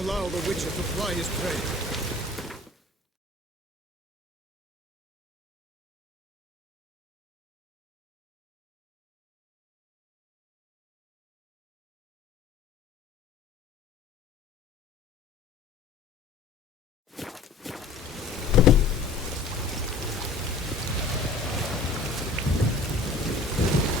allow the Witcher to fly his prey.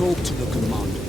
Talk to the commander.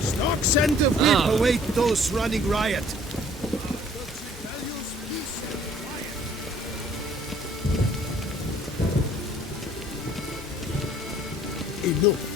Stock scent of whip await those running riot. Enough.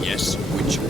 Yes, Witcher.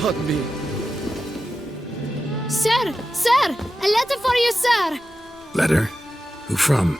Pardon me. Sir! Sir! A letter for you, sir! Letter? Who from?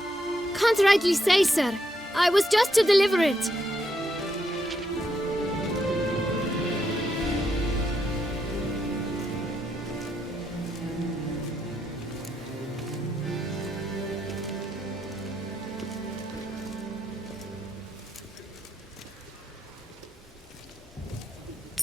Can't rightly say, sir. I was just to deliver it.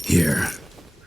Here.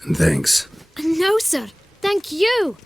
And thanks. No, sir. Thank you.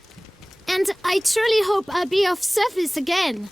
And I truly hope I'll be of service again.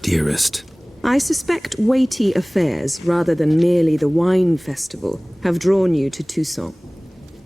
Dearest. I suspect weighty affairs, rather than merely the wine festival, have drawn you to Toussaint.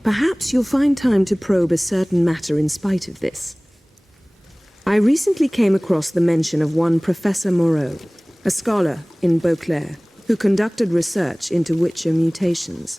Perhaps you'll find time to probe a certain matter in spite of this. I recently came across the mention of one Professor Moreau, a scholar in Beauclair, who conducted research into Witcher mutations.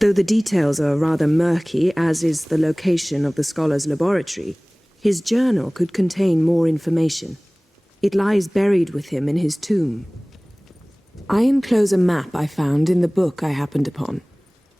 Though the details are rather murky, as is the location of the scholar's laboratory, his journal could contain more information. It lies buried with him in his tomb. I enclose a map I found in the book I happened upon.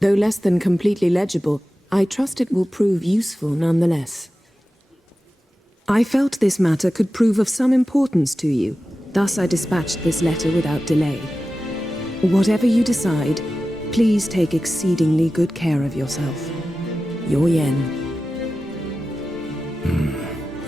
Though less than completely legible, I trust it will prove useful nonetheless. I felt this matter could prove of some importance to you, thus I dispatched this letter without delay. Whatever you decide, please take exceedingly good care of yourself. Your Yen.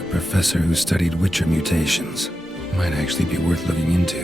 A professor who studied Witcher mutations. Might actually be worth looking into.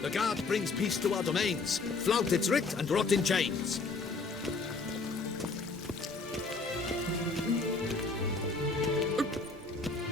The guard brings peace to our domains. Flout its writ and rot in chains.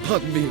Pardon me.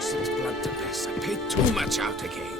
Since blood to mess, I paid too much out again.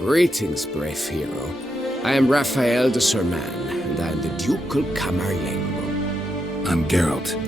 Greetings, brave hero. I am Raphael de Serman, and I am the Ducal Camarlengo. I'm Geralt.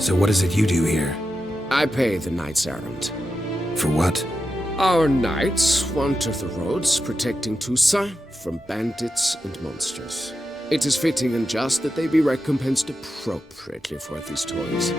So what is it you do here? I pay the knights errant. For what? Our knights wander the roads, protecting Toussaint from bandits and monsters. It is fitting and just that they be recompensed appropriately for these toys.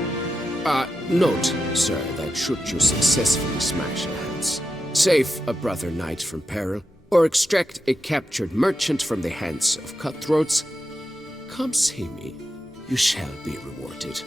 Note, sir, that should you successfully smash hands, save a brother knight from peril, or extract a captured merchant from the hands of cutthroats, come see me. You shall be rewarded.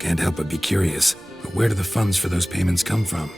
Can't can't help but be curious, but where do the funds for those payments come from?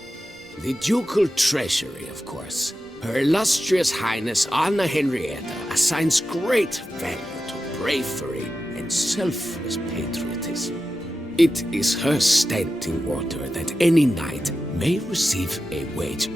The ducal treasury, of course. Her illustrious highness Anna Henrietta assigns great value to bravery and selfless patriotism. It is her standing order that any knight may receive a wage,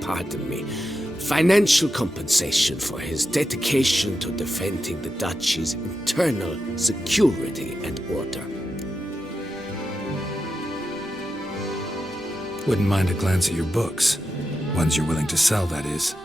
pardon me, financial compensation for his dedication to defending the duchy's internal security and order. Wouldn't mind a glance at your books. Ones you're willing to sell, that is.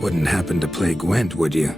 Wouldn't happen to play Gwent, would you?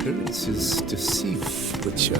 Appearances deceive, Witcher.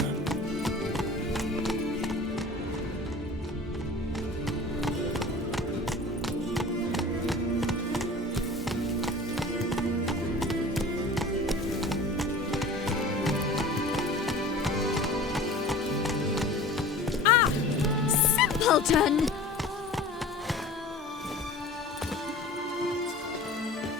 turn.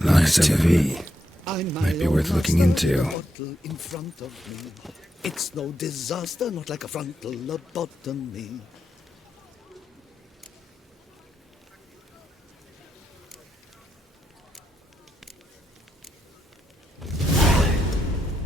Nice TV. I'm Might be my worth own looking master, into. a bottle in front of me. It's no disaster, not like a frontal lobotomy.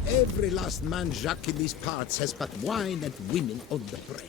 Every last man Jacques in these parts has but wine and women on the brain.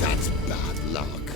That's bad luck.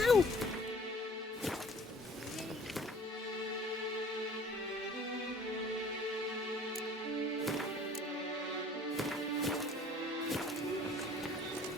Ow!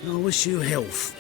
I wish you health.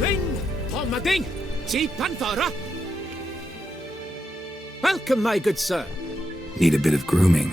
Ring, Pomading, Chief Panthara. Welcome, my good sir. Need a bit of grooming.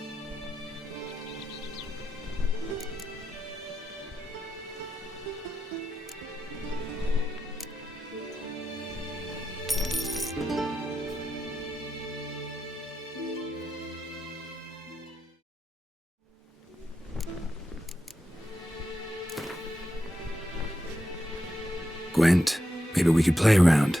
Gwent, maybe we could play around.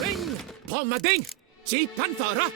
Ring, Pomading, Chief Panthara.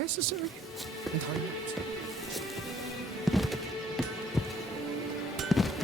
necessary and are not.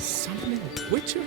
Summoning a Witcher?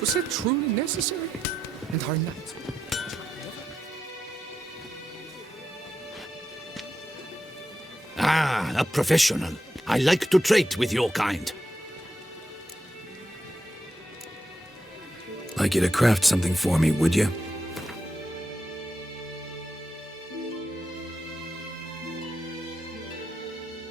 Was that truly necessary and are not? Ah, a professional. I like to trade with your kind. Like you to craft something for me, would you?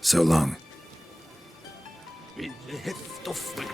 So long. With the heft of man.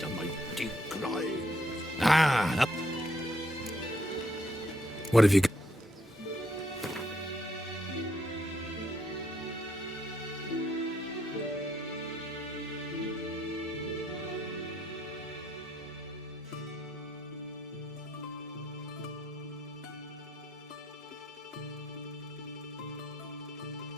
The mighty cry. Ah, What have you got?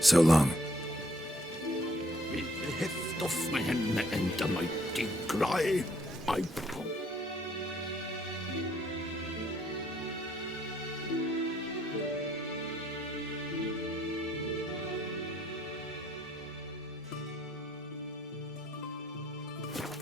So long. with the heft of man and the mighty cry, I come.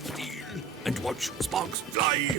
Steal and watch sparks fly.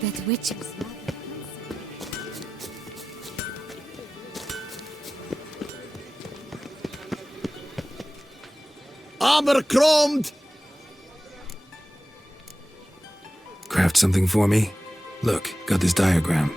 That witch is rather handsome. Armor chromed! Craft something for me? Look, got this diagram.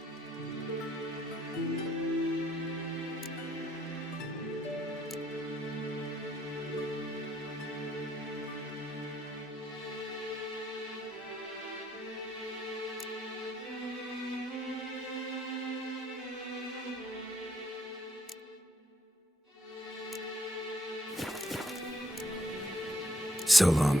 So long.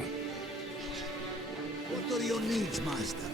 What are your needs, master?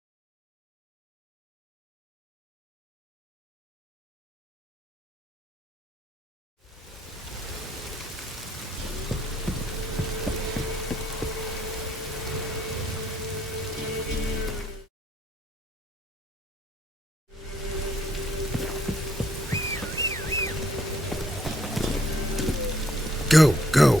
Go, go.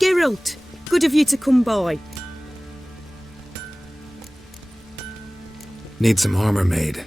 Geralt, good of you to come by. Need some armor made.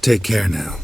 Take care now.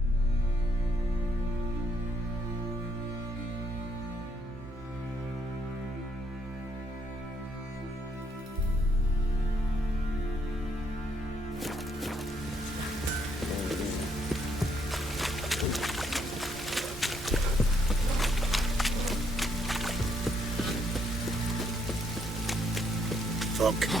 folk.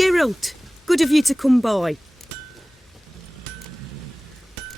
Geralt, good of you to come by.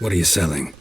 What are you selling?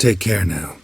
Take care now.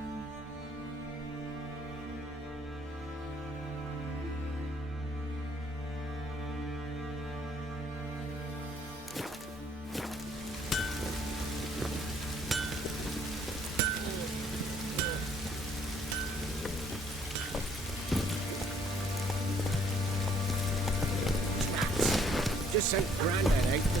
just sent Grandad out to...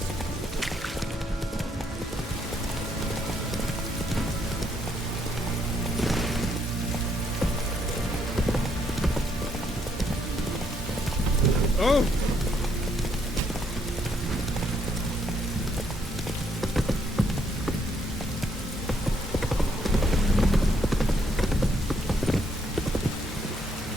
Oh!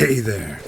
Hey there.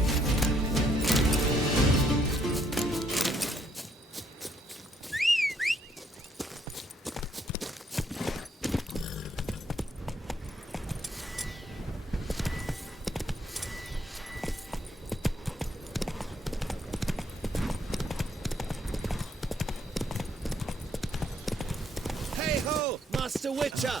Master Witcher!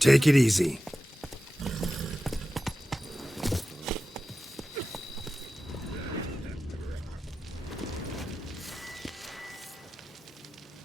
Take it easy.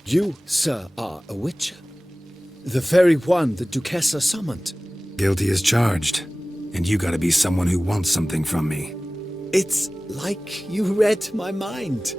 You, sir, are a witcher. The very one the Duchessa summoned. Guilty as charged. And you gotta be someone who wants something from me. It's like you read my mind.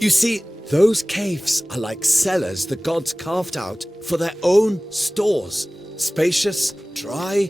You see, those caves are like cellars the gods carved out for their own stores. Spacious, dry.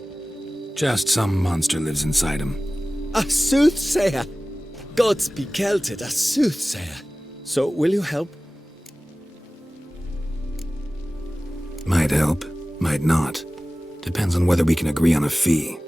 Just some monster lives inside them. A soothsayer. Gods be Celted, a soothsayer. So will you help? Might help, might not. Depends on whether we can agree on a fee.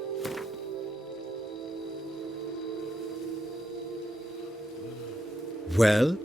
Well,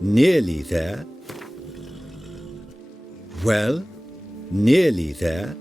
nearly there. Well, nearly there.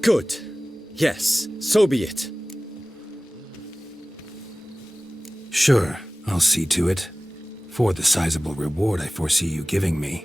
Good. Yes, so be it. Sure, I'll see to it. For the sizable reward I foresee you giving me.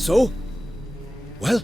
So? Well?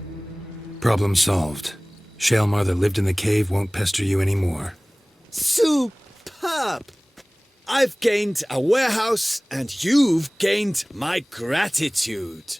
Problem solved. Shalmar that lived in the cave won't pester you anymore. Superb! I've gained a warehouse, and you've gained my gratitude.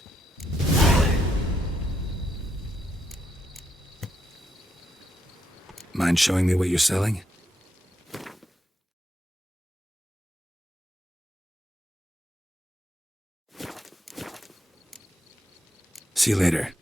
Mind showing me what you're selling? See you later.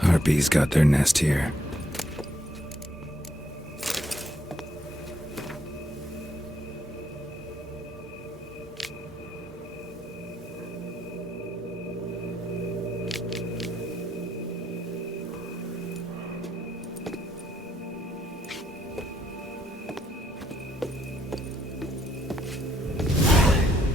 Harpies got their nest here.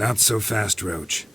Not so fast, Roach.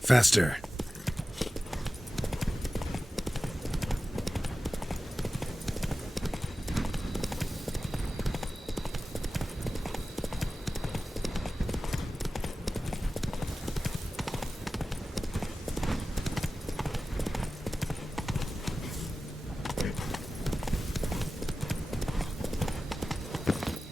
Faster.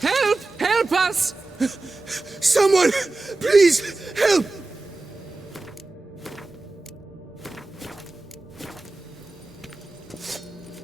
Help! Help us! Someone, please help!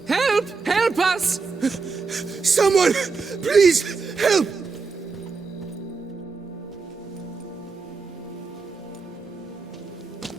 Help! Help us! Someone, please help!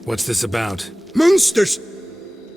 What's this about? Monsters!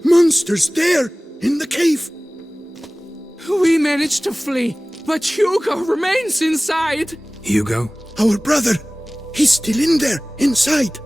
Monsters there in the cave! We managed to flee, but Hugo remains inside. Hugo? Our brother! He's still in there, inside!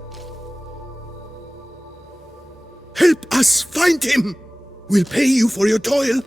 Help us find him! We'll pay you for your toil!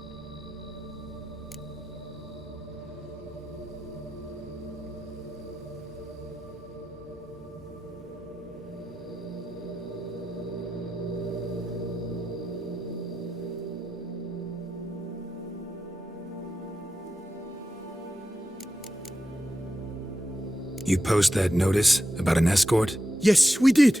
You post that notice about an escort? Yes, we did.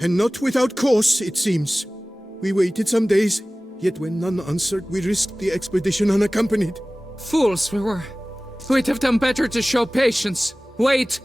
And not without cause, it seems. We waited some days, yet when none answered, we risked the expedition unaccompanied. Fools we were. We'd have done better to show patience. Wait.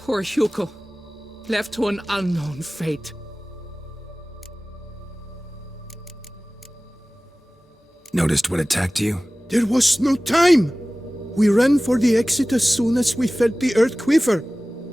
Poor Hugo. Left to an unknown fate. Noticed what attacked you? There was no time! We ran for the exit as soon as we felt the earth quiver.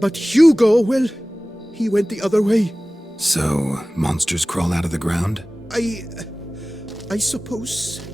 But Hugo, well, he went the other way. So, monsters crawl out of the ground? I suppose.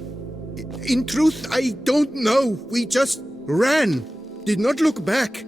In truth, I don't know. We just ran. Did not look back.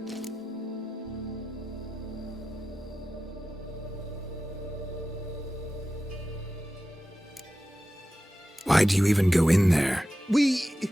Why do you even go in there? We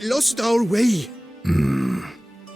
lost our way.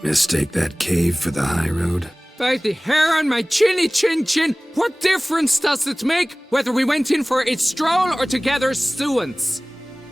Mistake that cave for the high road? By the hair on my chinny chin chin, what difference does it make whether we went in for a stroll or to gather students?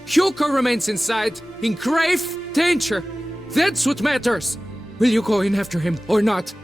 Hugo remains inside, in grave danger. That's what matters. Will you go in after him or not?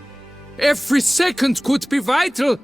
Every second could be vital.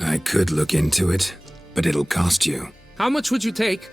I could look into it, but it'll cost you. How much would you take?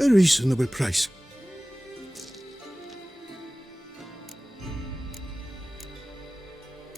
A reasonable price.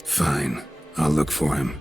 Fine. I'll look for him.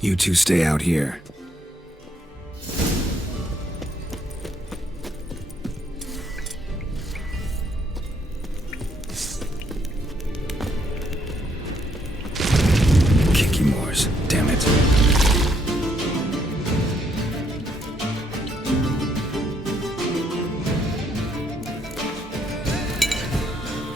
You two stay out here. Kikimores, damn it.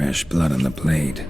Fresh blood on the blade.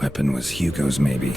Weapon was Hugo's, maybe.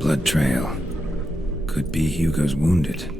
Blood trail. Could be Hugo's wounded.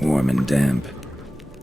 Warm and damp.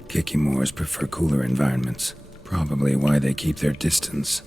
Kikimores prefer cooler environments. Probably why they keep their distance.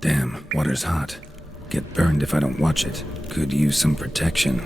Damn, water's hot. Get burned if I don't watch it. Could use some protection.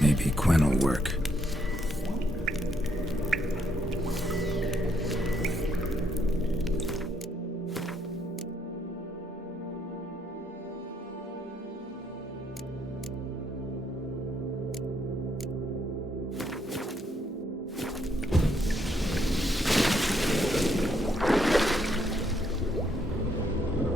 Maybe Quen will work.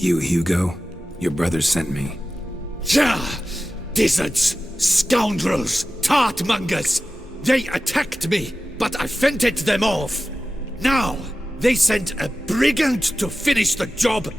You, Hugo? Your brother sent me. Ja! Dizzards! Scoundrels! Tartmongers! They attacked me, but I fended them off. Now, they sent a brigand to finish the job.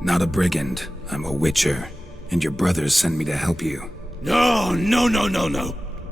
Not a brigand. I'm a witcher. And your brothers sent me to help you. No.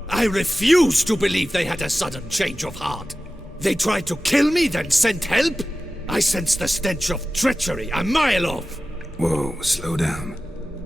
I refuse to believe they had a sudden change of heart. They tried to kill me, then sent help? I sense the stench of treachery a mile off. Whoa, slow down.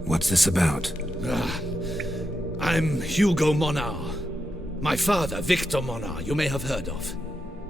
What's this about? I'm Hugo Monar. My father, Victor Monar, you may have heard of.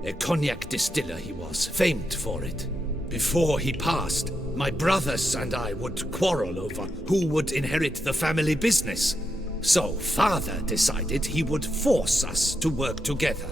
A cognac distiller he was, famed for it. Before he passed, my brothers and I would quarrel over who would inherit the family business. So father decided he would force us to work together.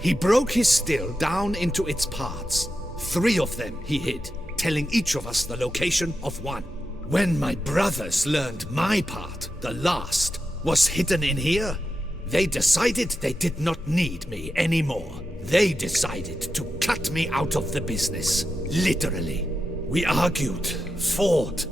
He broke his still down into its parts. 3 of them he hid, telling each of us the location of one. When my brothers learned my part, the last, was hidden in here, they decided they did not need me anymore. They decided to cut me out of the business, literally. We argued, fought.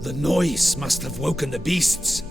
The noise must have woken the beasts.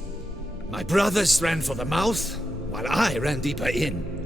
My brothers ran for the mouth, while I ran deeper in.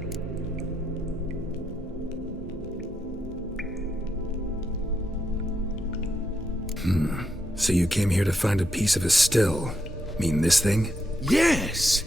So you came here to find a piece of a still. Mean this thing? Yes!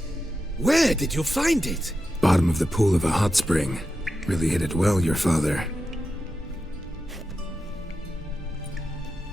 Where did you find it? Bottom of the pool of a hot spring. Really hit it well, your father.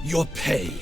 Your pay.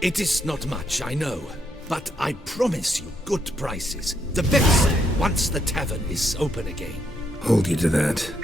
It is not much, I know. but I promise you good prices. The best, once the tavern is open again. Hold you to that.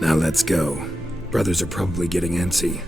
Now let's go. Brothers are probably getting antsy.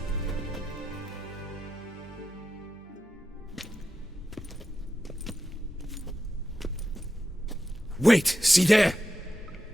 Wait, see there!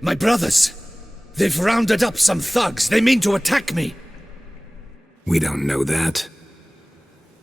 My brothers! They've rounded up some thugs. They mean to attack me. We don't know that.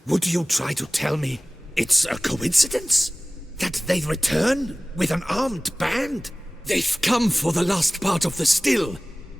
Would you try to tell me it's a coincidence? That they return with an armed band? They've come for the last part of the still.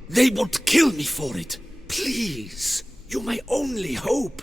They would kill me for it. Please, you're my only hope.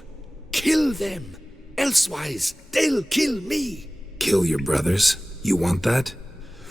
Kill them. Elsewise, they'll kill me. Kill your brothers? You want that?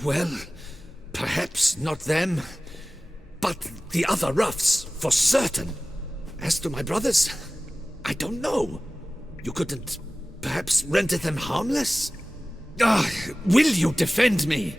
Well, perhaps not them, but the other roughs, for certain. As to my brothers, I don't know. You couldn't perhaps render them harmless? Will you defend me?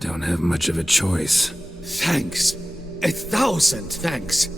Don't have much of a choice. Thanks. 1,000 thanks.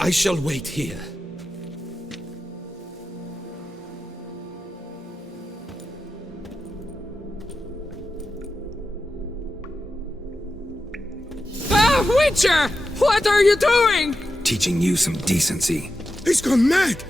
I shall wait here. Witcher! What are you doing? Teaching you some decency. He's gone mad!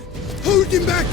Hold him back!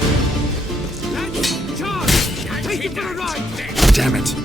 Take it for a ride! Damn it!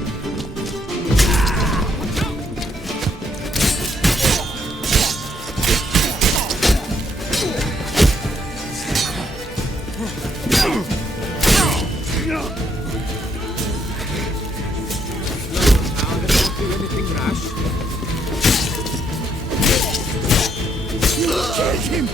Kill him!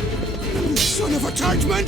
You son of a chargeman!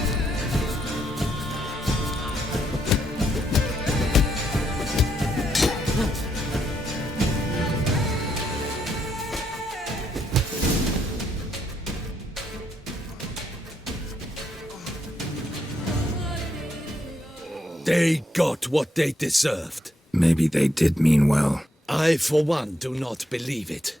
They got what they deserved. Maybe they did mean well. I, for one, do not believe it.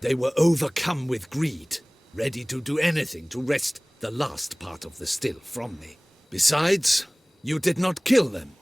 They were overcome with greed, ready to do anything to wrest the last part of the still from me. Besides, you did not kill them.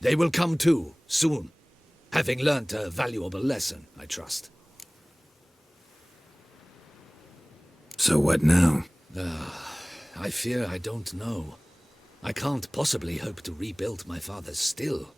They will come too, soon, having learnt a valuable lesson, I trust. So what now? I fear I don't know. I can't possibly hope to rebuild my father's still.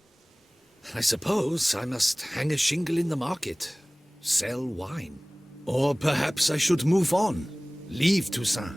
I suppose I must hang a shingle in the market, sell wine. Or perhaps I should move on, leave Toussaint.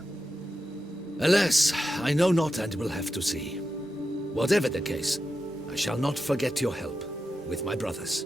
Alas, I know not and will have to see. Whatever the case, I shall not forget your help with my brothers.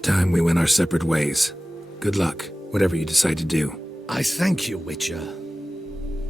Time we went our separate ways. Good luck, whatever you decide to do. I thank you, Witcher.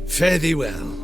Fare thee well.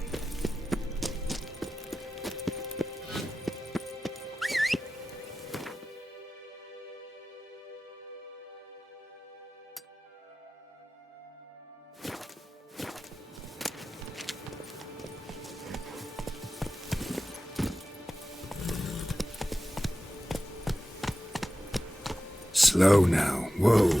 Slow now. Whoa.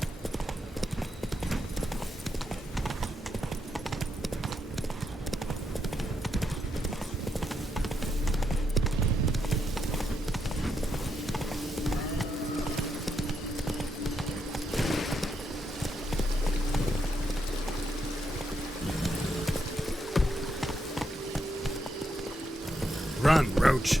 Run, Roach.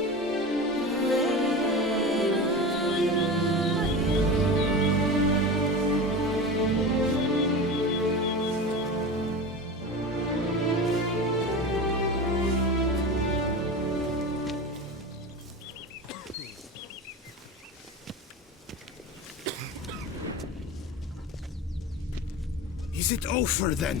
Is it over then?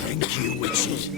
Thank you, witches.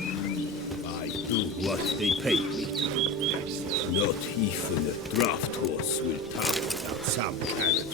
I do what they pay me to. Not even a draft horse will talk without some parrot.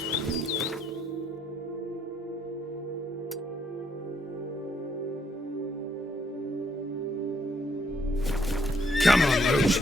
Come on, Roach.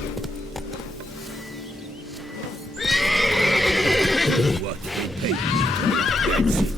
What they pay me to.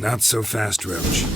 Not so fast, Roach.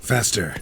Faster.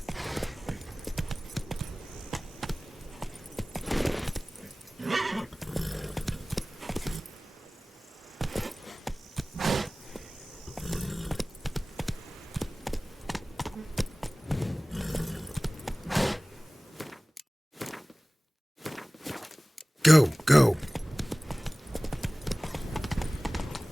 Go, go.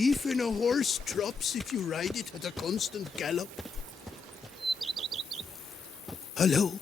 Even a horse drops if you ride it at a constant gallop. Hello?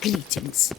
Greetings.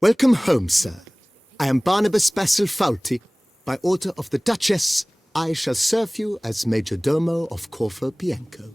Welcome home, sir. I am Barnabas Basil Faulty. By order of the Duchess, I shall serve you as Major Domo of Corvo Bianco.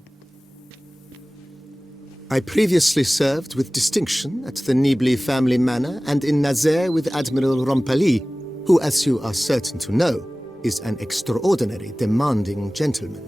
I previously served with distinction at the Nibli family manor and in Nazaire with Admiral Rompali, who, as you are certain to know, is an extraordinary demanding gentleman.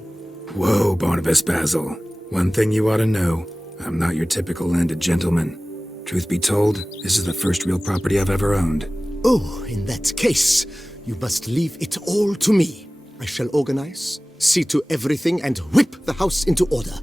Whoa, Barnabas Basil. One thing you ought to know. I'm not your typical landed gentleman. Truth be told, this is the first real property I've ever owned. Oh, in that case, you must leave it all to me. I shall organize, see to everything, and whip the house into order.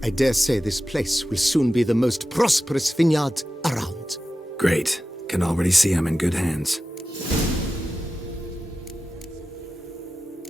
I dare say this place will soon be the most prosperous vineyard around. Great. Can already see I'm in good hands.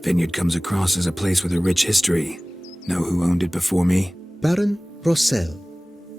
Vineyard comes across as a place with a rich history. Know who owned it before me? Baron Rossel,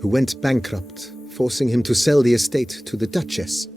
who went bankrupt, forcing him to sell the estate to the Duchess.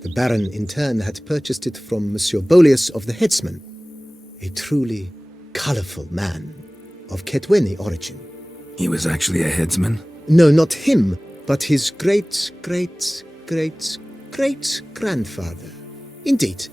The Baron, in turn, had purchased it from Monsieur Bolius of the Headsman, a truly colourful man of Ketweni origin. He was actually a headsman? No, not him, but his great-great-great-great-grandfather. Indeed.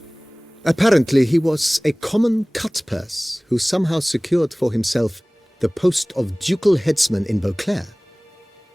Apparently he was a common cut-purse who somehow secured for himself the post of ducal headsman in Beauclair.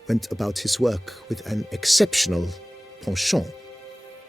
Went about his work with an exceptional penchant.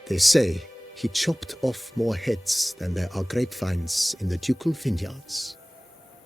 They say he chopped off more heads than there are grapevines in the ducal vineyards.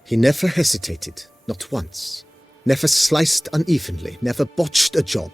He never hesitated, not once. Never sliced unevenly, never botched a job.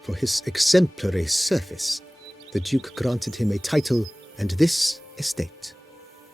For his exemplary service, the Duke granted him a title and this estate.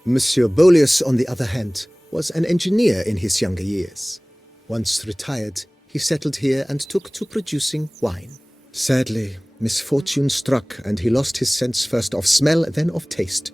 Monsieur Bolius, on the other hand, was an engineer in his younger years. Once retired, he settled here and took to producing wine. Sadly, misfortune struck and he lost his sense first of smell, then of taste.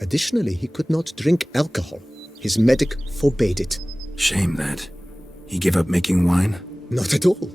Additionally, he could not drink alcohol. His medic forbade it. Shame that. He gave up making wine? Not at all.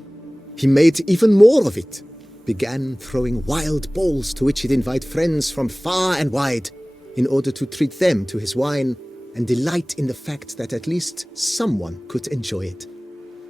He made even more of it. Began throwing wild balls to which he'd invite friends from far and wide in order to treat them to his wine and delight in the fact that at least someone could enjoy it.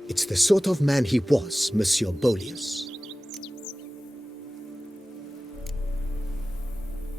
It's the sort of man he was, Monsieur Bolius.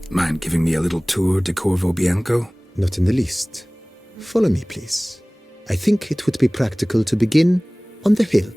Mind giving me a little tour de Corvo Bianco? Not in the least. Follow me, please. I think it would be practical to begin on the hill.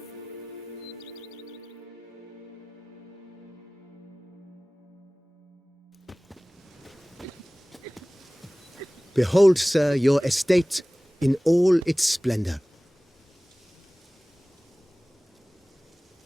Behold, sir, your estate in all its splendor.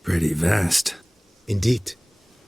Pretty vast. Indeed.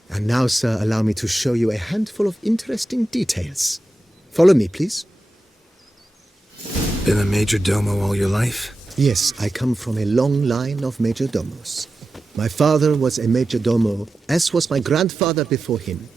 And now, sir, allow me to show you a handful of interesting details. Follow me, please. Been a major domo all your life? Yes, I come from a long line of major domos. My father was a major domo, as was my grandfather before him,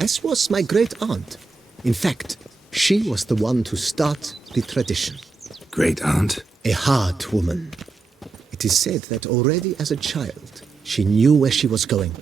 as was my great-aunt. In fact, she was the one to start the tradition. Great-aunt? A hard woman. It is said that already as a child, she knew where she was going,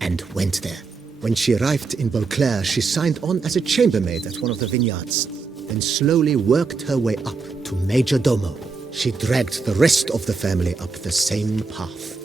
and went there. When she arrived in Beauclair, she signed on as a chambermaid at one of the vineyards, then slowly worked her way up to Major Domo. She dragged the rest of the family up the same path.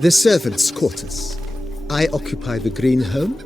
The servants' quarters. I occupy the green home.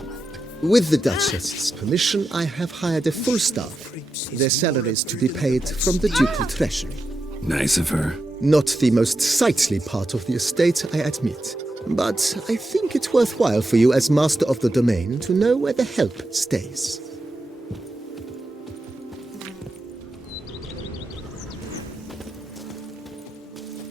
With the Duchess's permission, I have hired a full staff, their salaries to be paid from the ducal treasury. Nice of her. Not the most sightly part of the estate, I admit. But I think it worthwhile for you as master of the domain to know where the help stays.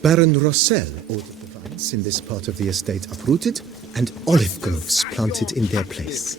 Baron Rossel ordered the vines in this part of the estate uprooted and olive groves planted in their place.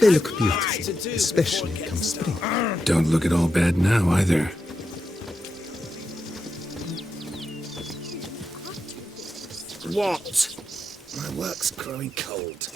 They look beautiful, especially come spring. Don't look at all bad now, either. What? My work's growing cold.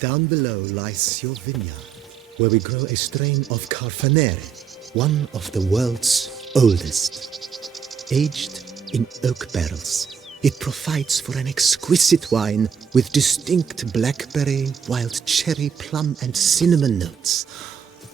Down below lies your vineyard, where we grow a strain of Carfanere, one of the world's oldest. Aged in oak barrels, it provides for an exquisite wine with distinct blackberry, wild cherry, plum, and cinnamon notes.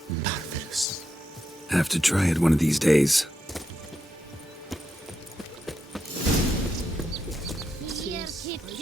Marvelous. Have to try it one of these days.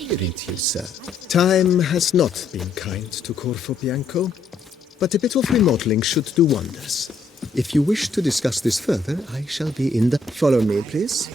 Greet you, sir. Time has not been kind to Corvo Bianco, but a bit of remodeling should do wonders. If you wish to discuss this further, I shall be in the... Follow me, please.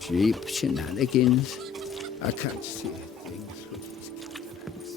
Cheap shenanigans. I can't see things.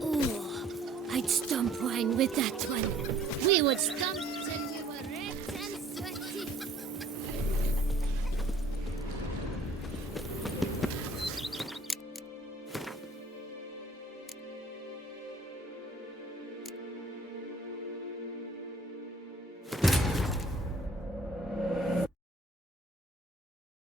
Oh, I'd stomp wine with that one. We would stomp till we were red and sweaty.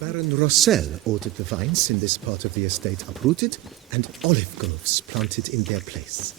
Baron Rossel ordered the vines in this part of the estate uprooted and olive groves planted in their place.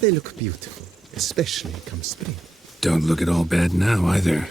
They look beautiful, especially come spring. Don't look at all bad now, either.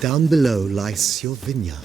Down below lies your vineyard,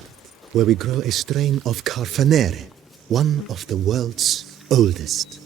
where we grow a strain of Carfanere, one of the world's oldest.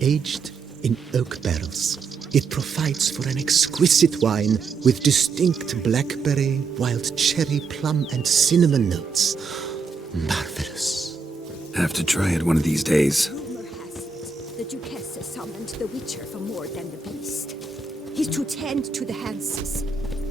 Aged in oak barrels, it provides for an exquisite wine with distinct blackberry, wild cherry, plum, and cinnamon notes. Marvelous. Have to try it one of these days. Rumor has it the Duchess has summoned the Witcher for more than the beast. He's to tend to the Hanses.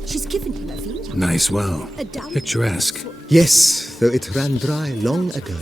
She's given him a vineyard. Nice well. Picturesque. Yes, though it ran dry long ago.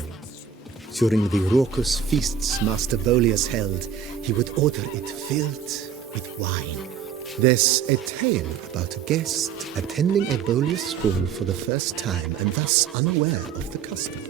During the raucous feasts Master Bolius held, he would order it filled with wine. There's a tale about a guest attending a Bolius school for the first time and thus unaware of the custom.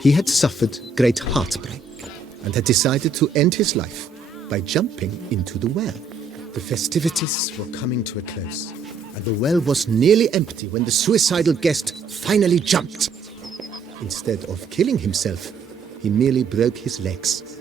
He had suffered great heartbreak and had decided to end his life by jumping into the well. The festivities were coming to a close, and the well was nearly empty when the suicidal guest finally jumped. Instead of killing himself, he merely broke his legs.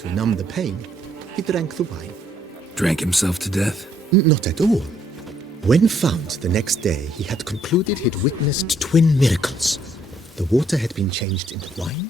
To numb the pain, he drank the wine. Drank himself to death? Not at all. When found the next day, he had concluded he'd witnessed twin miracles. The water had been changed into wine,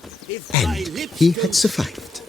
and he had survived.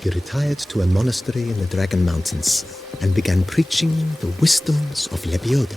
He retired to a monastery in the Dragon Mountains and began preaching the wisdoms of Lebioda.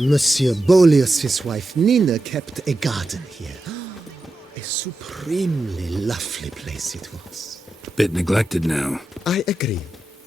Monsieur Bolius' wife Nina kept a garden here. A supremely lovely place it was. Bit neglected now. I agree.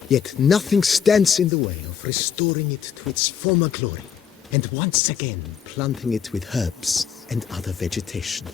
Yet nothing stands in the way of restoring it to its former glory, and once again planting it with herbs and other vegetation.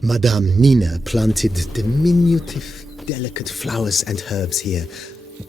Madame Nina planted diminutive, delicate flowers and herbs here.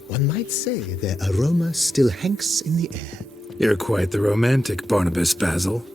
One might say their aroma still hangs in the air. You're quite the romantic, Barnabas Basil.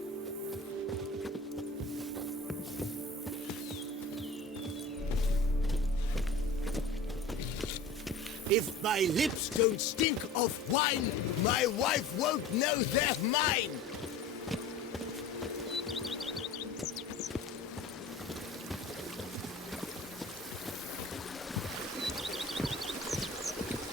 If my lips don't stink of wine, my wife won't know they're mine.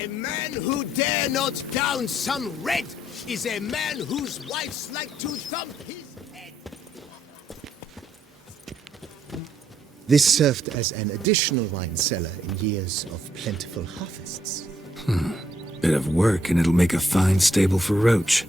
A man who dare not down some red is a man whose wives like to thump his head. This served as an additional wine cellar in years of plentiful harvests. Bit of work and it'll make a fine stable for Roach.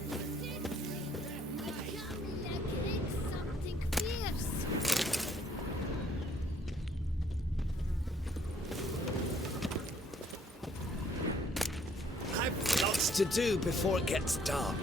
To do before it gets dark.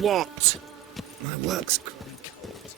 What? My work's growing cold.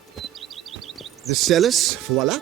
The cellars, voila.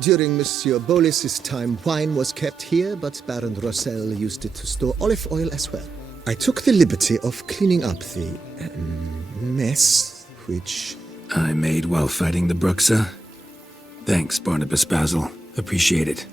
During Monsieur Bolis's time, wine was kept here, but Baron Rossel used it to store olive oil as well. I took the liberty of cleaning up the mess, which I made while fighting the Bruxa. Thanks, Barnabas Basil. Appreciate it.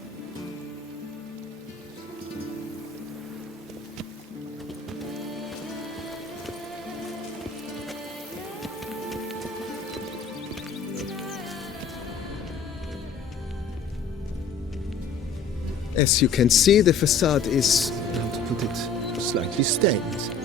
As you can see, the facade is, how to put it, slightly stained.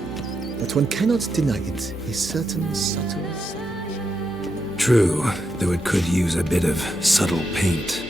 But one cannot deny it, a certain subtle stench. True, though it could use a bit of subtle paint.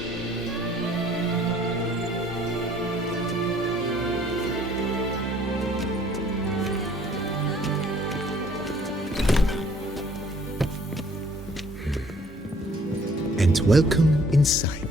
And welcome inside.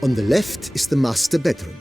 On the left is the master bedroom.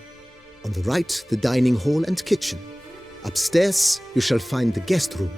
On the right, the dining hall and kitchen. Upstairs, you shall find the guest room,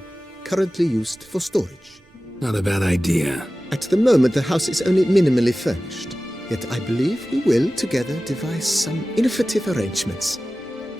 currently used for storage. Not a bad idea. At the moment, the house is only minimally furnished. Yet I believe we will, together, devise some innovative arrangements.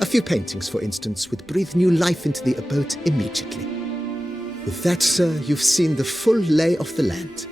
A few paintings, for instance, would breathe new life into the abode immediately. With that, sir, you've seen the full lay of the land.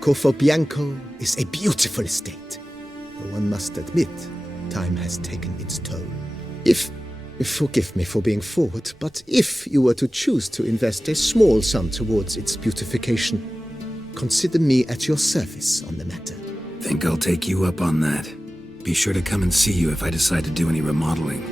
Corvo Bianco is a beautiful estate. Though one must admit, time has taken its toll. Forgive me for being forward, but if you were to choose to invest a small sum towards its beautification, consider me at your service on the matter. Think I'll take you up on that. Be sure to come and see you if I decide to do any remodeling.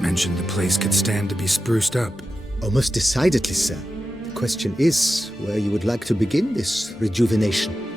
Mentioned the place could stand to be spruced up. Oh, most decidedly, sir. The question is where you would like to begin this rejuvenation.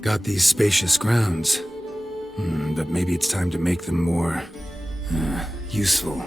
Got these spacious grounds. But maybe it's time to make them more... useful.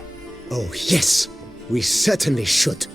Oh, yes! We certainly should.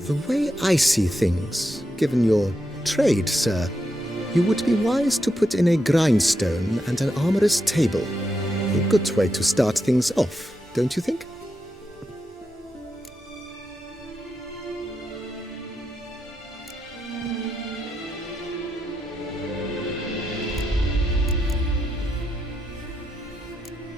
The way I see things, given your trade, sir, you would be wise to put in a grindstone and an armorer's table. A good way to start things off, don't you think?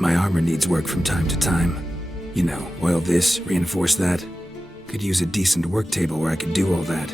My armor needs work from time to time. You know, oil this, reinforce that. Could use a decent work table where I could do all that.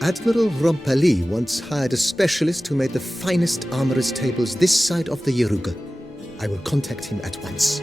Admiral Rompali once hired a specialist who made the finest armorer's tables this side of the Yaruga. I will contact him at once.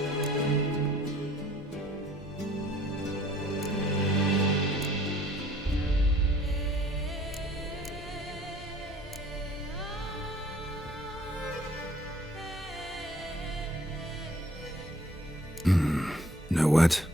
Know what?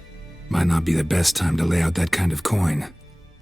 Might not be the best time to lay out that kind of coin.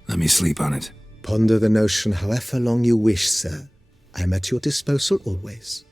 Let me sleep on it. Ponder the notion however long you wish, sir. I am at your disposal always.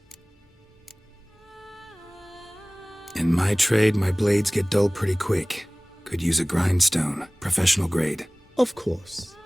In my trade, my blades get dull pretty quick. Could use a grindstone, professional grade. Of course.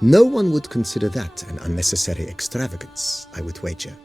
No one would consider that an unnecessary extravagance, I would wager.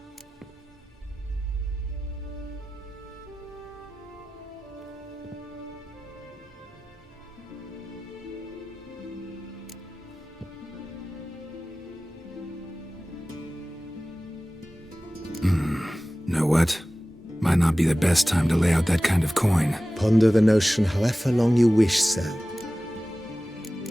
Know what? Might not be the best time to lay out that kind of coin. Ponder the notion however long you wish, sir.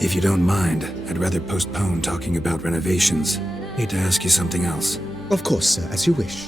If you don't mind, I'd rather postpone talking about renovations. Need to ask you something else. Of course, sir, as you wish.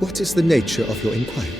What is the nature of your inquiry?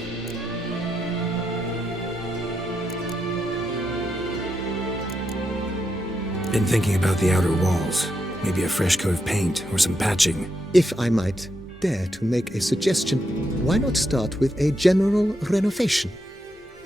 Been thinking about the outer walls. Maybe a fresh coat of paint or some patching. If I might dare to make a suggestion, why not start with a general renovation?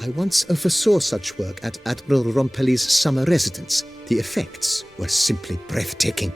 I once oversaw such work at Admiral Rompeli's summer residence. The effects were simply breathtaking.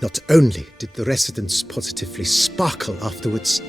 Not only did the residence positively sparkle afterwards,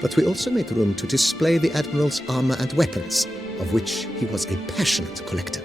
but we also made room to display the Admiral's armor and weapons, of which he was a passionate collector.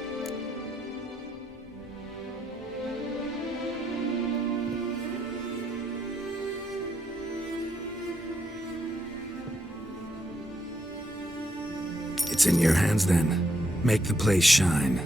It's in your hands then. Make the place shine.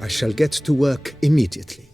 I shall get to work immediately.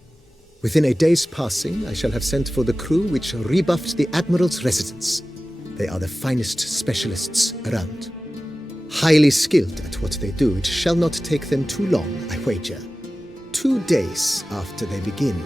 Within a day's passing, I shall have sent for the crew which rebuffed the Admiral's residence. They are the finest specialists around. Highly skilled at what they do, it shall not take them too long, I wager. 2 days after they begin,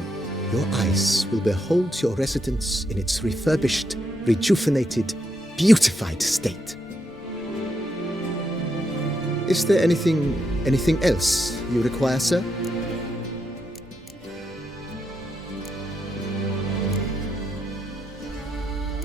your eyes will behold your residence in its refurbished, rejuvenated, beautified state. Is there anything else you require, sir?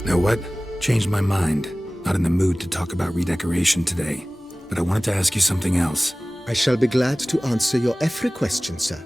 Know what? Changed my mind. Not in the mood to talk about redecoration today. But I wanted to ask you something else. I shall be glad to answer your every question, sir.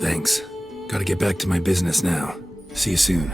Thanks. Gotta get back to my business now. See you soon.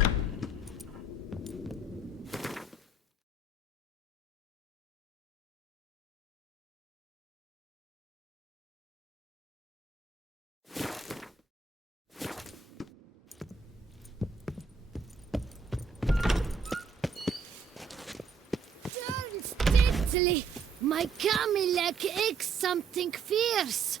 Italy. My Camilek aches something fierce.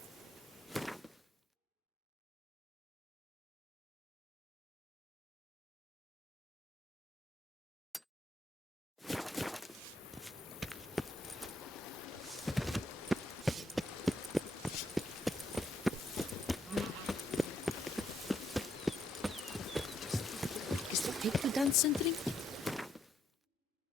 Is the pig to dance and drink?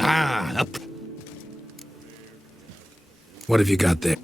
Ah, What have you got there?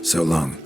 So long.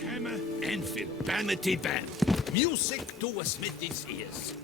Hammer, anvil, vanity band. Music to a smithy's ears.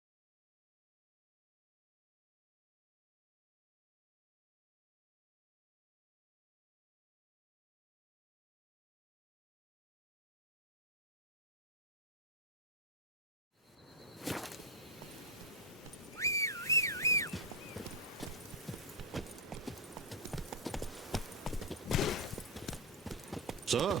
Sir?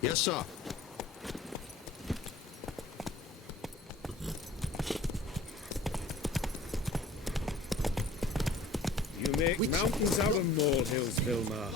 Yes, sir. You make mountains out of molehills, Vilmar.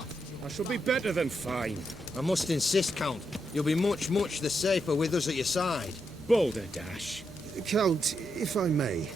I shall be better than fine. I must insist, Count. You'll be much the safer with us at your side. Balderdash. Count, if I may,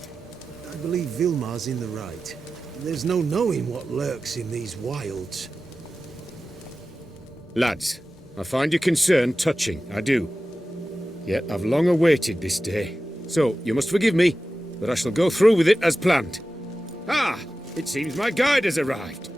I believe Vilmar's in the right. There's no knowing what lurks in these wilds. Lads, I find your concern touching, I do. Yet I've long awaited this day. So, you must forgive me, but I shall go through with it as planned. Ah! It seems my guide has arrived.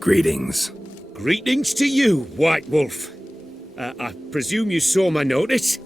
Greetings. Greetings to you, White Wolf. I presume you saw my notice?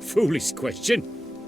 Foolish question.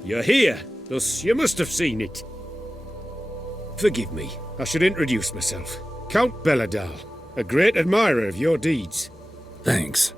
You're here, thus you must have seen it. Forgive me, I should introduce myself. Count Belladal, a great admirer of your deeds. Thanks.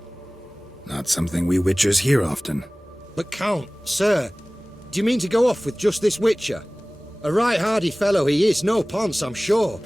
Not something we Witchers hear often. But Count, sir, do you mean to go off with just this Witcher? A right hardy fellow he is, no ponce, I'm sure.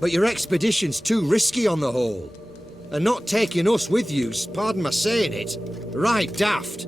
But your expedition's too risky on the whole. And not taking us with you's, pardon my saying it, right daft.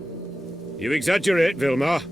You exaggerate, Vilmar.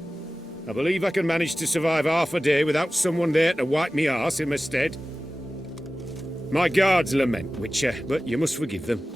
I believe I can manage to survive half a day without someone there to wipe me arse in my stead. My guards lament, Witcher, but you must forgive them.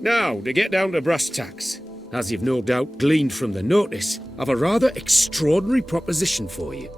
Now, to get down to brass tacks, as you've no doubt gleaned from the notice, I've a rather extraordinary proposition for you.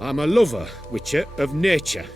I'm a lover, Witcher, of nature.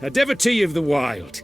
A devotee of the wild.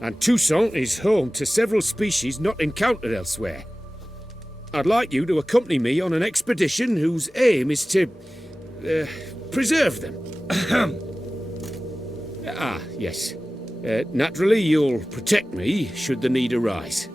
And Toussaint is home to several species not encountered elsewhere. I'd like you to accompany me on an expedition whose aim is to preserve them. Yes. Naturally, you'll protect me should the need arise.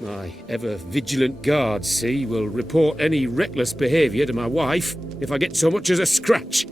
My ever-vigilant guards, see, will report any reckless behaviour to my wife if I get so much as a scratch.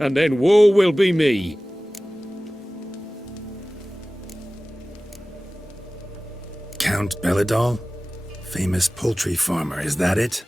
and then woe will be me. Count Belladol? Famous poultry farmer, is that it?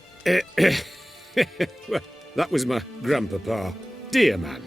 Well, that was my grandpapa. Dear man.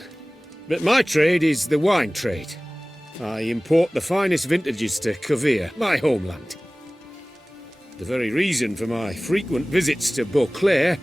But my trade is the wine trade. I import the finest vintages to Kovir, my homeland. The very reason for my frequent visits to Beauclair,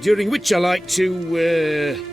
during which I like to,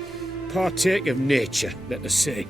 partake of nature, let us say.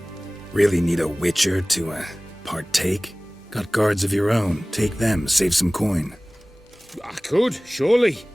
Really need a witcher to, partake? Got guards of your own. Take them, save some coin. I could, surely.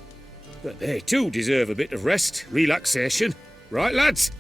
But they too deserve a bit of rest, relaxation. Right, lads?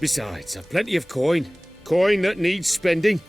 Besides, I've plenty of coin. Coin that needs spending.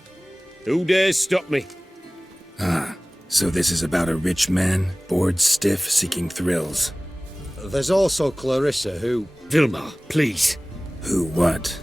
Who dares stop me? Ah, so this is about a rich man, bored stiff, seeking thrills. There's also Clarissa, who... Vilmar, please. Who what?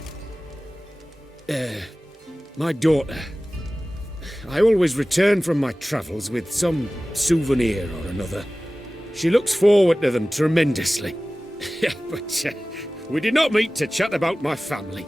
My daughter. I always return from my travels with some souvenir or another. She looks forward to them tremendously. But we did not meet to chat about my family.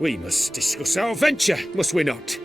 We must discuss our venture, must we not?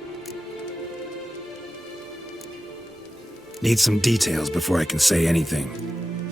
Need some details before I can say anything.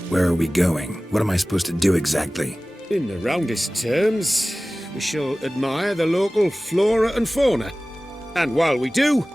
Where are we going? What am I supposed to do exactly? In the roundest terms, we shall admire the local flora and fauna. And while we do,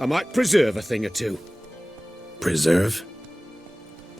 I might preserve a thing or two. Preserve?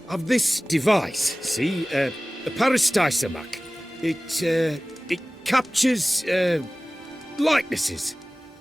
Of this device, see, a Parastysamac. It captures, likenesses.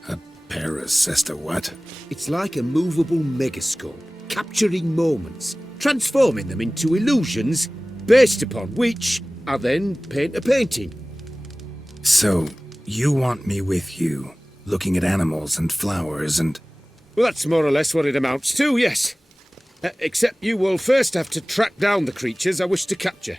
A parasesta what? It's like a movable megascope, capturing moments, transforming them into illusions, based upon which I then paint a painting. So, you want me with you, looking at animals and flowers and... Well, that's more or less what it amounts to, yes. Except you will first have to track down the creatures I wish to capture.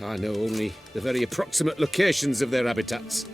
I know only the very approximate locations of their habitats.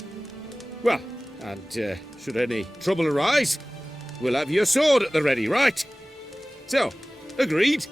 Well, and should any trouble arise, we'll have your sword at the ready, right? So, agreed?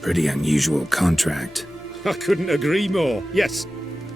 Pretty unusual contract. I couldn't agree more, yes.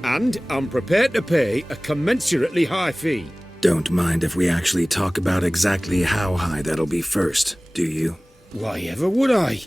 And I'm prepared to pay a commensurately high fee. Don't mind if we actually talk about exactly how high that'll be first, do you? Why ever would I?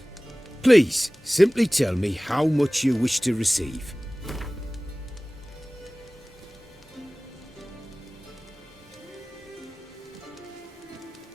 Please, simply tell me how much you wish to receive.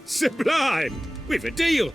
Sublime! We've a deal!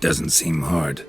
Doesn't seem hard.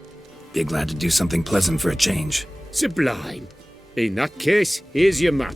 Be glad to do something pleasant for a change. Sublime. In that case, here's your map.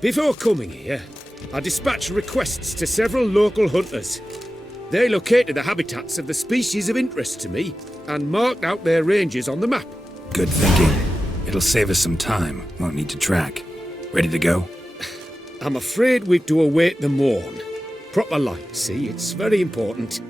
Before coming here, I dispatched requests to several local hunters. They located the habitats of the species of interest to me and marked out their ranges on the map. Good thinking. It'll save us some time. Won't need to track. Ready to go? I'm afraid we've to await the morn. Proper light, see? It's very important.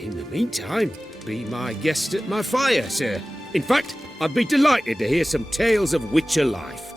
In the meantime, be my guest at my fire, sir. In fact, I'd be delighted to hear some tales of Witcher life.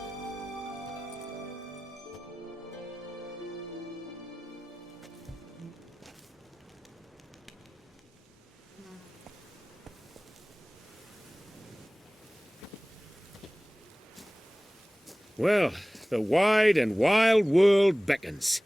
Well, the wide and wild world beckons.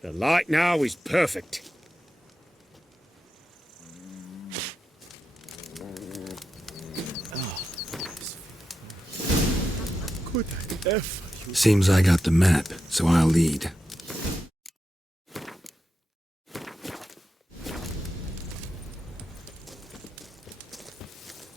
The light now is perfect. Good F. Seems I got the map, so I'll lead.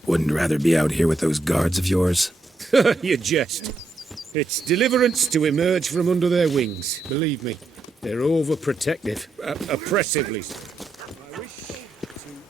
Wouldn't rather be out here with those guards of yours? You jest. It's deliverance to emerge from under their wings, believe me. They're overprotective, oppressively so. I wish to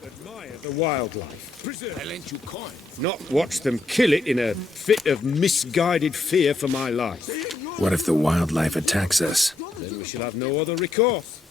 admire the wildlife. Preserve. I lent you coin. Not watch them kill it in a fit of misguided fear for my life. What if the wildlife attacks us? Then we shall have no other recourse.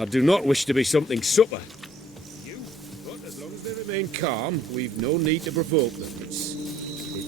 I do not wish to be something supper. But as long as they remain calm, we've no need to provoke them. It's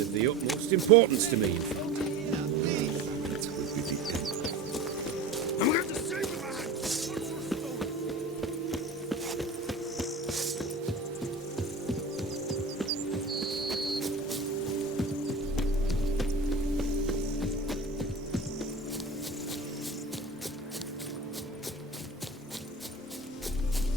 of the utmost importance to me, in fact.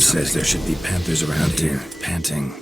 Note says there should be panthers around here, panting.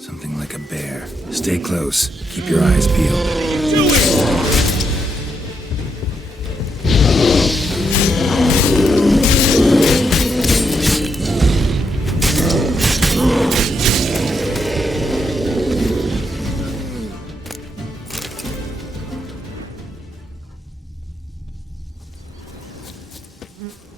Something like a bear. Stay close. Keep your eyes peeled. Do it!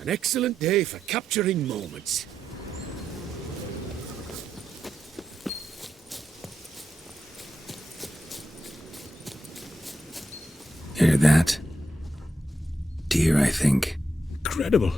An excellent day for capturing moments. Hear that? Deer, I think. Incredible.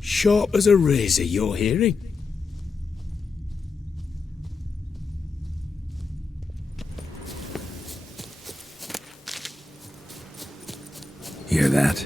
Sharp as a razor, you're hearing. Hear that?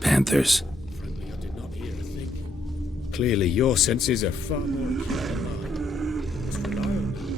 Panthers. Friendly, I did not hear a thing. Clearly, your senses are far more acute than mine. Let's rely on them.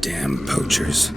Damn poachers.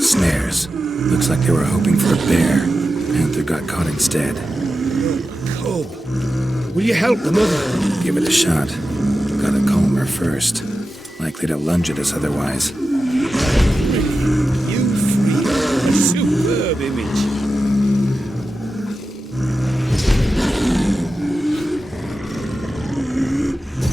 Snares. Looks like they were hoping for a bear. Panther got caught instead. Cub, will you help the mother? Give it a shot. Gotta calm her first. Likely to lunge at us otherwise. You freak. A superb image.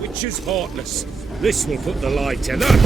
Which is heartless. This will put the light to that.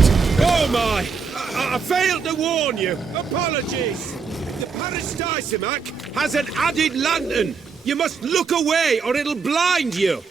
Oh my! I failed to warn you. Apologies. The Peristysomac has an added lantern. You must look away or it'll blind you.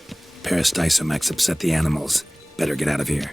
Peristysomacs upset the animals. Better get out of here.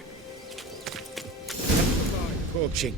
Poaching.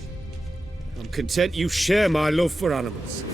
I'm content you share my love for animals.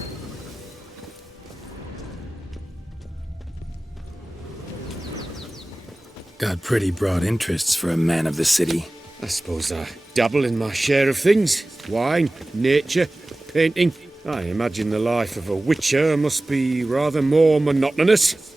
Got pretty broad interests for a man of the city. I suppose I dabble in my share of things. Wine, nature, painting. I imagine the life of a witcher must be rather more monotonous.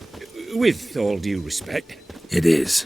With all due respect. It is.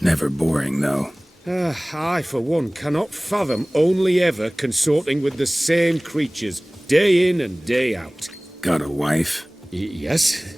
Never boring, though. I, for one, cannot fathom only ever consorting with the same creatures, day in and day out. Got a wife? Yes?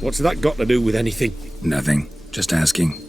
What's that got to do with anything? Nothing. Just asking.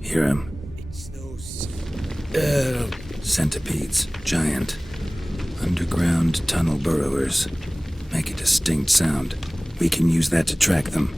Hear him? It's those... Centipedes. Giant. Underground tunnel burrowers. Make a distinct sound. We can use that to track them.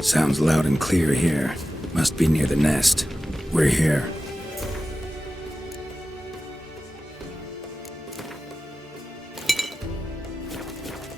Sounds loud and clear here. Must be near the nest. We're here.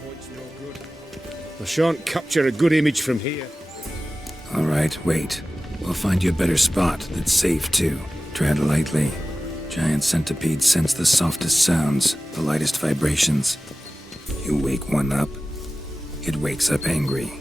Points shan't capture a good image from here. All right, wait. We'll find you a better spot that's safe, too. Tread lightly. Giant centipedes sense the softest sounds, the lightest vibrations. You wake one up, it wakes up angry.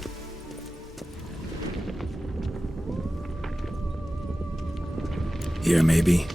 Here, maybe?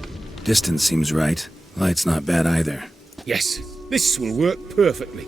Distance seems right. Light's not bad either. Yes, this will work perfectly.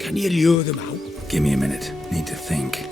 Can you lure them out? Give me a minute. Need to think.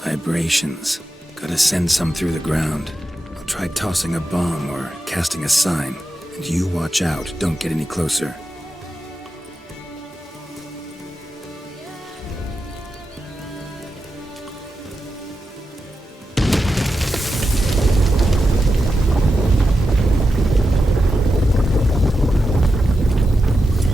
Vibrations. Gotta send some through the ground. I'll try tossing a bomb or casting a sign. And you watch out. Don't get any closer.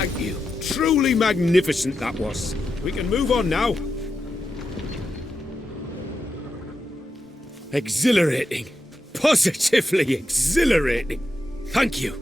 Thank you. Truly magnificent that was. We can move on now. Exhilarating. Positively exhilarating. Thank you.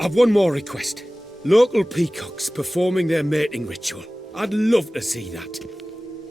I've one more request. Local peacocks performing their mating ritual. I'd love to see that.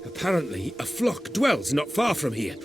Apparently, a flock dwells not far from here.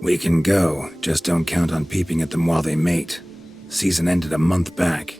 We can go. Just don't count on peeping at them while they mate. Season ended a month back.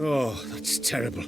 Oh, that's terrible.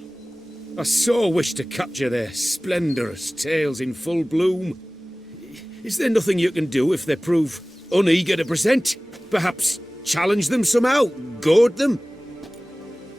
I so wish to capture their splendorous tails in full bloom. Is there nothing you can do if they prove uneager to present? Perhaps challenge them somehow? Goad them?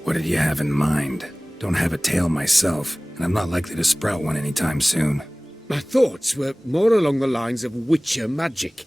What did you have in mind? Don't have a tail myself, and I'm not likely to sprout one anytime soon. My thoughts were more along the lines of witcher magic.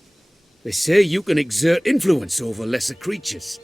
They say you can exert influence over lesser creatures.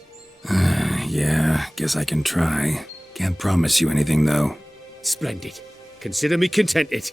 Yeah, guess I can try. Can't promise you anything, though. Splendid. Consider me contented.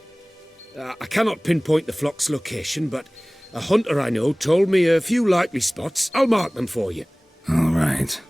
I cannot pinpoint the flock's location, but a hunter I know told me a few likely spots. I'll mark them for you. All right.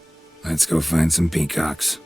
Let's go find some peacocks.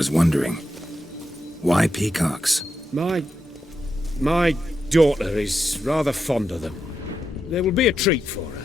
was wondering. Why peacocks? My daughter is rather fond of them. There will be a treat for her.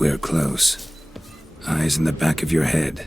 We're close. Eyes in the back of your head.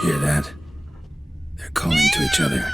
Hear that? They're calling to each other.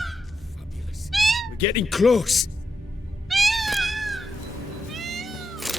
We're getting close.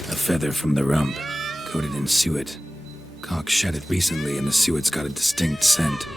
A feather from the rump, coated in suet. Cock shed it recently and the suet's got a distinct scent.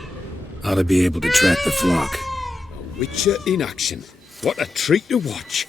Ought to be able to track the flock. A witcher in action. What a treat to watch.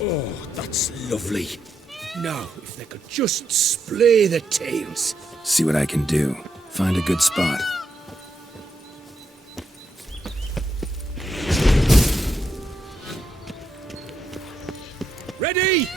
Oh, that's lovely. Now, if they could just splay the tails. See what I can do. Find a good spot. Ready?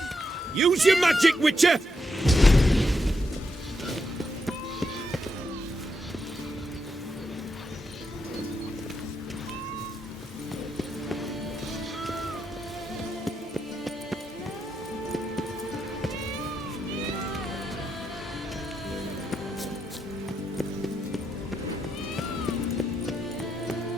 Use your magic, Witcher!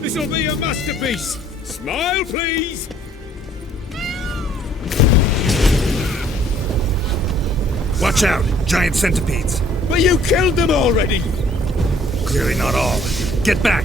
This'll be a masterpiece! Smile, please! Watch out! Giant centipedes! But you killed them already! Clearly not all. Get back!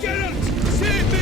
Geralt! Save me!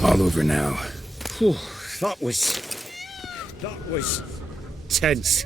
All over now. Whew, that was tense.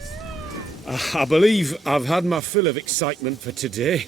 I believe I've had my fill of excitement for today.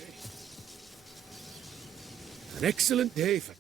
An excellent day for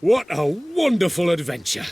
What a wonderful adventure!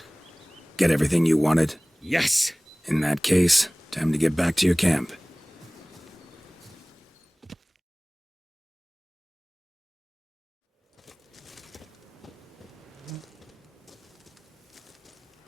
Get everything you wanted? Yes. In that case, time to get back to your camp.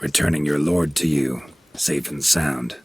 Returning your lord to you, safe and sound.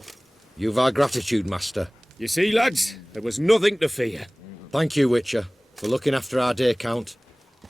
You've our gratitude, Master. You see, lads, there was nothing to fear. Thank you, Witcher, for looking after our day count.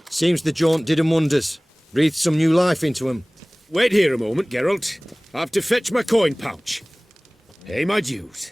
Seems the jaunt did 'em wonders. Breathed some new life into 'em. Wait here a moment, Geralt. I have to fetch my coin pouch. Pay my dues.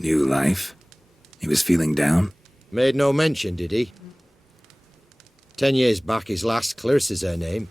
New life? He was feeling down? Made no mention, did he? 10 years back, his lass, Clarissa's her name,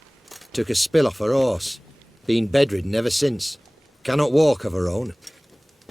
took a spill off her horse. Been bedridden ever since. Cannot walk of her own.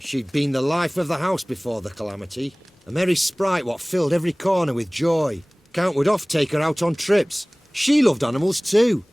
She'd been the life of the house before the calamity. A merry sprite what filled every corner with joy. Count would oft take her out on trips. She loved animals too.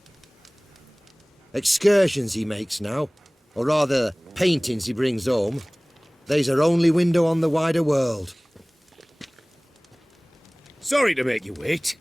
Excursions he makes now, or rather paintings he brings home. They's our only window on the wider world. Sorry to make you wait.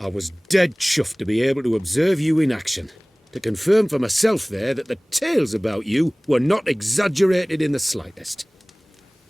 I was dead chuffed to be able to observe you in action. To confirm for myself there that the tales about you were not exaggerated in the slightest.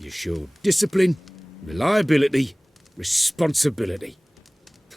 You showed discipline, reliability, responsibility.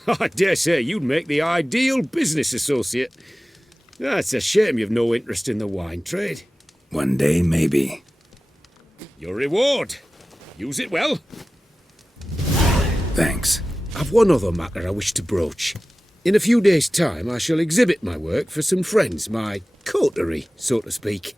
I dare say you'd make the ideal business associate. It's a shame you've no interest in the wine trade. One day, maybe. Your reward. Use it well. Thanks. I've one other matter I wish to broach. In a few days' time, I shall exhibit my work for some friends, my coterie, so to speak.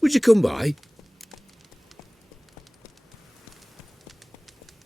Would you come by?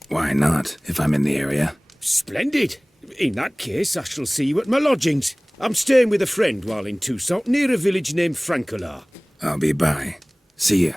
Why not, if I'm in the area? Splendid. In that case, I shall see you at my lodgings. I'm staying with a friend while in Toussaint, near a village named Francois. I'll be by. See ya.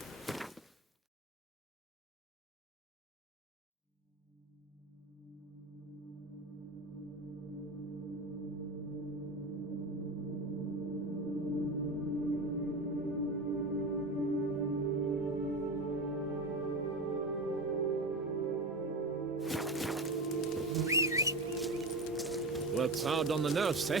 Works hard on the nerves, eh?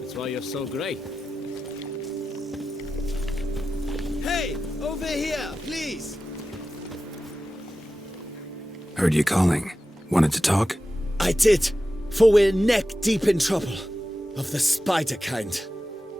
That's why you're so great. Hey, over here, please! Heard you calling. Wanted to talk? I did, for we're neck deep in trouble. Of the spider kind.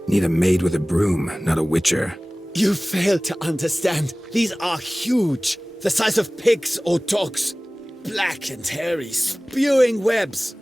Need a maid with a broom, not a witcher. You fail to understand. These are huge. The size of pigs or dogs. Black and hairy, spewing webs.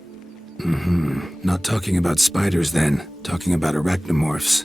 Not talking about spiders then. Talking about arachnomorphs.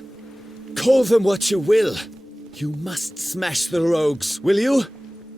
Call them what you will. You must smash the rogues, will you?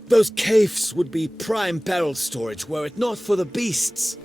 Those caves would be prime barrel storage were it not for the beasts.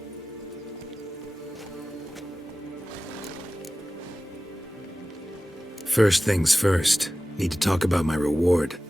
First things first. Need to talk about my reward.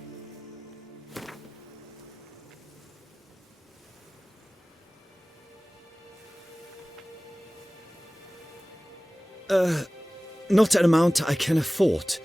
Not an amount I can afford.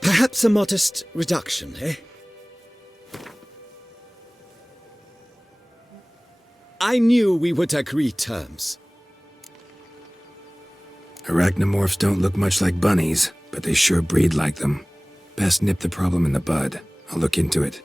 Perhaps a modest reduction, eh? I knew we would agree terms. Arachnomorphs don't look much like bunnies, but they sure breed like them. Best nip the problem in the bud. I'll look into it.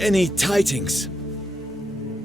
Any tidings?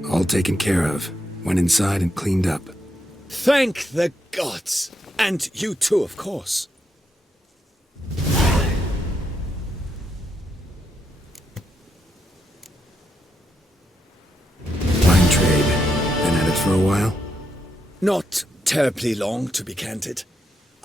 All taken care of. Went inside and cleaned up. Thank the gods! And you too, of course. Wine trade. Been at it for a while? Not terribly long, to be candid.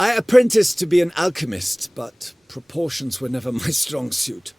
I apprenticed to be an alchemist, but proportions were never my strong suit.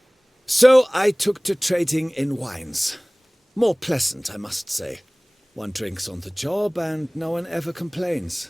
So I took to trading in wines. More pleasant, I must say. One drinks on the job and no one ever complains.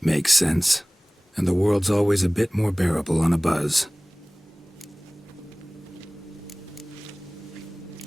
Makes sense. And the world's always a bit more bearable on a buzz.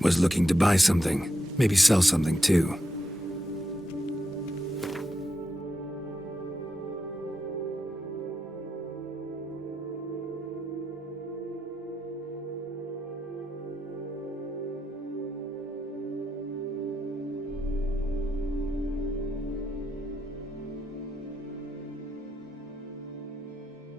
Was looking to buy something. Maybe sell something too.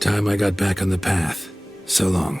Time I got back on the path. So long.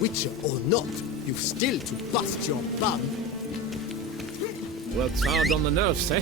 Witcher or not, you've still to bust your bum. Well, it's hard on the nerves, eh?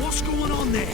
What's going on there?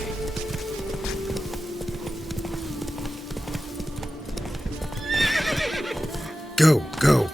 Go, go.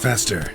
Faster.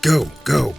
Go, go.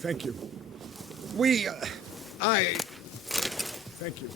Thank you. Thank you.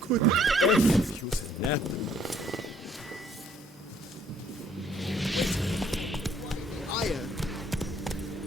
Good earth, use a nap. Iron.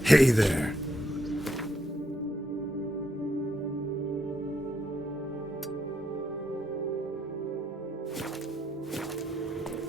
Hey there.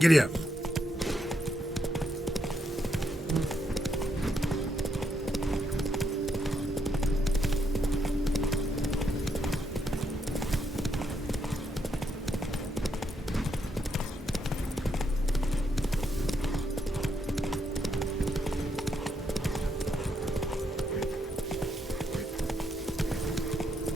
Giddy up.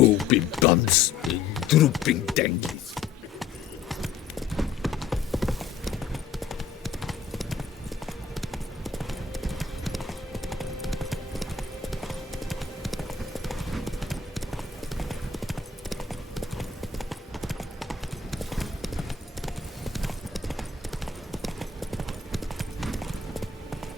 drooping bums, drooping danglies.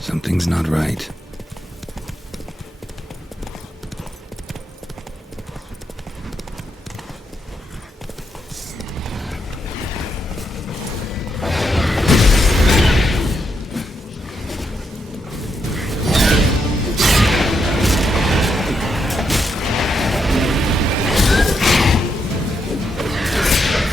Something's not right.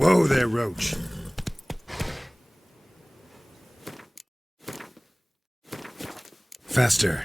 Whoa there, Roach. Faster.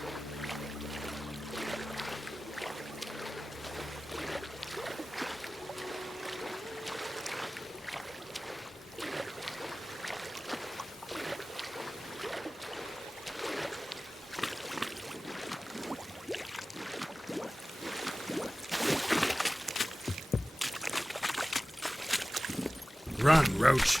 Run, Roach.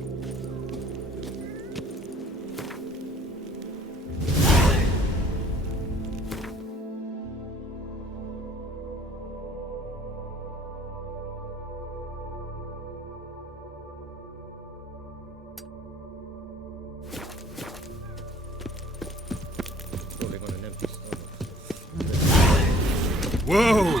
Whoa!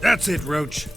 That's it, Roach.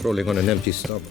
Patrolling on an empty stomach.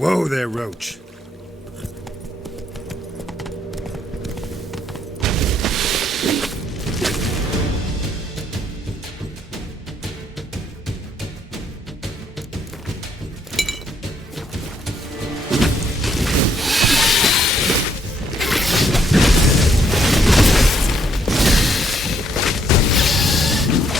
Whoa there, Roach.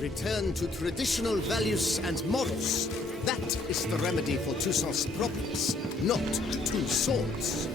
Return to traditional values and morals. That is the remedy for Toussaint's problems, not two swords.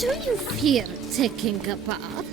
Do you fear taking a bath?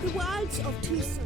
The wilds of Toussaint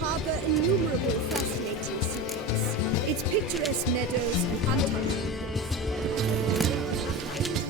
harbor innumerable fascinating secrets. Its picturesque meadows and untouched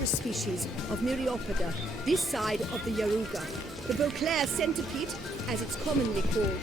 species of Myriapoda, this side of the Yaruga. The Beauclair centipede, as it's commonly called,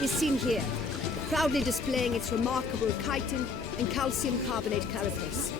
is seen here, proudly displaying its remarkable chitin and calcium carbonate carapace.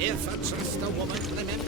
If a just a woman, remember.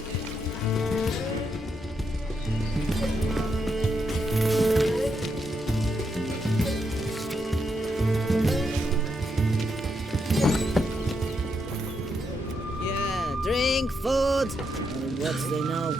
Yeah, drink, food, and what they know.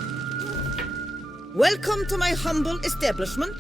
Welcome to my humble establishment.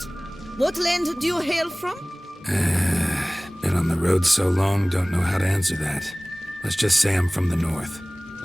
What land do you hail from? Been on the road so long, don't know how to answer that. Let's just say I'm from the north.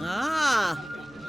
Ah,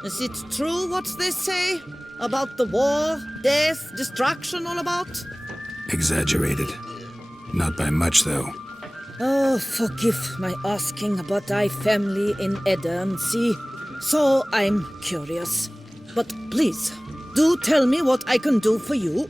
is it true what they say? About the war, death, destruction all about? Exaggerated. Not by much, though. Oh, forgive my asking about thy family in Edda, see? So I'm curious. But Please, do tell me what I can do for you.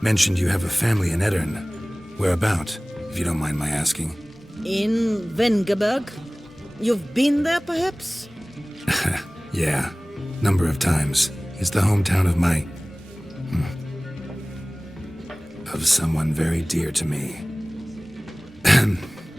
Mentioned you have a family in Edirn. Whereabout, if you don't mind my asking? In Vengerberg? You've been there, perhaps? Yeah, number of times. It's the hometown of my... of someone very dear to me.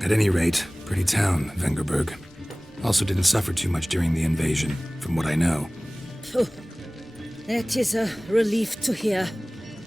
At any rate, pretty town, Vengerberg. Also didn't suffer too much during the invasion, from what I know. Phew. That is a relief to hear.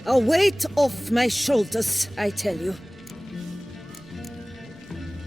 A weight off my shoulders, I tell you.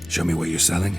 Show me what you're selling.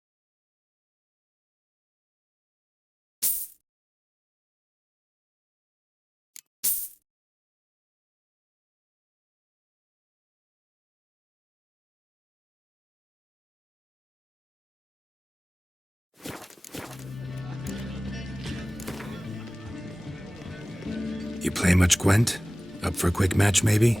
You play much, Gwent? Up for a quick match, maybe?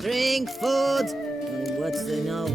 Drink, food. Only words they know.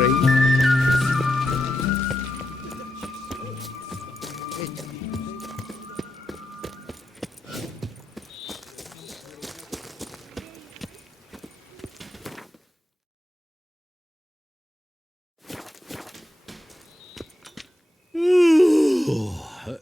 strange.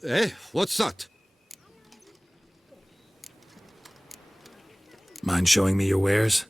Eh? What's that? Mind showing me your wares?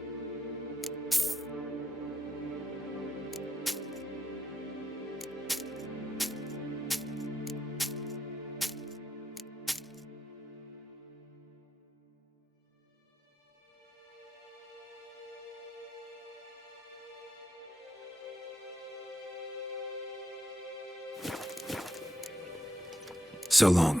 So long.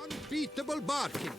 Unbeatable barking.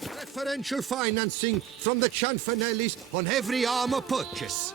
Preferential financing from the Cianfanellis on every armor purchase.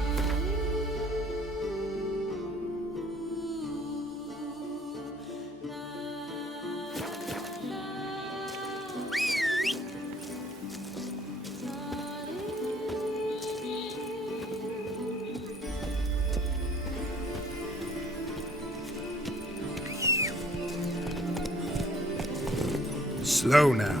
Slow now.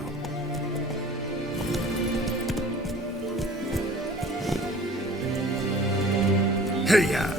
Hey-ya!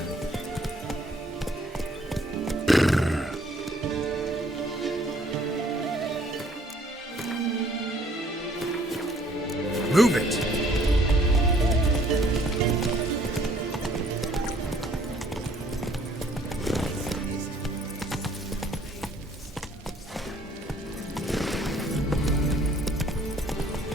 Move it!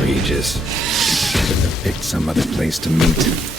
Regis. Couldn't have picked some other place to meet.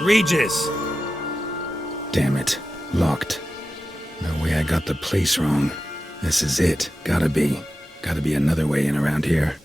Regis! Damn it. Locked. No way I got the place wrong. This is it. Gotta be. Gotta be another way in around here.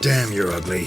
Damn, you're ugly.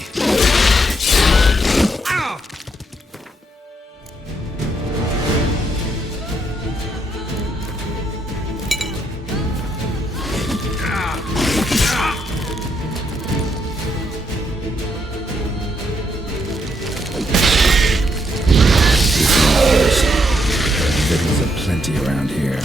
Victims are plenty around here.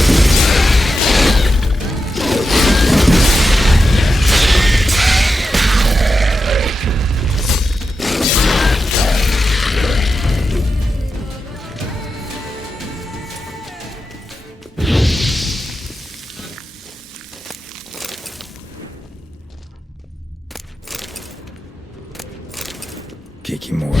Kikimori.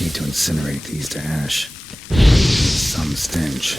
Need to incinerate these to ash. Some stench.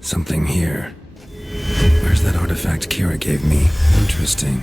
Something here. Where's that artifact Kira gave me? Interesting.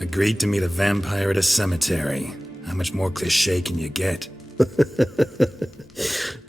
Agreed to meet a vampire at a cemetery. How much more cliché can you get?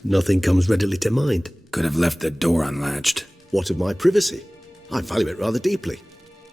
Nothing comes readily to mind. Could have left the door unlatched. What of my privacy? I value it rather deeply.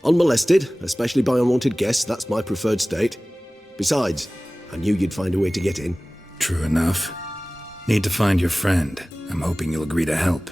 Unmolested, especially by unwanted guests, that's my preferred state. Besides, I knew you'd find a way to get in. True enough. Need to find your friend. I'm hoping you'll agree to help.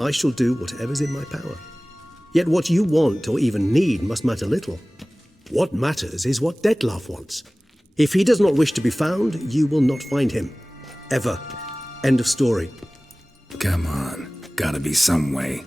I shall do whatever's in my power. Yet what you want or even need must matter little. What matters is what Dettlaff wants. If he does not wish to be found, you will not find him. Ever. End of story. Come on. Gotta be some way.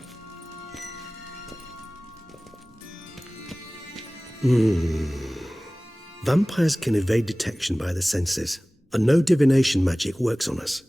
Vampires can evade detection by the senses, and no divination magic works on us.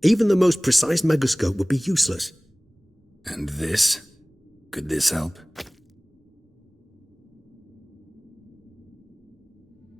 Even the most precise megascope would be useless. And this? Could this help?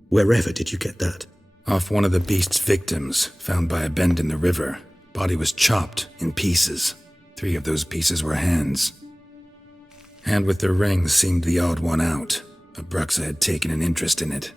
Wherever did you get that? Off one of the beast's victims, found by a bend in the river. Body was chopped in pieces. 3 of those pieces were hands. Hand with the ring seemed the odd one out. Abruxa had taken an interest in it.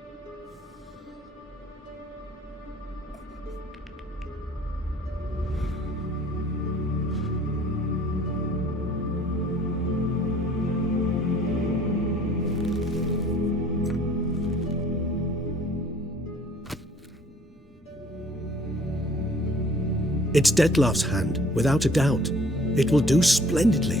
It's Dettlaff's hand, without a doubt. It will do splendidly.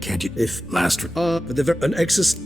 Can't you... If last... an exorcist...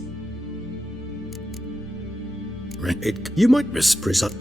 You might precise...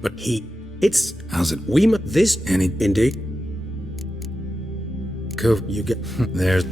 But he... It's... How's it? We must... This... Any... Indeed. Go... You get... There's...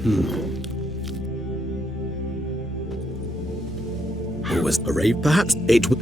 Who was a rave? Perhaps it would...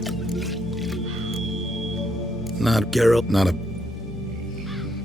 Not... Geralt. Not a...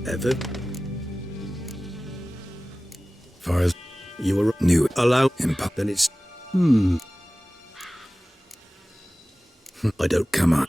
Ever... Far as... You were... Knew... Allow... Imp... Then it's... I don't... Come on.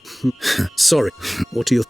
Sorry. What do you...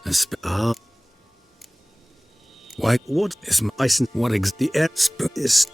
Why? What is my... What the air... is...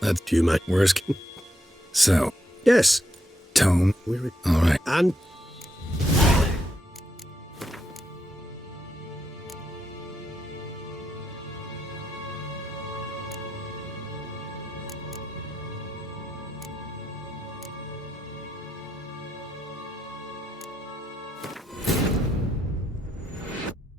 That's... You might... Worst... So... Yes. Tome... Alright. And...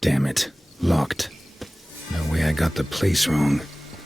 Damn it. Locked. No way I got the place wrong.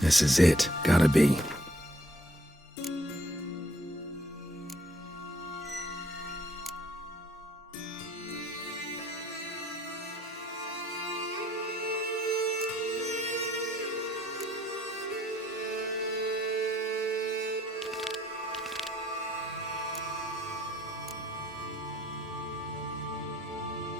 This is it. Gotta be.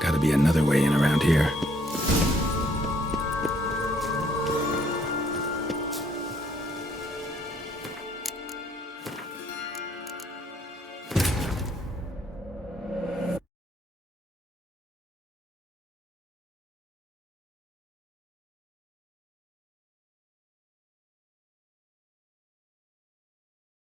Gotta be another way in around here.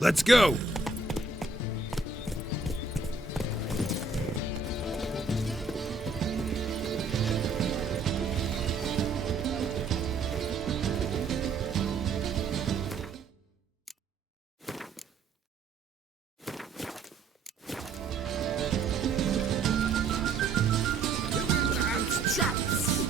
Let's go!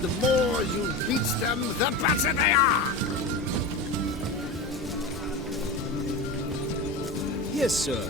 The more you beat them, the better they are! Yes, sir.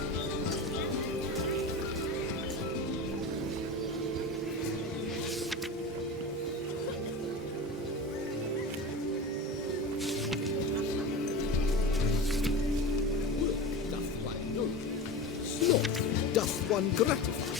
Slaughter doth one gratify.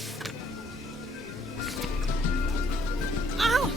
Ow!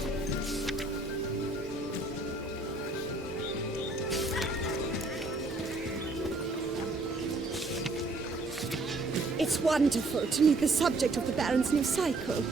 It's wonderful to meet the subject of the Baron's new cycle.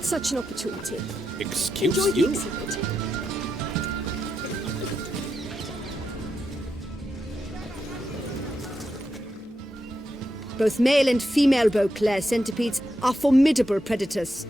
Such an opportunity. Excuse Enjoy the you? exhibit. Both male and female Beauclair centipedes are formidable predators.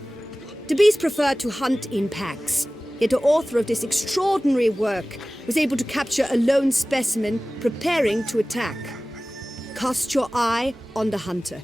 The bees prefer to hunt in packs, yet the author of this extraordinary work was able to capture a lone specimen preparing to attack. Cast your eye on the hunter,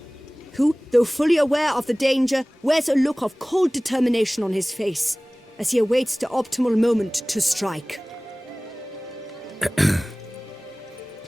who, though fully aware of the danger, wears a look of cold determination on his face as he awaits the optimal moment to strike.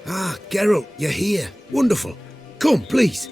Ah, Geralt, you're here. Wonderful. Come, please.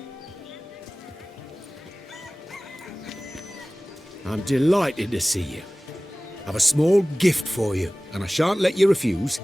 I'm delighted to see you. I've a small gift for you, and I shan't let you refuse.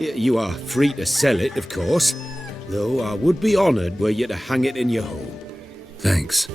You are free to sell it, of course, though I would be honoured were you to hang it in your home. Thanks.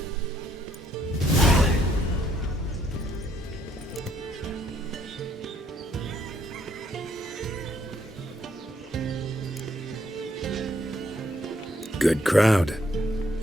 Good crowd.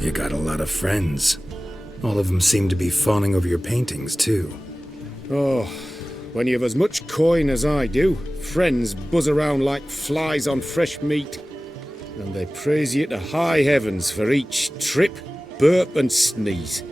You got a lot of friends. All of them seem to be fawning over your paintings, too. Oh, when you have as much coin as I do, friends buzz around like flies on fresh meat. And they praise you to high heavens for each trip, burp and sneeze.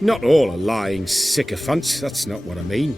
Not all are lying sycophants, that's not what I mean.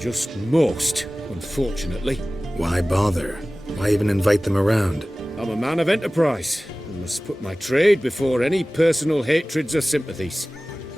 Just most, unfortunately. Why bother? Why even invite them around? I'm a man of enterprise, and must put my trade before any personal hatreds or sympathies.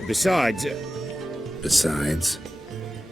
Besides...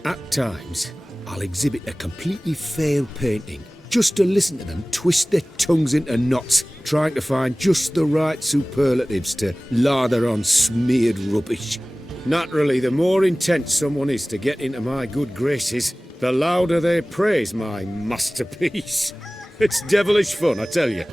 At times, I'll exhibit a completely failed painting, just to listen to them twist their tongues into knots, trying to find just the right superlatives to lather on smeared rubbish. Naturally, the more intent someone is to get into my good graces, the louder they praise my masterpiece. It's devilish fun, I tell you.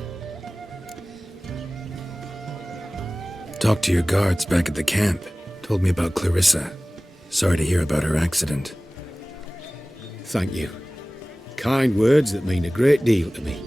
Talked to your guards back at the camp. Told me about Clarissa. Sorry to hear about her accident. Thank you. Kind words that mean a great deal to me.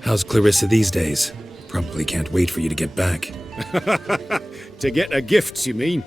How's Clarissa these days? Probably can't wait for you to get back. To get her gifts, you mean?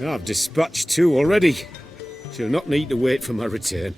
I've dispatched 2 already. She'll not need to wait for my return.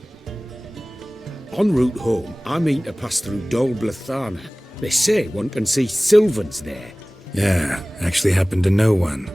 En route home, I mean to pass through Dol Blathana. They say one can see Sylvans there. Yeah, actually happen to know one.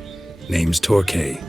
Name's Torquay.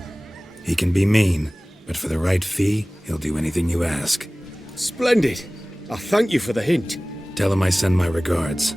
He can be mean, but for the right fee, he'll do anything you ask. Splendid. I thank you for the hint. Tell him I send my regards.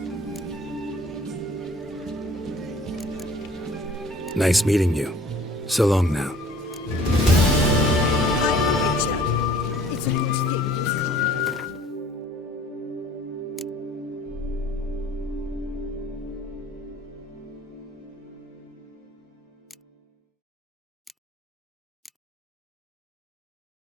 Nice meeting you. So long now. It's a good thing you've come.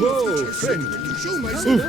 Whoa, friend. Show myself.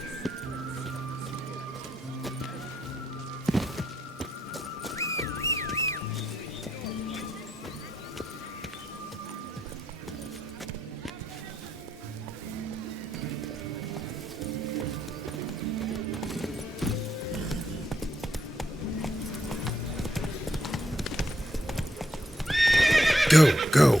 Go.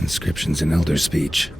Inscriptions in Elder speech.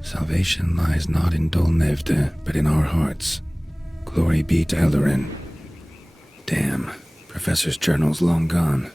Salvation lies not in Dol Nevde, but in our hearts. Glory be to Eldarin. Damn, Professor's journal's long gone.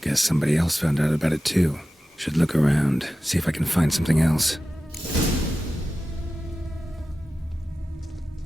Guess somebody else found out about it too. Should look around, see if I can find something else.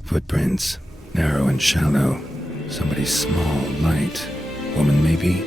Footprints, narrow and shallow. Somebody small, light. Woman maybe?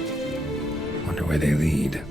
Wonder where they lead.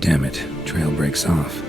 Damn it, trail breaks off.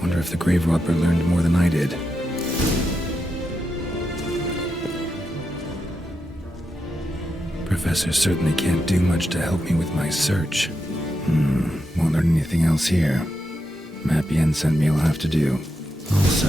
Wonder if the grave robber learned more than I did. Professor certainly can't do much to help me with my search. Won't learn anything else here. Map Yen sent me will have to do. Also,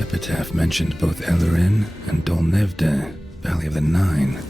Epitaph mentioned both Eldarin and Dol Nevde, Valley of the Nine.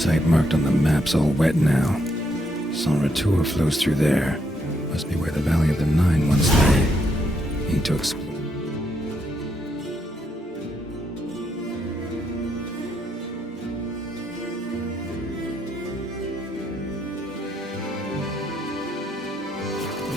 Site marked on the map's all wet now. Sans Retour flows through there. Must be where the Valley of the Nine once lay. Need to explore.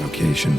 Location.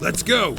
Let's go!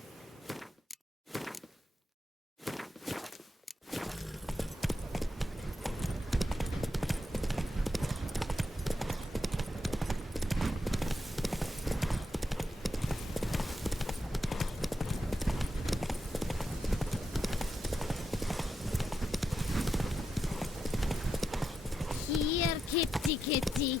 Here, kitty, kitty.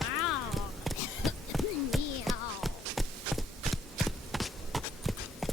Wow. Meow.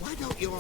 Why don't you all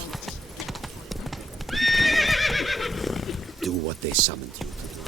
Do what they summoned you to do.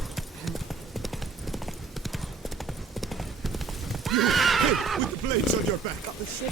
You, hey, with the blades on your back.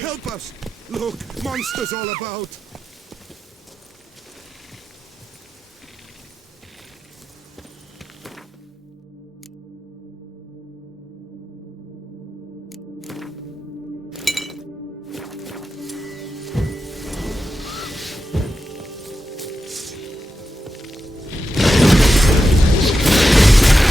Help us! Look, monsters all about.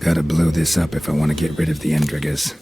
Gotta blow this up if I want to get rid of the Endrigas.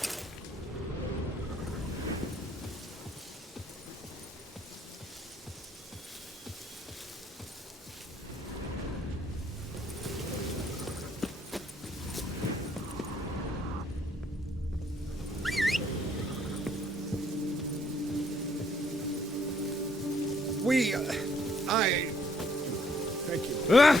Thank you. Ah!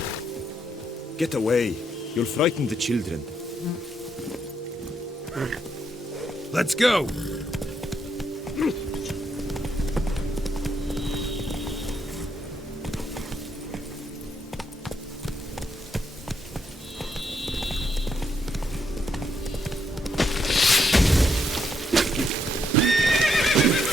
Get away. You'll frighten the children. Let's go!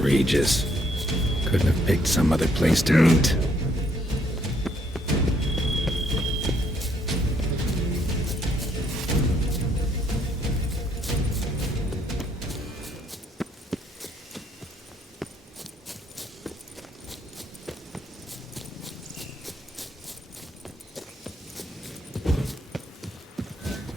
Regis. Couldn't have picked some other place to meet.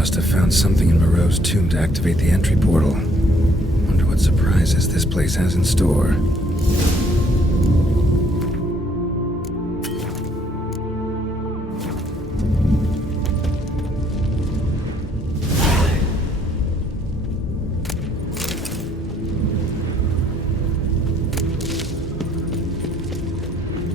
must have found something in Moreau's tomb to activate the entry portal. Wonder what surprises this place has in store.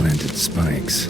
Planted spikes.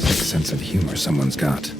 Sick sense of humor someone's got.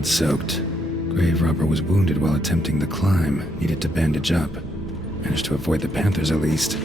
blood-soaked. Grave robber was wounded while attempting the climb, needed to bandage up. Managed to avoid the Panthers at least.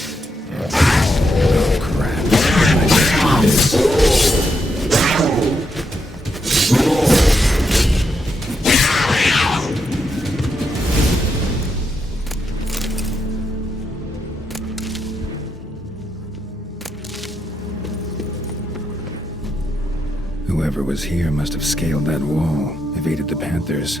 Whoever was here must have scaled that wall, evaded the Panthers.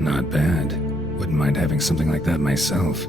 Not bad. Wouldn't mind having something like that myself.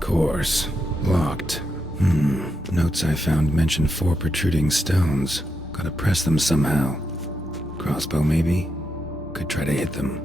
Course. Locked. Notes I found mention 4 protruding stones. Gotta press them somehow. Crossbow, maybe? Could try to hit them.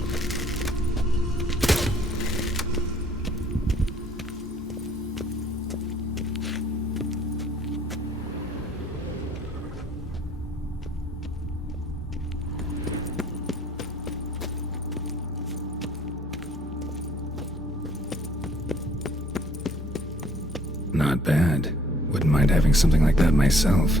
bad. Wouldn't mind having something like that myself.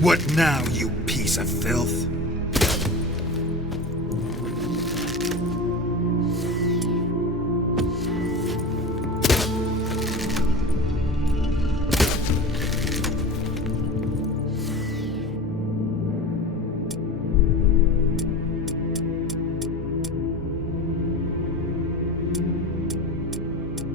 What now, you piece of filth?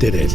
Did it?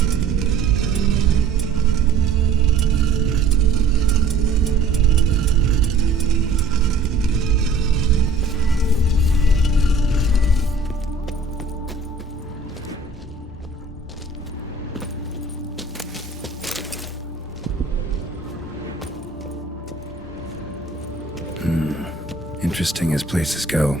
Interesting as places go.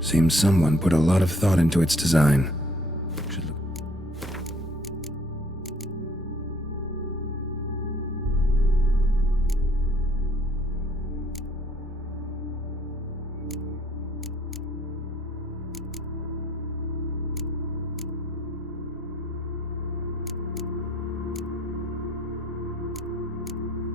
Seems someone put a lot of thought into its design.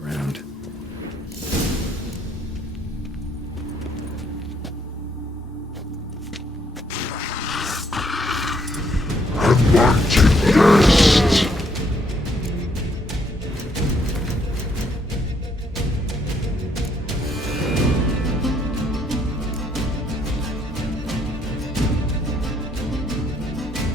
Round.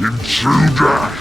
Intruder!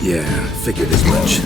Yeah, figured as much.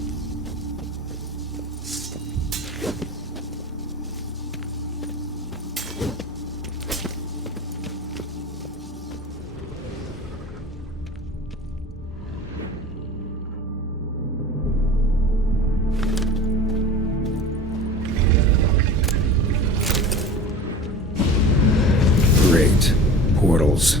Great. Portals.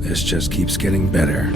This just keeps getting better.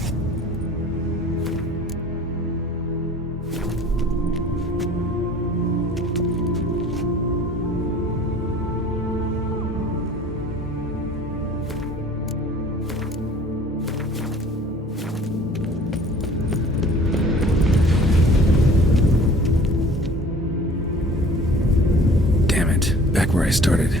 Damn it, back where I started.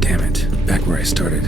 Damn it, back where I started.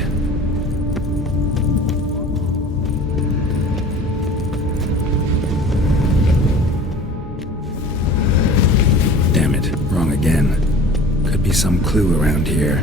Damn it, wrong again. Could be some clue around here.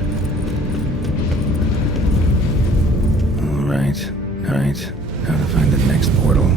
Alright. Now to find the next portal.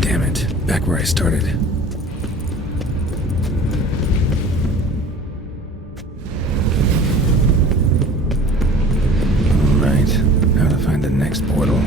Damn it, back where I started. Alright, now to find the next portal.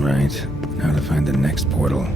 Alright, now to find the next portal.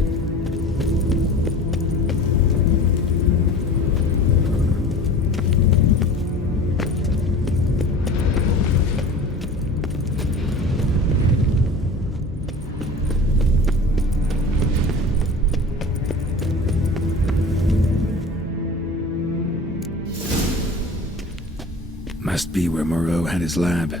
Must be where Moreau had his lab.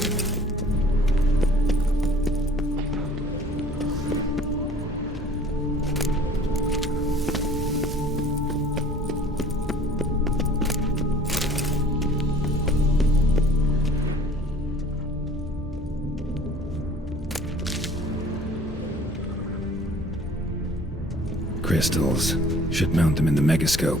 Crystals. Should mount them in the megascope.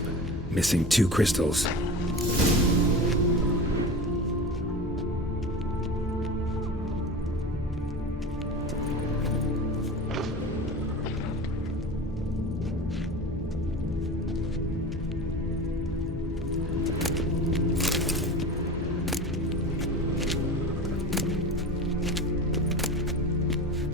Missing 2 crystals.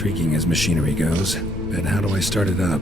intriguing as machinery goes, but how do I start it up?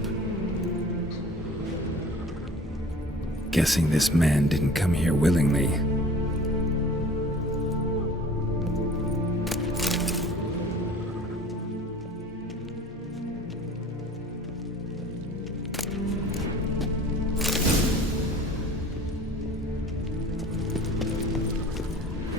Guessing this man didn't come here willingly.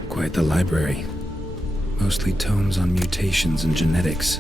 Quite the library. Mostly tomes on mutations and genetics.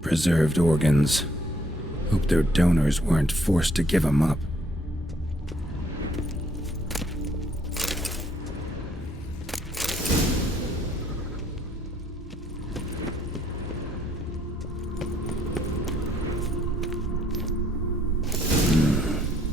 Preserved organs. Hope their donors weren't forced to give them up.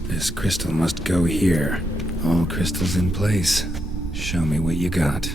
This crystal must go here. All crystals in place. Show me what you got.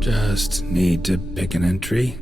Just need to pick an entry.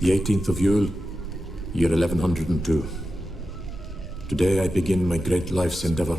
The 18th of Yule, year 1102. Today I begin my great life's endeavor,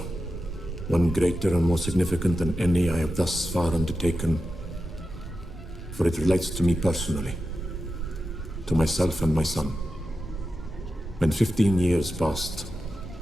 one greater and more significant than any I have thus far undertaken, for it relates to me personally, to myself and my son. When 15 years passed,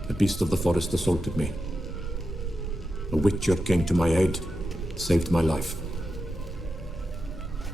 a beast of the forest assaulted me. A witcher came to my aid, saved my life.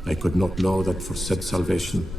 I could not know that for said salvation,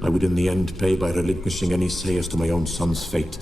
I would in the end pay by relinquishing any say as to my own son's fate.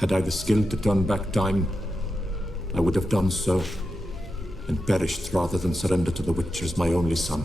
Had I the skill to turn back time, I would have done so, and perished rather than surrender to the Witchers my only son.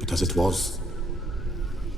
But as it was,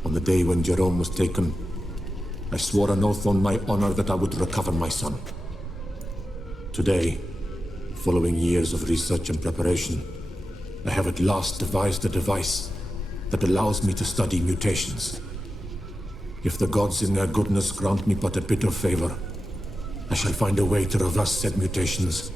on the day when Jerome was taken, I swore an oath on my honor that I would recover my son. Today, following years of research and preparation, I have at last devised a device that allows me to study mutations. If the gods in their goodness grant me but a bit of favor, I shall find a way to reverse said mutations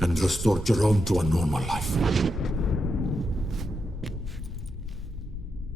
and restore Jerome to a normal life.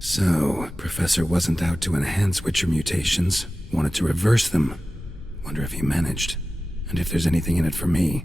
So, Professor wasn't out to enhance Witcher mutations, wanted to reverse them. Wonder if he managed, and if there's anything in it for me.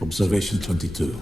Observation 22.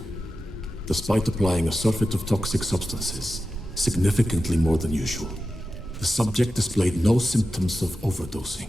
Despite applying a surfeit of toxic substances, significantly more than usual, the subject displayed no symptoms of overdosing.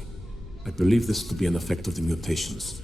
I believe this to be an effect of the mutations.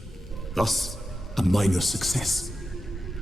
Thus, a minor success.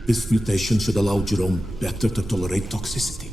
This mutation should allow Jerome better to tolerate toxicity.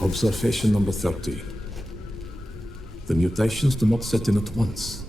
Observation number 30. The mutations do not set in at once.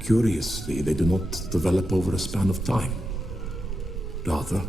Curiously, they do not develop over a span of time. Rather,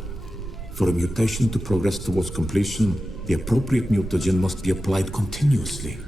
for a mutation to progress towards completion, the appropriate mutagen must be applied continuously.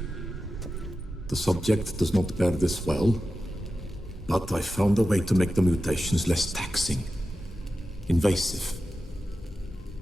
The subject does not bear this well, but I found a way to make the mutations less taxing, invasive.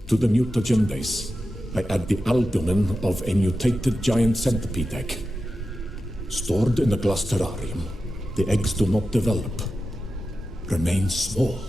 To the mutagen base, I add the albumin of a mutated giant centipede egg, stored in a glass terrarium. The eggs do not develop, remain small.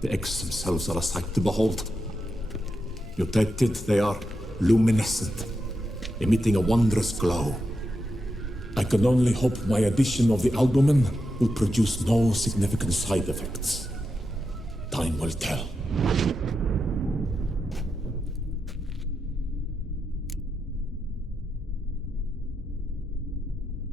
The eggs themselves are a sight to behold. Mutated, they are luminescent, emitting a wondrous glow. I can only hope my addition of the albumin will produce no significant side effects. Time will tell.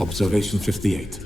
Observation 58.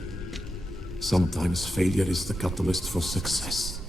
Sometimes failure is the catalyst for success.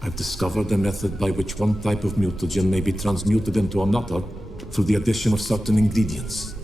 I've discovered a method by which one type of mutagen may be transmuted into another through the addition of certain ingredients.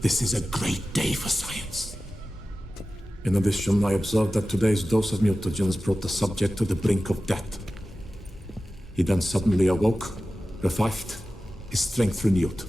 This is a great day for science. In addition, I observed that today's dose of mutagens brought the subject to the brink of death. He then suddenly awoke, revived, his strength renewed.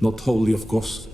Not wholly, of course,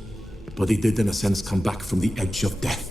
but he did in a sense come back from the edge of death.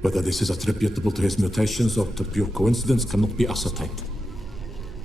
Whether this is attributable to his mutations or to pure coincidence cannot be ascertained.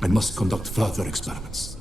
I must conduct further experiments.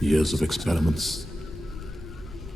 Years of experiments,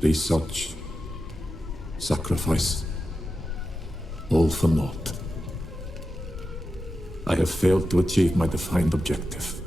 research, sacrifice, all for naught. I have failed to achieve my defined objective.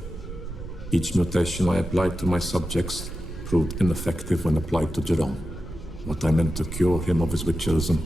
Each mutation I applied to my subjects proved ineffective when applied to Jerome. What I meant to cure him of his witcherism,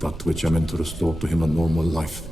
that which I meant to restore to him a normal life,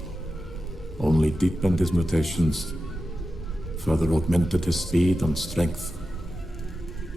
only deepened his mutations, further augmented his speed and strength,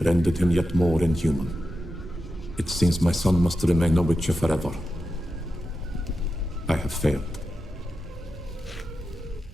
rendered him yet more inhuman. It seems my son must remain a witcher forever. I have failed.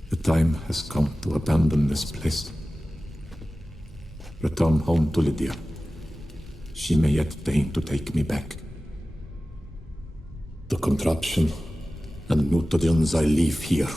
The time has come to abandon this place. Return home to Lydia. She may yet deign to take me back. The contraption and mutagens I leave here.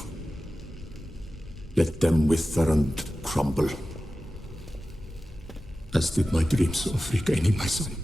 Let them wither and crumble, as did my dreams of regaining my son.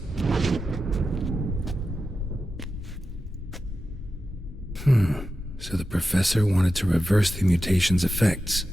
So the professor wanted to reverse the mutation's effects.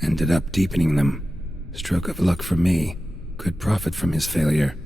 Ended up deepening them. Stroke of luck for me. Could profit from his failure.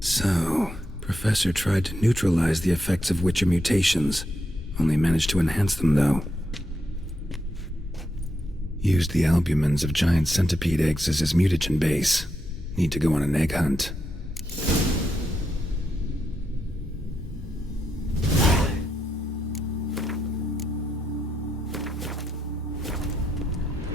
So, Professor tried to neutralize the effects of Witcher mutations. Only managed to enhance them, though. Used the albumins of giant centipede eggs as his mutagen base. Need to go on an egg hunt.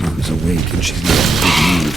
Mom's awake and she's not in a good mood.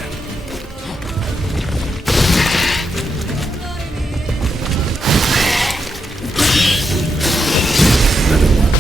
Another one.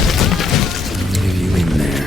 I'll leave you in there.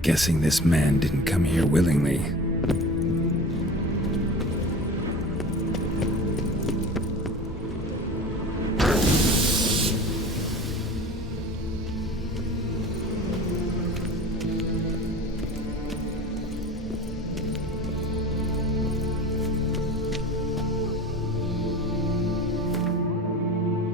Guessing this man didn't come here willingly.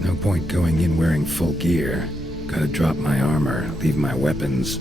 No point going in wearing full gear. Gotta drop my armor, leave my weapons.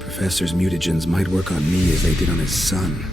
Professor's mutagens might work on me as they did on his son.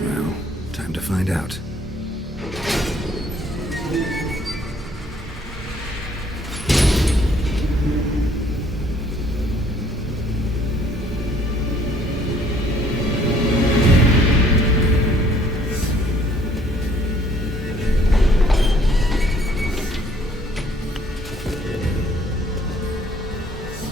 Well, time to find out.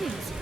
Greetings.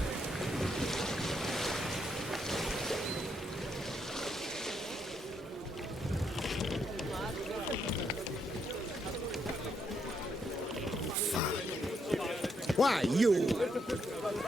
Why, you?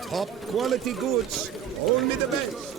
Top quality goods. Only the best.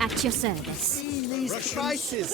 At your service. These prices.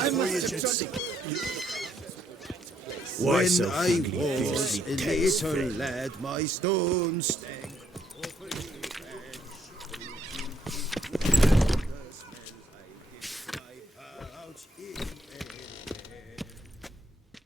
I must have tried. Why When so I ugly, was fiercely a tense, little friend? lad, my stone stank.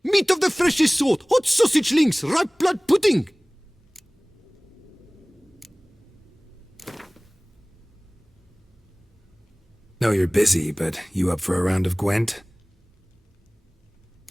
Meat of the freshest sort, hot sausage links, ripe blood pudding. Know you're busy, but you up for a round of Gwent?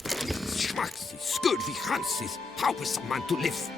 Schmacksis, skurd wie Hansis. How is a man to live?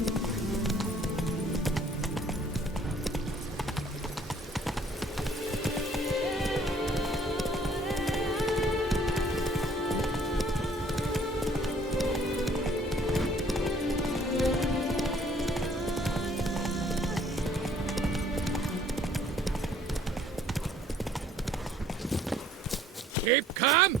Come!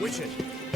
Witcher,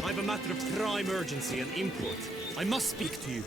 I have a matter of prime urgency and import. I must speak to you.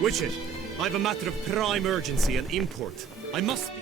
Witcher, I have a matter of prime urgency and import. I must speak.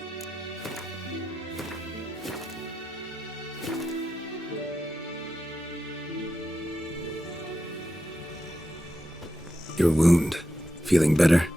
Your wound. Feeling better?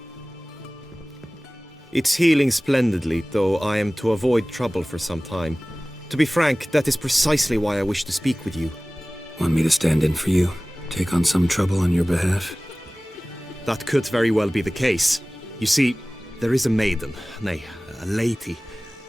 It's healing splendidly, though I am to avoid trouble for some time. To be frank, that is precisely why I wish to speak with you. Want me to stand in for you? Take on some trouble on your behalf? That could very well be the case. You see, there is a maiden, nay, a lady.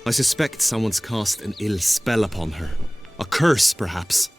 I suspect someone's cast an ill spell upon her. A curse, perhaps.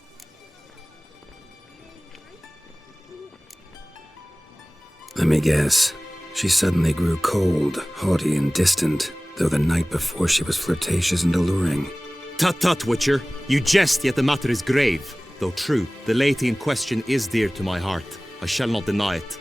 Let me guess. She suddenly grew cold, haughty, and distant, though the night before she was flirtatious and alluring. Tut tut, Witcher. You jest, yet the matter is grave. Though true, the lady in question is dear to my heart. I shall not deny it.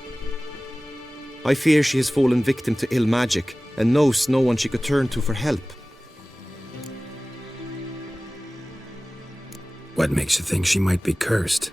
I fear she has fallen victim to ill magic, and knows no one she could turn to for help. What makes you think she might be cursed?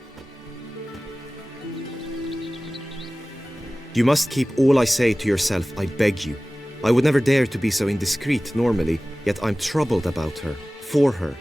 You must keep all I say to yourself, I beg you. I would never dare to be so indiscreet normally, yet I'm troubled about her, for her.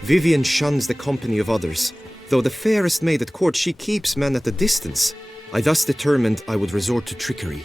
Vivienne shuns the company of others. Though the fairest maid at court, she keeps men at a distance. I thus determined I would resort to trickery.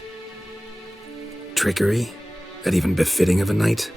Trickery? That even befitting of a knight?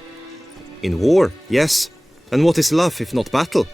In war, yes. And what is love if not battle?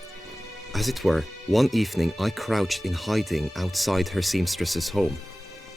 As it were, one evening I crouched in hiding outside her seamstress's home.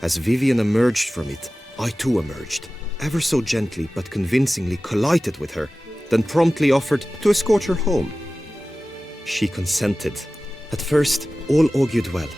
As Vivienne emerged from it, I too emerged, ever so gently but convincingly collided with her, then promptly offered to escort her home. She consented. At first, all augured well.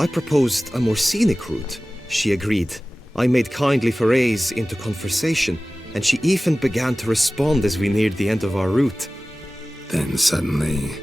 I proposed a more scenic route. She agreed. I made kindly forays into conversation, and she even began to respond as we neared the end of our route. Then suddenly,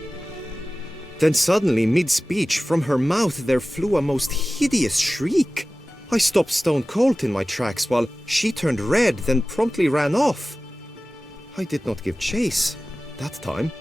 mid-speech, from her mouth there flew a most hideous shriek. I stopped stone cold in my tracks while she turned red, then promptly ran off. I did not give chase that time.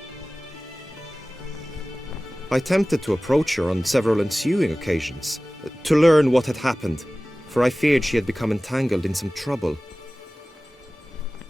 I attempted to approach her on several ensuing occasions, to learn what had happened, for I feared she had become entangled in some trouble.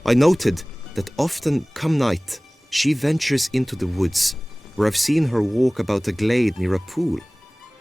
I noted that often, come night, she ventures into the woods, where I've seen her walk about a glade near a pool.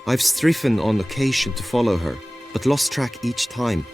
I've striven on occasion to follow her, but lost track each time.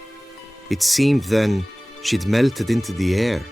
It seemed then she'd melted into the air.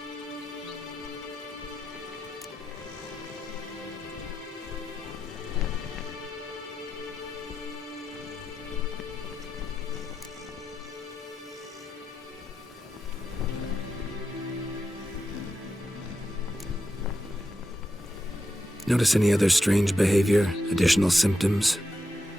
notice any other strange behavior, additional symptoms?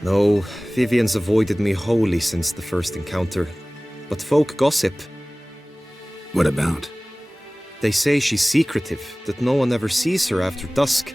No, Vivienne's avoided me wholly since the first encounter. But folk gossip. What about? They say she's secretive, that no one ever sees her after dusk,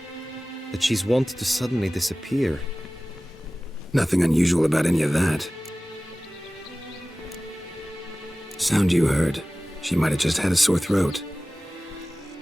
that she's wont to suddenly disappear. Nothing unusual about any of that. Sound you heard. She might have just had a sore throat.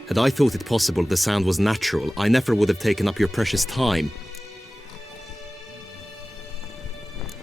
Had I thought it possible the sound was natural, I never would have taken up your precious time.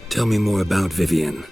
Tell me more about Vivienne.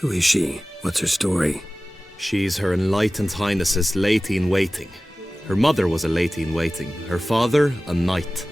Who is she? What's her story? She's Her Enlightened Highness's lady-in-waiting. Her mother was a lady-in-waiting, her father a knight.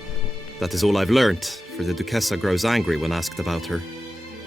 That is all I've learnt, for the Duchessa grows angry when asked about her.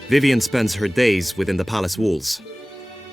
Vivienne spends her days within the palace walls.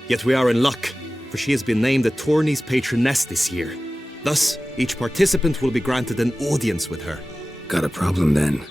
Yet we are in luck, for she has been named the tourney's patroness this year. Thus, each participant will be granted an audience with her. Got a problem then.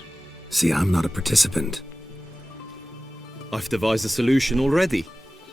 See, I'm not a participant. I've devised a solution already.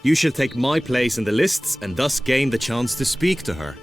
You shall take my place in the lists and thus gain the chance to speak to her.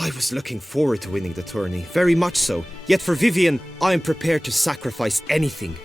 I was looking forward to winning the tourney, very much so. Yet for Vivienne, I am prepared to sacrifice anything.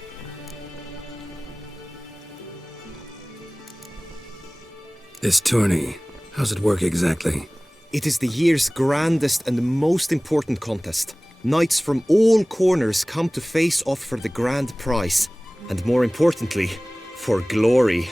This tourney, how's it work exactly? It is the year's grandest and most important contest. Knights from all corners come to face off for the grand prize. And more importantly, for glory.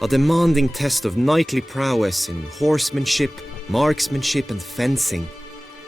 A demanding test of knightly prowess in horsemanship, marksmanship and fencing.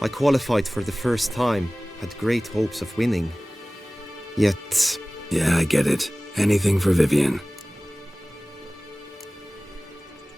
I qualified for the first time, had great hopes of winning. Yet... Yeah, I get it. Anything for Vivienne.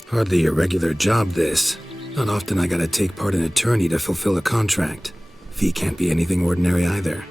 Hardly a regular job, this. Not often I gotta take part in a tourney to fulfill a contract. Fee can't be anything ordinary either.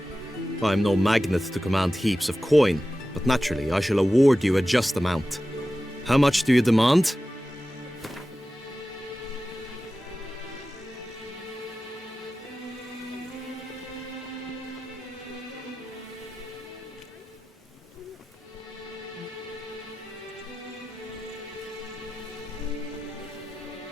I am no magnet to command heaps of coin, but naturally I shall award you a just amount. How much do you demand?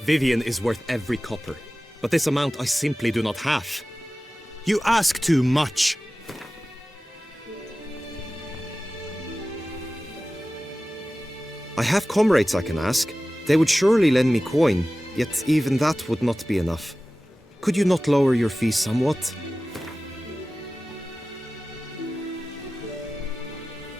Vivienne is worth every copper, but this amount I simply do not have. You ask too much. I have comrades I can ask. They would surely lend me coin, yet even that would not be enough. Could you not lower your fees somewhat?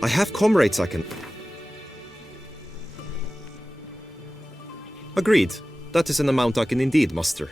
I have comrades I can... Agreed. That is an amount I can indeed muster.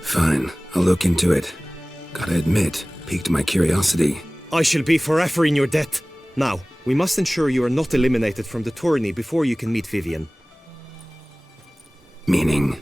Fine, I'll look into it. Gotta admit, piqued my curiosity. I shall be forever in your debt. Now, we must ensure you are not eliminated from the tourney before you can meet Vivienne. Meaning?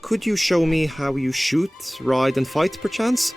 Could you show me how you shoot, ride and fight, perchance?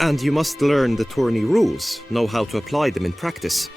And you must learn the tourney rules, know how to apply them in practice.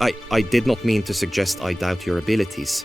I did not mean to suggest I doubt your abilities.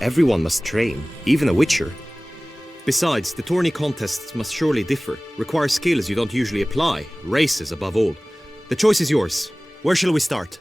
Everyone must train, even a witcher. Besides, the tourney contests must surely differ, require skills you don't usually apply, races above all. The choice is yours. Where shall we start?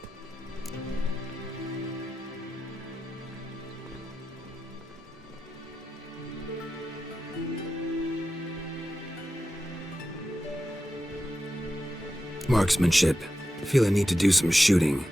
Marksmanship. Feel I need to do some shooting.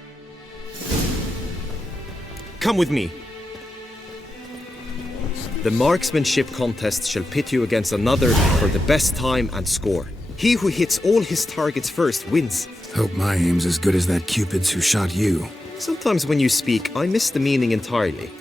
Come with me. The marksmanship contest shall pit you against another for the best time and score. He who hits all his targets first wins. Hope my aim's as good as that Cupid's who shot you. Sometimes when you speak, I miss the meaning entirely.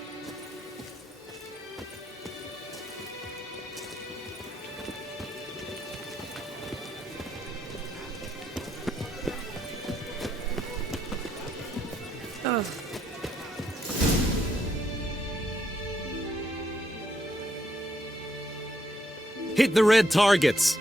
Hit the red targets!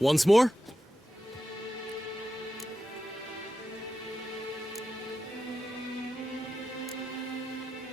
Once more?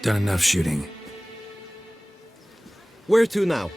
Done enough shooting. Where to now?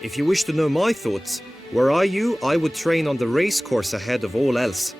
If you wish to know my thoughts, were I you, I would train on the race course ahead of all else.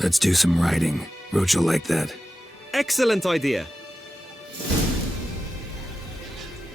Let's do some riding. Roach will like that. Excellent idea.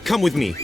Come with me.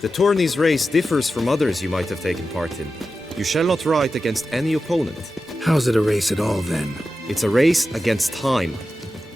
The tourney's race differs from others you might have taken part in. You shall not ride against any opponent. How's it a race at all, then? It's a race against time.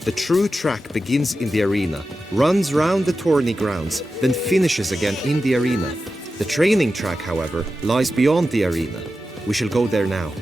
The true track begins in the arena, runs round the tourney grounds, then finishes again in the arena. The training track, however, lies beyond the arena. We shall go there now.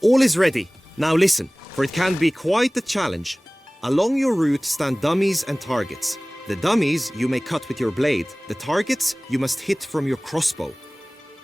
All is ready. Now listen, for it can be quite the challenge. Along your route stand dummies and targets. The dummies you may cut with your blade. The targets you must hit from your crossbow.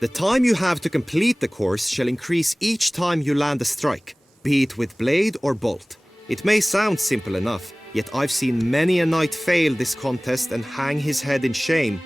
The time you have to complete the course shall increase each time you land a strike, be it with blade or bolt. It may sound simple enough, yet I've seen many a knight fail this contest and hang his head in shame.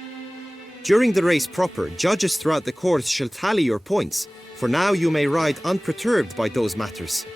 During the race proper, judges throughout the course shall tally your points, for now you may ride unperturbed by those matters.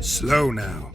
Slow now.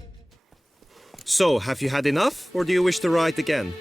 So, have you had enough, or do you wish to ride again?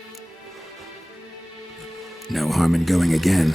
No harm in going again.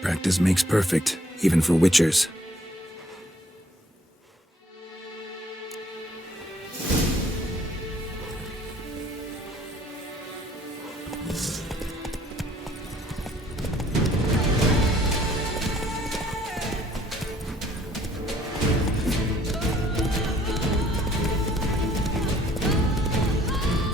Practice makes perfect, even for witchers.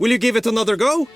Will you give it another go?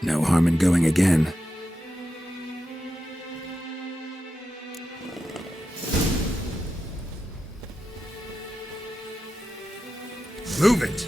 No harm in going again. Move it!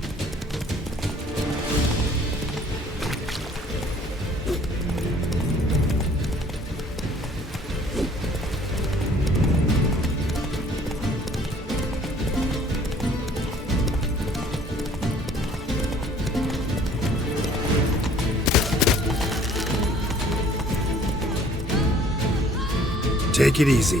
Take it easy.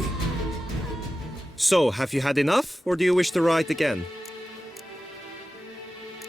So, have you had enough, or do you wish to ride again?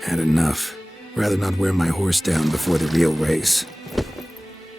Had enough. Rather not wear my horse down before the real race.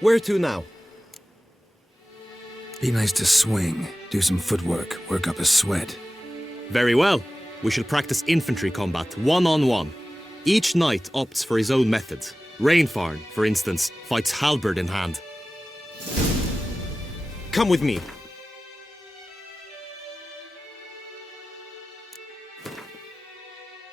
Where to now? Be nice to swing, do some footwork, work up a sweat. Very well. We shall practice infantry combat, one-on-one. Each knight opts for his own method. Rainfarn, for instance, fights halberd in hand. Come with me.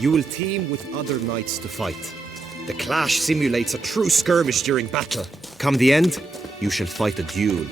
You will team with other knights to fight. The clash simulates a true skirmish during battle. Come the end, you shall fight a duel.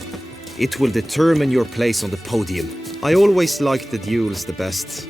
It will determine your place on the podium. I always liked the duels the best,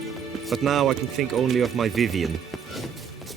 but now I can think only of my Vivian.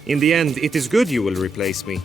In the end, it is good you will replace me.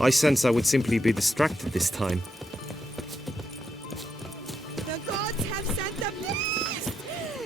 I sense I would simply be distracted this time. The gods have sent the beast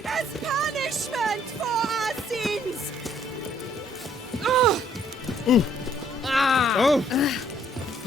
as punishment for our sins. Oh! Ah! Oh!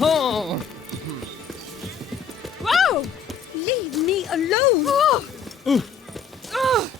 Oh! Whoa! Leave me alone! Oh! Oh!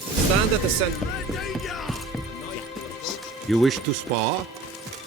Stand at the center. You wish to spar?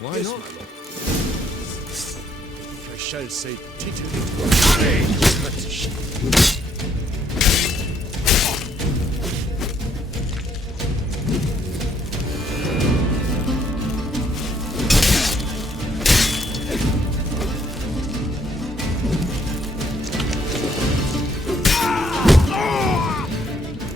Why Yes, not? my lord. I shall say titterly.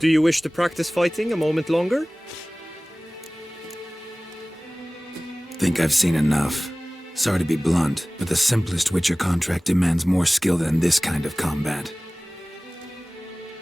Do you wish to practice fighting a moment longer? Think I've seen enough. Sorry to be blunt, but the simplest Witcher contract demands more skill than this kind of combat.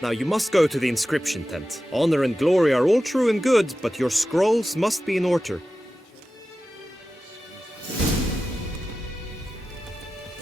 Now you must go to the inscription tent. Honor and glory are all true and good, but your scrolls must be in order.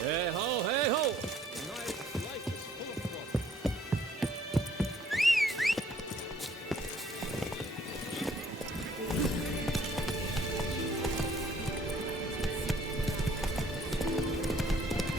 Hey ho, hey ho!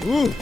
Ooh.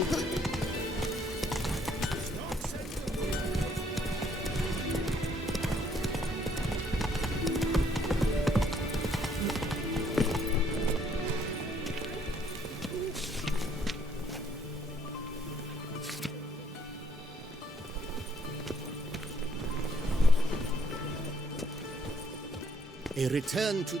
A return to...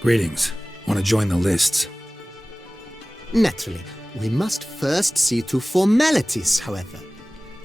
Greetings. Want to join the lists? Naturally, we must first see to formalities, however.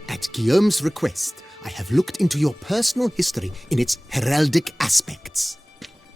At Guillaume's request, I have looked into your personal history in its heraldic aspects.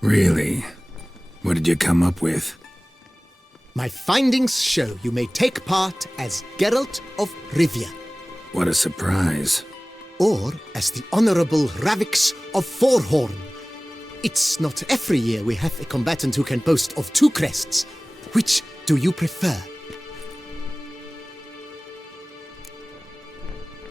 Really? What did you come up with? My findings show you may take part as Geralt of Rivia. What a surprise. Or as the Honorable Ravix of Forhorn. It's not every year we have a combatant who can boast of two crests. Which do you prefer?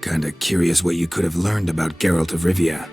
Kinda curious what you could have learned about Geralt of Rivia.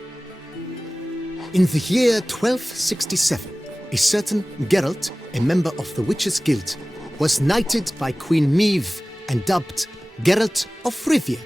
In the year 1267, a certain Geralt, a member of the Witches' Guild, was knighted by Queen Meve and dubbed Geralt of Rivia.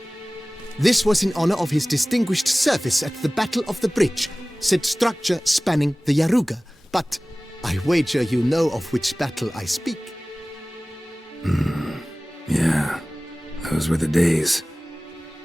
This was in honor of his distinguished service at the Battle of the Bridge, said structure spanning the Yaruga. But I wager you know of which battle I speak. Yeah, those were the days.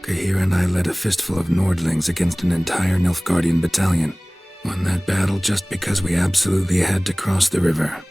Kahira and I led a fistful of Nordlings against an entire Nilfgaardian battalion. Won that battle just because we absolutely had to cross the river.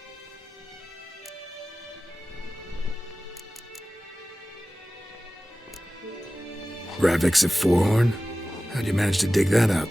Ravix of Forhorn? How'd you manage to dig that up?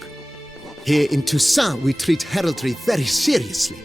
Here in Toussaint, we treat heraldry very seriously.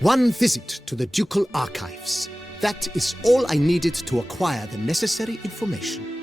One visit to the Ducal Archives. That is all I needed to acquire the necessary information.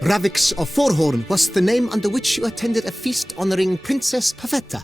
Ravix of Forhorn was the name under which you attended a feast honoring Princess Pavetta,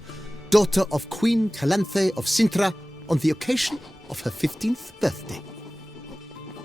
daughter of Queen Calanthe of Sintra, on the occasion of her 15th birthday.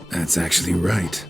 That's actually right.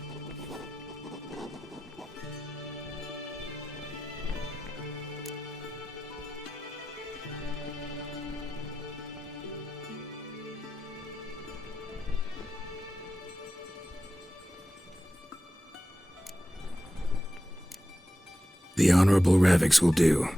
The Honorable Ravix will do.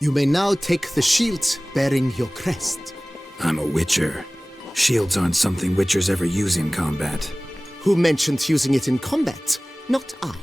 You may now take the shield bearing your crest. I'm a Witcher. Shields aren't something Witchers ever use in combat. Who mentioned using it in combat? Not I.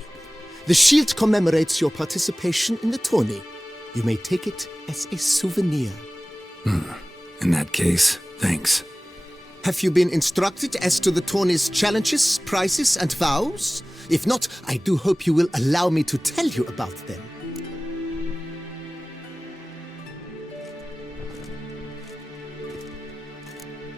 The shield commemorates your participation in the tourney. You may take it as a souvenir. In that case, thanks. Have you been instructed as to the tourney's challenges, prizes, and vows? If not, I do hope you will allow me to tell you about them.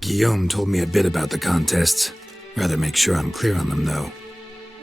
Guillaume told me a bit about the contests. Rather make sure I'm clear on them, though.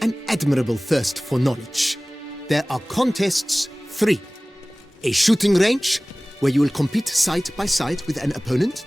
An admirable thirst for knowledge. There are contests 3. A shooting range, where you will compete side by side with an opponent.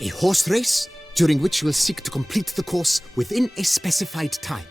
A horse race, during which you will seek to complete the course within a specified time.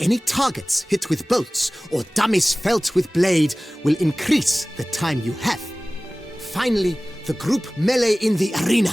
Any targets hit with bolts or dummies felt with blade will increase the time you have. Finally, the group melee in the arena,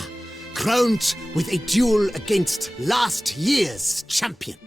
crowned with a duel against last year's champion.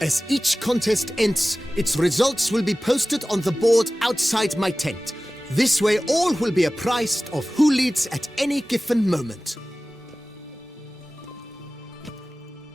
As each contest ends, its results will be posted on the board outside my tent. This way all will be apprised of who leads at any given moment.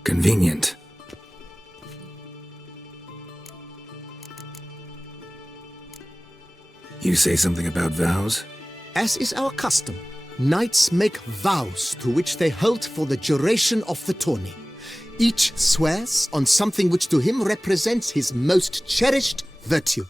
Convenient. You say something about vows? As is our custom, knights make vows to which they hold for the duration of the tourney. Each swears on something which to him represents his most cherished virtue.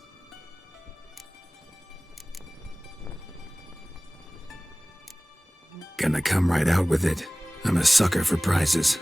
Gonna come right out with it. I'm a sucker for prizes.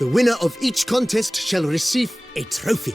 The winner of each contest shall receive a trophy.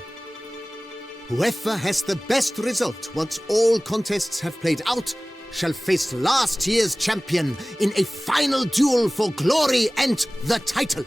Whoever has the best result once all contests have played out shall face last year's champion in a final duel for glory and the title.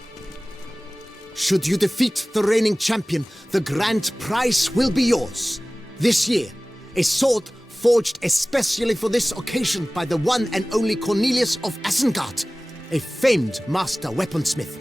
Should you defeat the reigning champion, the grand prize will be yours. This year, a sword forged especially for this occasion by the one and only Cornelius of Isengard, a famed master weaponsmith.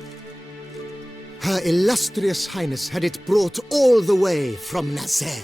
Her illustrious highness had it brought all the way from Nazaire.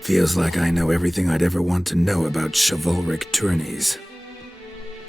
Feels like I know everything I'd ever want to know about chivalric tourneys.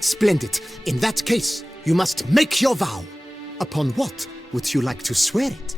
Splendid. In that case, you must make your vow. Upon what would you like to swear it?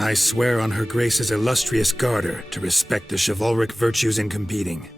I swear on Her Grace's illustrious garter to respect the chivalric virtues in competing.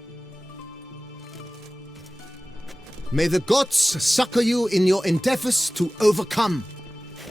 May the gods succor you in your endeavors to overcome.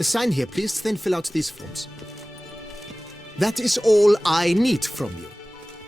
Sign here, please, then fill out these forms. That is all I need from you.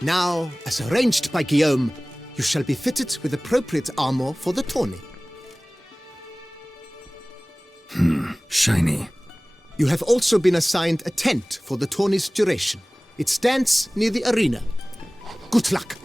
Now, as arranged by Guillaume, you shall be fitted with appropriate armor for the tourney. Shiny. You have also been assigned a tent for the tourney's duration. It stands near the arena. Good luck.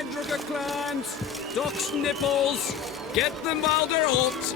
hamburger clams, duck's nipples. Get them while they're hot.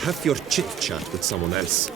Have your chit-chat with someone else.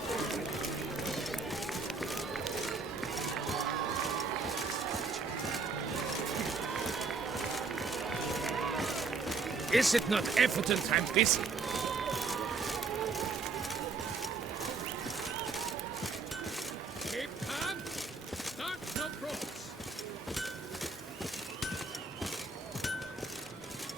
Is it not evident I'm busy? Keep calm. Start no brawls.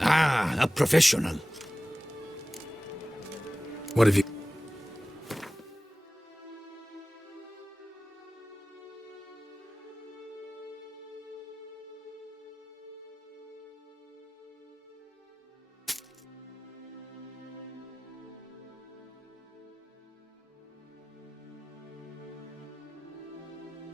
Ah, a professional. What have you...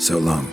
So long.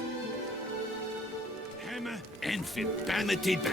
Hammer and verbanity back.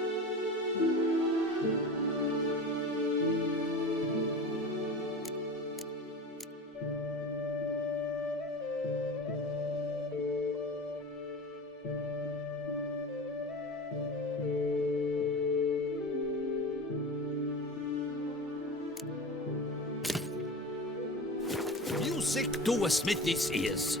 Music to a smithy's ears.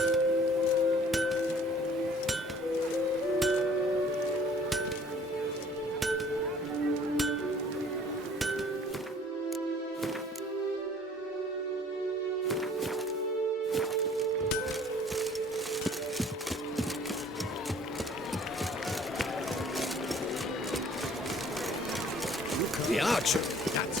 The archer. That's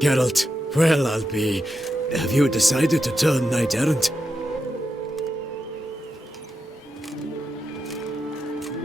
Geralt, well, I'll be. Have you decided to turn knight errant?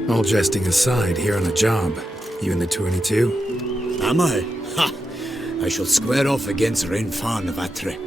All jesting aside, here on a job. You in the 22? Am I? Ha! I shall square off against Rainfarn of Atre.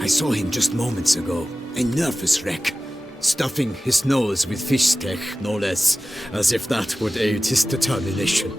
I saw him just moments ago, a nervous wreck, stuffing his nose with fish steak, no less, as if that would aid his determination.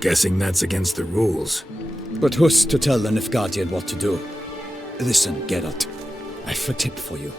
Guessing that's against the rules. But who's to tell the Nilfgaardian what to do? Listen, Geralt, I've a tip for you.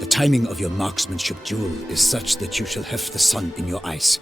The timing of your marksmanship duel is such that you shall have the sun in your eyes.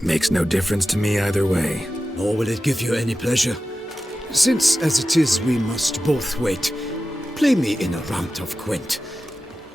Makes no difference to me either way. Nor will it give you any pleasure. Since, as it is, we must both wait, play me in a round of Gwent.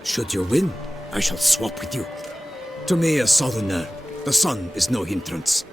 Should you win, I shall swap with you. To me, a southerner, the sun is no hindrance.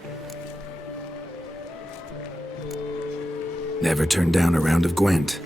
Never turned down a round of Gwent.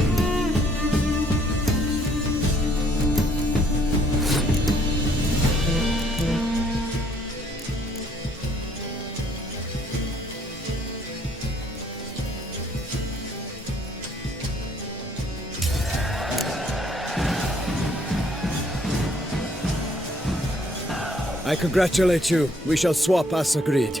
I congratulate you. We shall swap as agreed.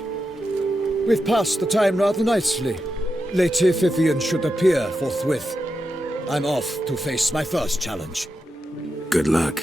We've passed the time rather nicely. Lady Vivian should appear forthwith. I'm off to face my first challenge. Good luck.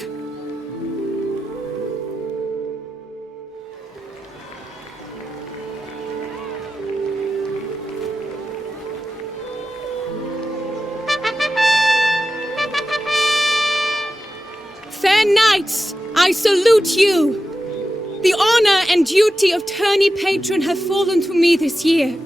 Fair knights, I salute you. The honor and duty of tourney patron have fallen to me this year.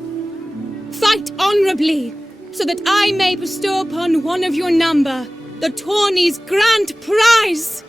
Fight honorably, so that I may bestow upon one of your number the tourney's grand prize.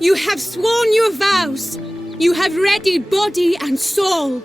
You have sworn your vows. You have readied body and soul.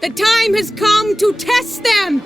The time has come to test them.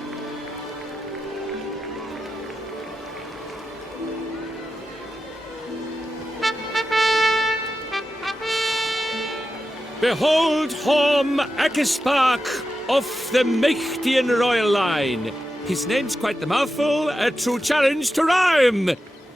Behold Horm Akispark of the Mechtian royal line. His name's quite the mouthful, a true challenge to rhyme.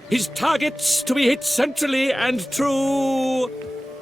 His targets to be hit centrally and true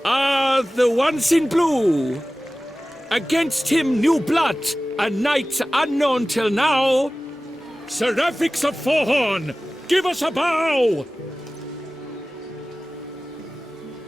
are the ones in blue. Against him new blood, a knight unknown till now. Seraphix of Forhorn, give us a bow!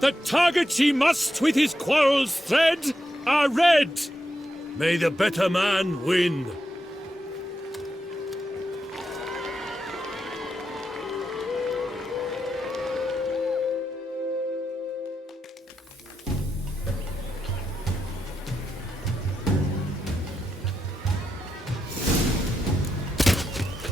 The targets he must with his quarrels thread are red. May the better man win.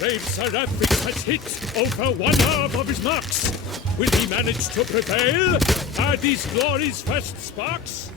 Brave Seraphix has hit over 1/2 of his marks. Will he manage to prevail? Are these glory's first sparks?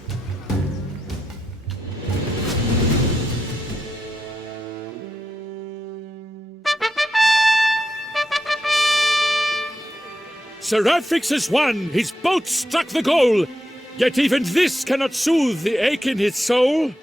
Seraphix has won! His boat struck the goal! Yet even this cannot soothe the ache in his soul.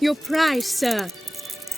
Your prize, sir.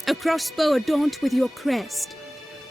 A crossbow adorned with your crest.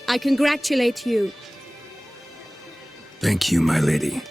I congratulate you. Thank you, my lady.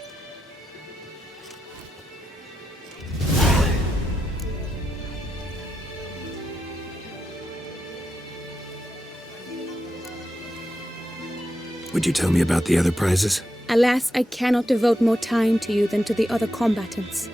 Would you tell me about the other prizes? Alas, I cannot devote more time to you than to the other combatants.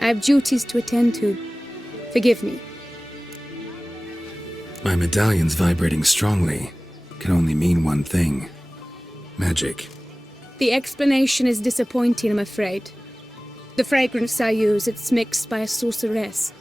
I have duties to attend to. Forgive me. My medallion's vibrating strongly. Can only mean one thing. Magic. The explanation is disappointing, I'm afraid. The fragrance I use, it's mixed by a sorceress.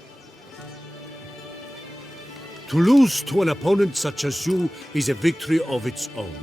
To lose to an opponent such as you is a victory of its own.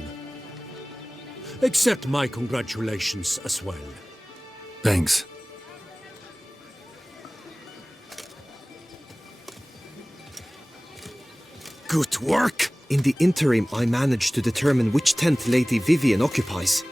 Accept my congratulations as well. Thanks. Good work! In the interim, I managed to determine which tent Lady Vivian occupies.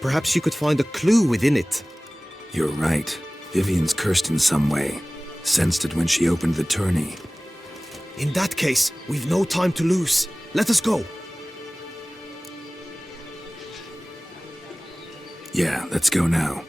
Perhaps you could find a clue within it. You're right. Vivian's cursed in some way. Sensed it when she opened the tourney. In that case, we've no time to lose. Let us go. Yeah, let's go now.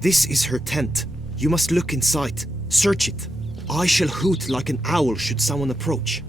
This is her tent. You must look inside. Search it. I shall hoot like an owl should someone approach.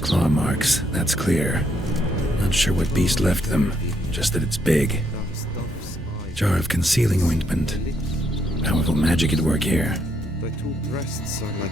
Claw marks, that's clear. Not sure what beast left them, just that it's big. Jar of concealing ointment. Powerful magic at work here. The two breasts are like...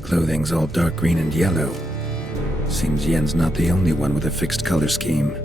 Clothing's all dark green and yellow. Seems Yen's not the only one with a fixed color scheme.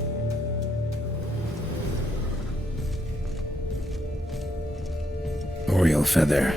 Oriole feather.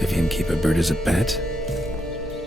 Vivian keep a bird as a pet?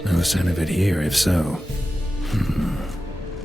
No sign of it here, if so.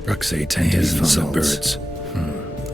Bruxay tend to eat some birds.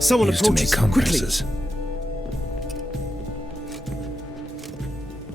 Someone Used to approaches. make compresses.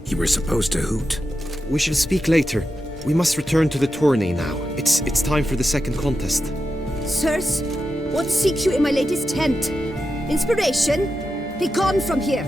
You were supposed to hoot. We shall speak later. We must return to the tourney now. It's time for the second contest. Sirs, what seek you in my latest tent? Inspiration? Be gone from here.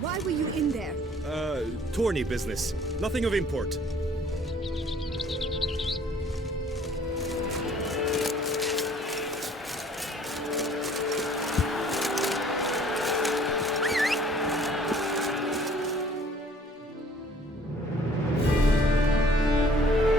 Why were you in there? Tourney business. Nothing of import.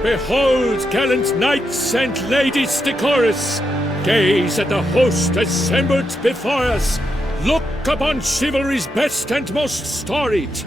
Behold, gallant knights and ladies decorous! Gaze at the host assembled before us! Look upon chivalry's best and most storied!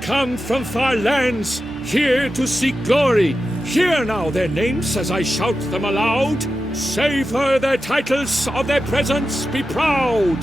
Come from far lands, here to seek glory! Hear now their names as I shout them aloud! Savor their titles, of their presence be proud!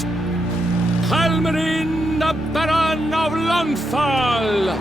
Halmarin, the Baron of Longfall!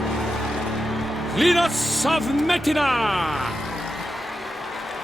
Linus of Metina!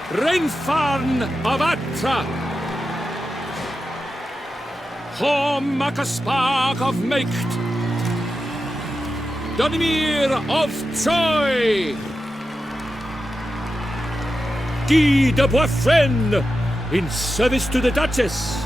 Rainfarn of Atra! Horm Akaspark of Meicht! Donimir of Troy! Guy de Boisfren, in service to the Duchess!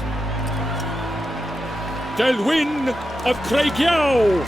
Delwyn of Craigiau!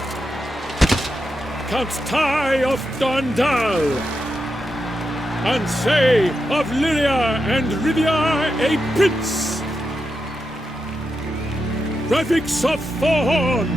Count Tai of Dondal, Ansay of Lyria and Rivia a prince, Graphics of Forhorn,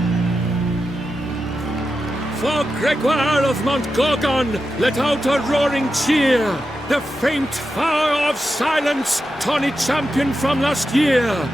for Gregoire of Mount Gorgon let out a roaring cheer, the faint fire of silence, tawny champion from last year.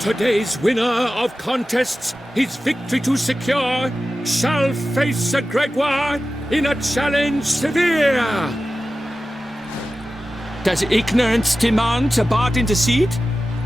Today's winner of contests, his victory to secure, shall face Sir Gregoire in a challenge severe. Does ignorance demand a bard intercede?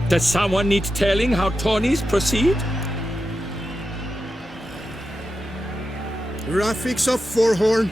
Does someone need telling how tourneys proceed? Graphics of Forhorn,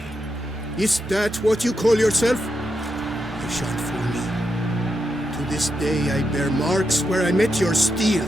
is that what you call yourself? You shan't fool me. To this day I bear marks where I met your steel.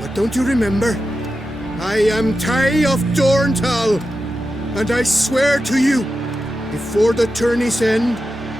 But don't you remember? I am Tai of Dorntal, and I swear to you, before the tourney's end,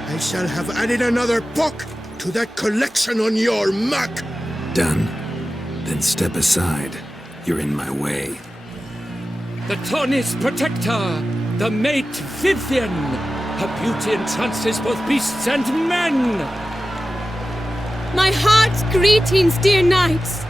I shall have added another book to that collection on your map. Done. Then step aside. You're in my way. The tourney's protector, the mate Vivian. Her beauty entrances both beasts and men. My heart's greetings, dear knights.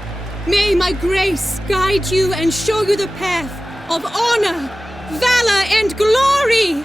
May my grace guide you and show you the path of honor, valor, and glory.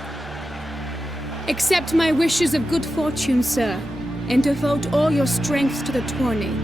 Accept my wishes of good fortune, sir, and devote all your strength to the tourney,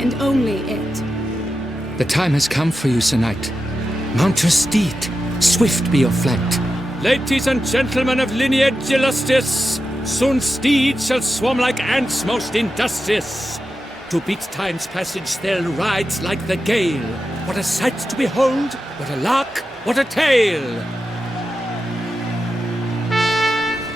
and only it. The time has come for you, Sir Knight. Mount your steed. Swift be your flight. Ladies and gentlemen of lineage illustrious, soon steeds shall swarm like ants most industrious. To beat time's passage they'll ride like the gale. What a sight to behold, what a lark, what a tale!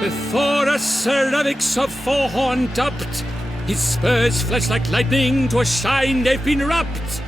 Before us Sir Ravix of Forhorn dubbed, his spurs flash like lightning, to a shine they've been wrapped.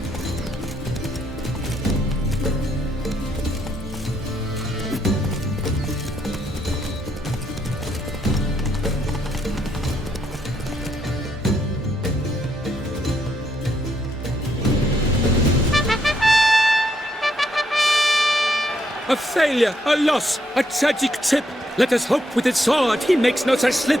A failure, a loss, a tragic trip. Let us hope with his sword he makes no such slip.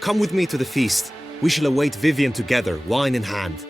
Come with me to the feast. We shall await Vivian together, wine in hand.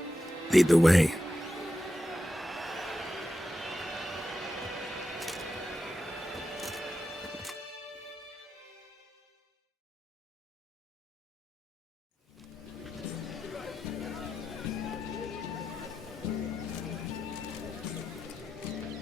Lead the way.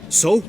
So,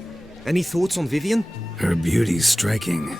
any thoughts on Vivian? Her beauty's striking.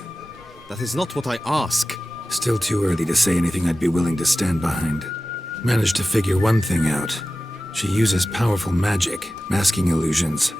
That is not what I ask. Still too early to say anything I'd be willing to stand behind. Managed to figure one thing out. She uses powerful magic, masking illusions.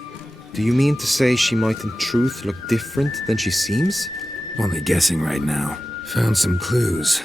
Do you mean to say she might in truth look different than she seems? Only guessing right now. Found some clues.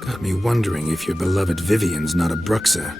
Got me wondering if your beloved Vivian's not a Bruxa.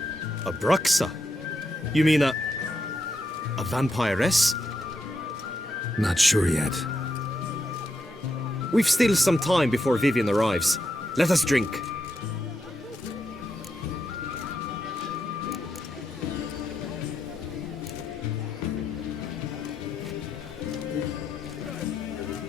A Bruxa? You mean a vampiress? Not sure yet. We've still some time before Vivian arrives. Let us drink.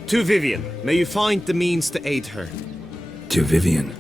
To Vivian, may you find the means to aid her. To Vivian.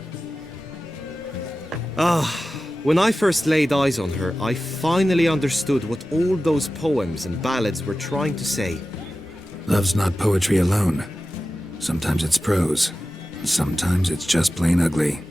When I first laid eyes on her, I finally understood what all those poems and ballads were trying to say. Love's not poetry alone. Sometimes it's prose. Sometimes it's just plain ugly.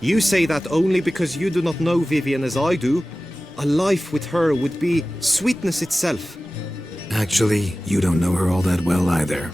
You say that only because you do not know Vivian as I do. A life with her would be sweetness itself. Actually, you don't know her all that well either.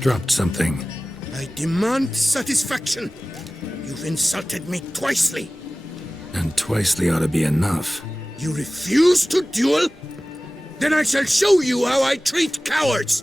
Dropped something. I demand satisfaction. You've insulted me twicely. And twicely ought to be enough. You refuse to duel? Then I shall show you how I treat cowards!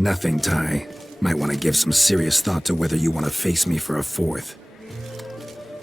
Nothing, Ty. Might want to give some serious thought to whether you want to face me for a fourth.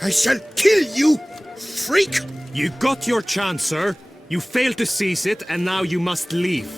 I shall kill you, freak! You got your chance, sir. You failed to seize it, and now you must leave.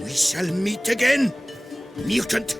We shall meet again, mutant!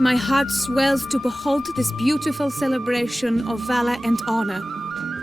My heart swells to behold this beautiful celebration of valor and honor,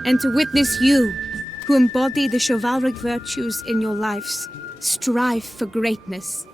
and to witness you, who embody the chivalric virtues in your lives, strive for greatness.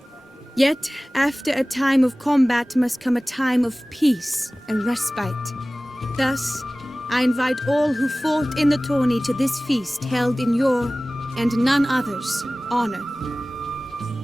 Yet, after a time of combat must come a time of peace and respite. Thus, I invite all who fought in the tourney to this feast held in your, and none other's, honor.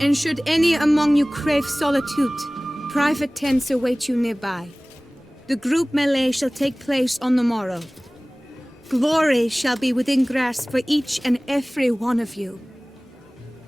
And should any among you crave solitude, private tents await you nearby. The group melee shall take place on the morrow. Glory shall be within grasp for each and every one of you.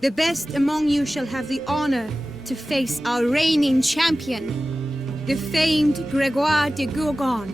The best among you shall have the honor to face our reigning champion, the famed Gregoire de Gourgon,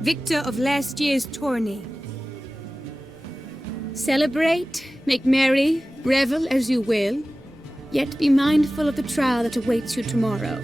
victor of last year's tourney. Celebrate, make merry, revel as you will, yet be mindful of the trial that awaits you tomorrow.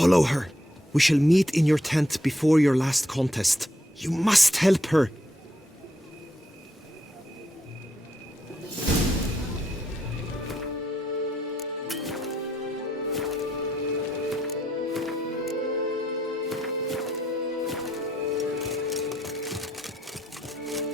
Follow her. We shall meet in your tent before your last contest. You must help her.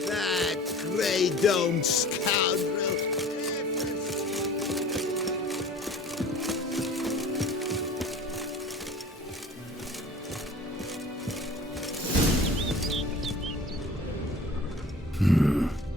That grey-domed scoundrel.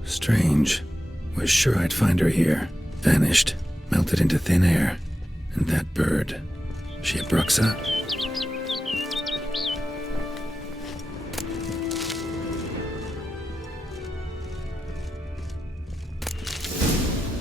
Strange. Was sure I'd find her here. Vanished. Melted into thin air. And that bird. She a Bruxa?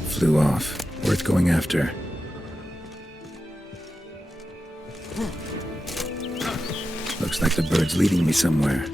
Flew off. Worth going after. Looks like the bird's leading me somewhere.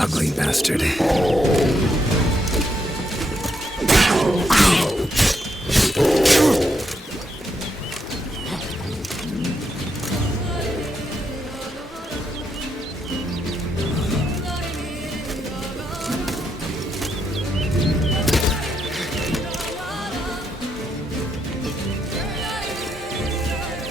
Ugly bastard.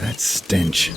That stench.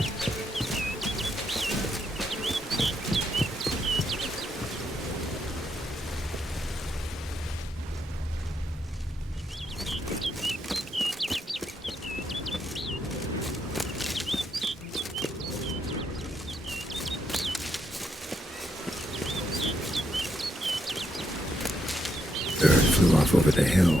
Bird flew off over the hill.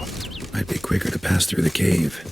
Might be quicker to pass through the cave.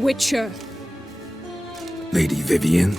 Witcher. Lady Vivian?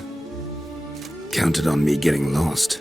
Counted on me getting lost.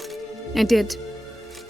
I did.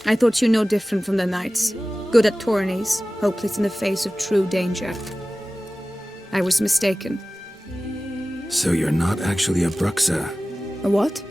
I thought you no different from the knights. Good at tourneys, hopeless in the face of true danger. I was mistaken. So you're not actually a Bruxa? A what?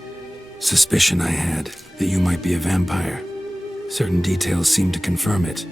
Suspicion I had, that you might be a vampire. Certain details seemed to confirm it.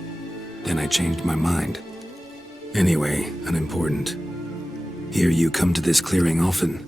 Then I changed my mind. Anyway, unimportant. Hear you come to this clearing often.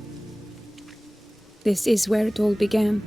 This is where it all began.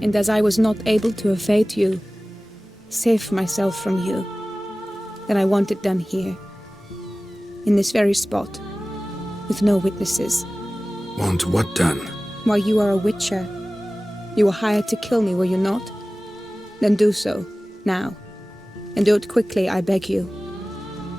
And as I was not able to evade you, save myself from you, then I want it done here. In this very spot. With no witnesses. Want what done? Why, you are a witcher. You were hired to kill me, were you not? Then do so, now. And do it quickly, I beg you.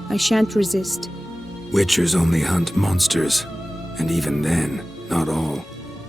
I shan't resist. Witchers only hunt monsters. And even then, not all.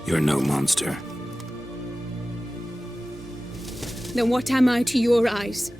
You're no monster. Then what am I to your eyes?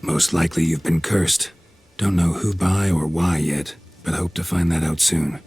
Most likely you've been cursed. Don't know who by or why yet, but hope to find that out soon.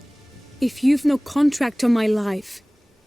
If you've no contract on my life,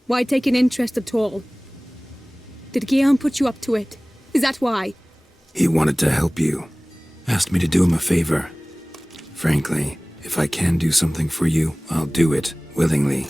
why take an interest at all? Did Guillaume put you up to it? Is that why? He wanted to help you. Asked me to do him a favor. Frankly, if I can do something for you, I'll do it, willingly.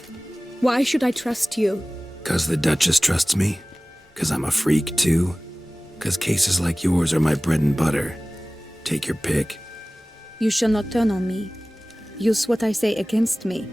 Why should I trust you? 'Cause the Duchess trusts me? 'Cause I'm a freak, too? 'Cause cases like yours are my bread and butter. Take your pick. You shall not turn on me. Use what I say against me.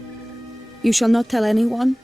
You shall not tell anyone?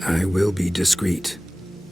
I will be discreet.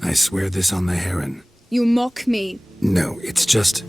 I swear this on the Heron. You mock me. No, it's just...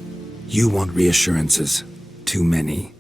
You want reassurances. Too many.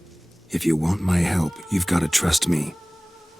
If you want my help, you've got to trust me.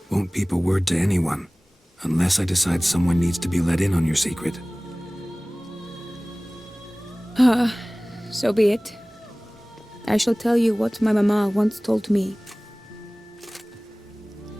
Won't peep a word to anyone, unless I decide someone needs to be let in on your secret. So be it. I shall tell you what my mama once told me.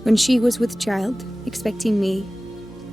When she was with child, expecting me,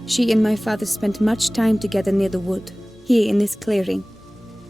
she and my father spent much time together near the wood, here in this clearing.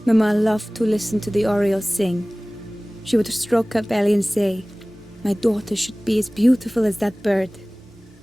Mama loved to listen to the orioles sing. She would stroke her belly and say, "My daughter should be as beautiful as that bird.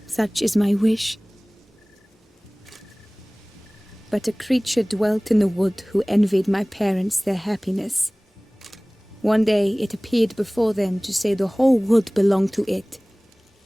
Such is my wish." But a creature dwelt in the wood who envied my parents their happiness. One day it appeared before them to say the whole wood belonged to it,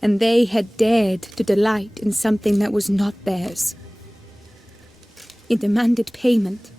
and they had dared to delight in something that was not theirs. It demanded payment,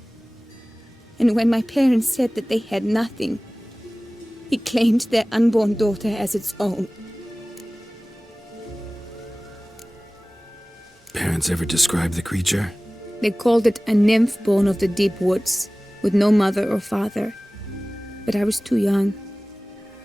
and when my parents said that they had nothing, it claimed their unborn daughter as its own. Parents ever describe the creature? They called it a nymph born of the deep woods, with no mother or father. But I was too young,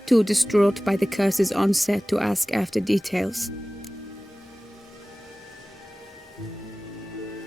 too distraught by the curse's onset to ask after details.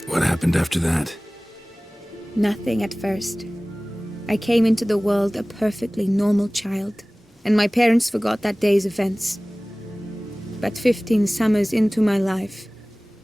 What happened after that? Nothing at first. I came into the world a perfectly normal child, and my parents forgot that day's events. But 15 summers into my life,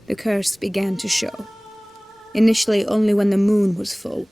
the curse began to show. Initially only when the moon was full.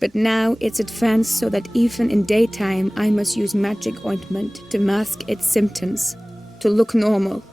But now it's advanced so that even in daytime I must use magic ointment to mask its symptoms, to look normal.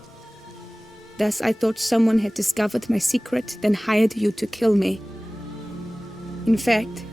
Thus I thought someone had discovered my secret, then hired you to kill me. In fact,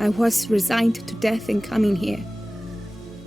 I was resigned to death in coming here.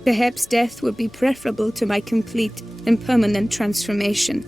Perhaps death would be preferable to my complete and permanent transformation.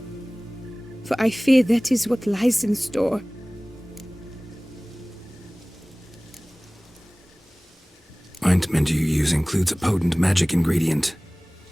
For I fear that is what lies in store. Ointment you use includes a potent magic ingredient.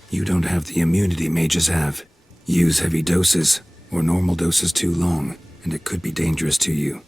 You don't have the immunity mages have. Use heavy doses, or normal doses too long, and it could be dangerous to you.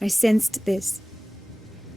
I sensed this.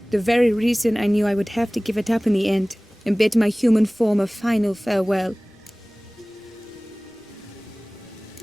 The very reason I knew I would have to give it up in the end, and bid my human form a final farewell.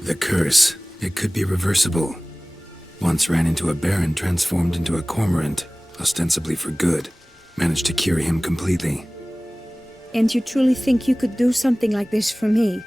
The curse, it could be reversible. Once ran into a baron transformed into a cormorant, ostensibly for good. Managed to cure him completely. And you truly think you could do something like this for me?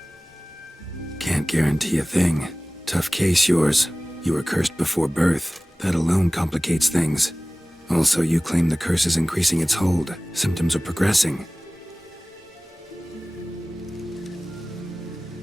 Can't guarantee a thing. Tough case, yours. You were cursed before birth. That alone complicates things. Also, you claim the curse is increasing its hold. Symptoms are progressing.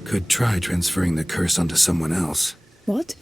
Could try transferring the curse onto someone else. What?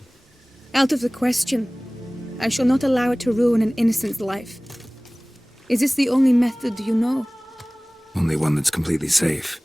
Out of the question. I shall not allow it to ruin an innocent's life. Is this the only method you know? Only one that's completely safe.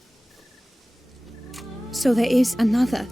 So there is another.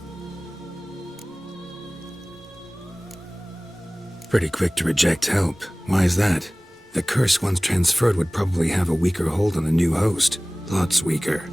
Pretty quick to reject help. Why is that? The curse once transferred would probably have a weaker hold on the new host. Lots weaker.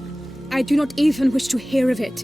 I do not even wish to hear of it.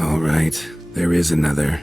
All right, there is another.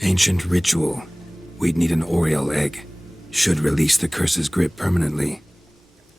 Ancient ritual. We'd need an Oriole egg. Should release the curse's grip permanently.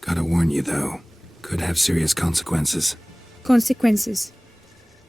Gotta warn you, though. Could have serious consequences. Consequences?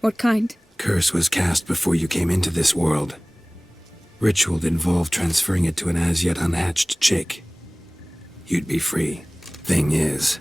What kind? Curse was cast before you came into this world. Ritual involved transferring it to an as-yet unhatched chick. You'd be free. Thing is,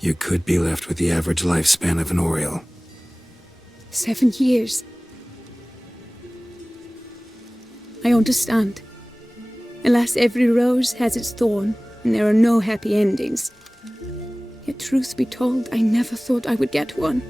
you could be left with the average lifespan of an Oriole. 7 years. I understand. Alas, every rose has its thorn, and there are no happy endings. Yet truth be told, I never thought I would get one.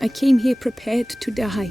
I came here prepared to die,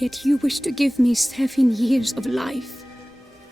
yet you wish to give me 7 years of life.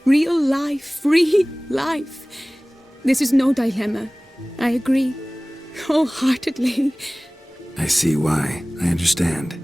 Real life, free life. This is no dilemma. I agree, wholeheartedly. I see why. I understand.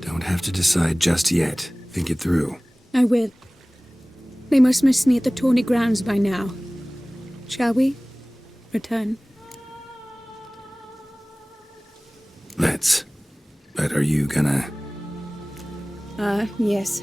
Don't have to decide just yet. Think it through. I will. They must miss me at the Tawny grounds by now. Shall we return? Let's. But are you gonna... Yes.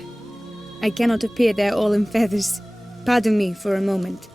I cannot appear there all in feathers. Pardon me for a moment.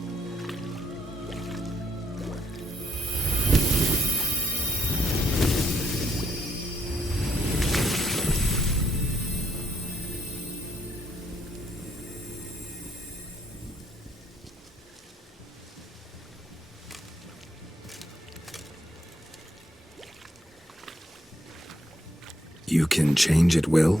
You can change at will?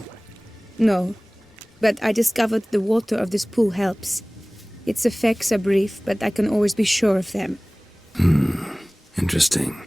No, but I discovered the water of this pool helps. Its effects are brief, but I can always be sure of them. Interesting.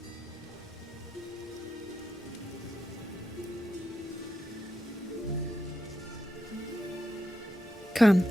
Come.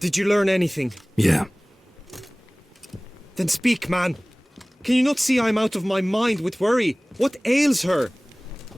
Did you learn anything? Yeah. Then speak, man. Can you not see I'm out of my mind with worry? What ails her?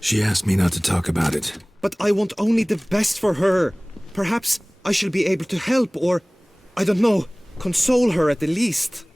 She asked me not to talk about it. But I want only the best for her. Perhaps I shall be able to help or, I don't know, console her at the least.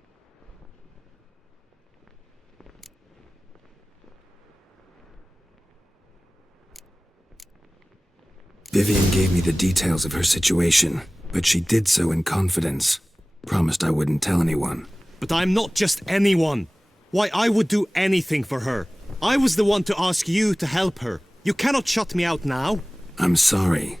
Vivian gave me the details of her situation, but she did so in confidence. Promised I wouldn't tell anyone. But I'm not just anyone. Why, I would do anything for her. I was the one to ask you to help her. You cannot shut me out now. I'm sorry.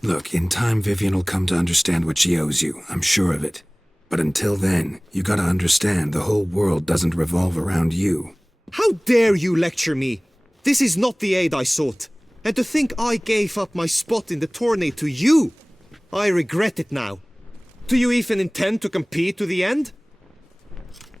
Look, in time Vivian will come to understand what she owes you. I'm sure of it. But until then, you gotta understand the whole world doesn't revolve around you. How dare you lecture me? This is not the aid I sought. And to think I gave up my spot in the tourney to you! I regret it now. Do you even intend to compete to the end?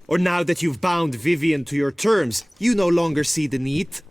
Or now that you've bound Vivian to your terms, you no longer see the need?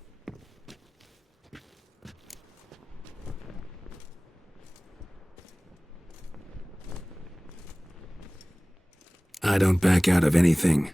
I don't back out of anything.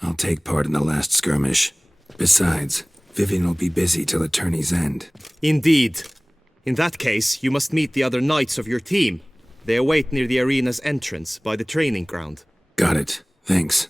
I'll take part in the last skirmish. Besides, Vivian will be busy till the tourney's end. Indeed. In that case, you must meet the other knights of your team. They await near the arena's entrance, by the training ground. Got it. Thanks.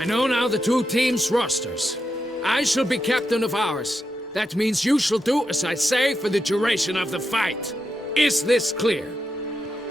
I know now the two teams' rosters. I shall be captain of ours. That means you shall do as I say for the duration of the fight. Is this clear?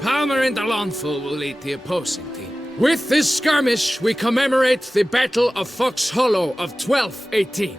Palmer and Alonful will lead the opposing team. With this skirmish, we commemorate the Battle of Fox Hollow of 1218,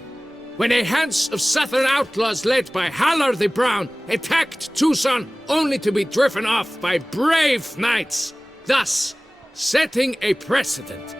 when a Hans of Southern outlaws led by Haller the Brown attacked Tucson only to be driven off by brave knights, thus setting a precedent.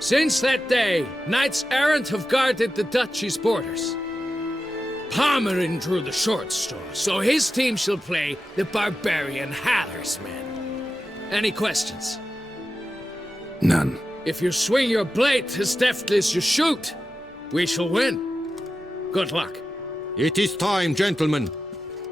Since that day, knights errant have guarded the duchy's borders. Palmerin drew the short straw, so his team shall play the barbarian Haller's men. Any questions? None. If you swing your blade as deftly as you shoot, we shall win. Good luck. It is time, gentlemen.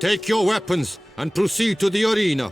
Take your weapons and proceed to the arena.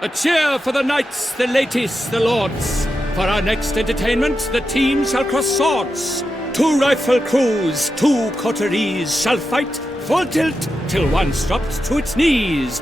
A cheer for the knights, the ladies, the lords. For our next entertainment, the team shall cross swords. 2 rifle crews, 2 coteries shall fight full tilt till one's dropped to its knees.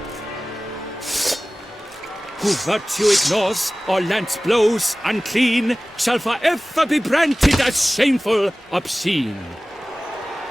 Who virtue ignores or lance blows unclean shall forever be branded as shameful, obscene.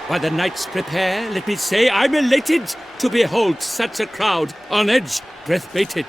While the knights prepare, let me say I'm elated to behold such a crowd on edge, breath-baited.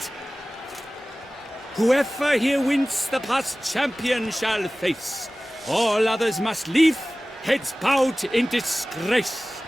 Whoever here wins the past champion shall face. All others must leave, heads bowed in disgrace.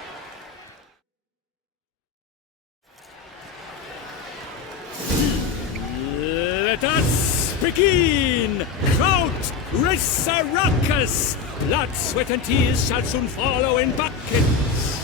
Let us begin! Crowd, race a ruckus! Blood, sweat, and tears shall soon follow in buckets.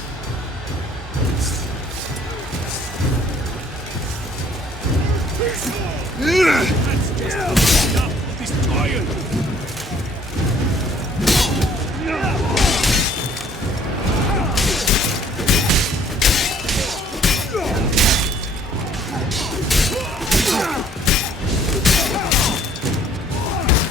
That's just enough of this trial.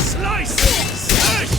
Slice! Slash!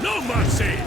No mercy!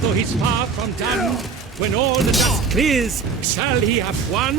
Though he's far from done, when all the dust clears, shall he have won?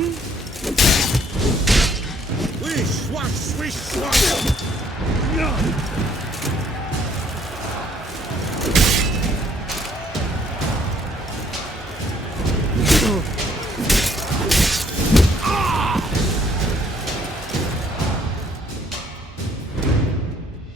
Wish, wash, swish, wash!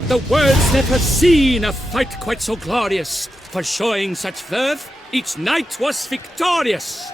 The world's never seen a fight quite so glorious. For showing such verve, each knight was victorious.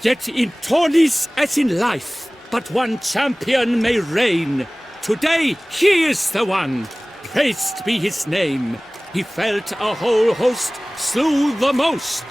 Yet in tourneys as in life, but one champion may reign. Today he is the one, praised be his name. He felt a whole host, slew the most.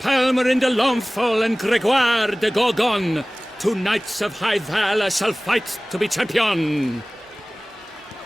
Palmerin de Lomfol and Gregoire de Gorgon, 2 knights of high valor shall fight to be champion.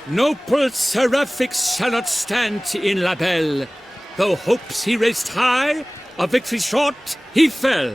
Noble seraphics shall not stand in La Belle. Though hopes he raised high, of victory short he fell.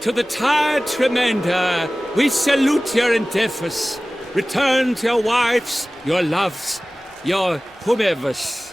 To the tired remainder, we salute your endeavors. Return to your wives, your loves, your whomevers.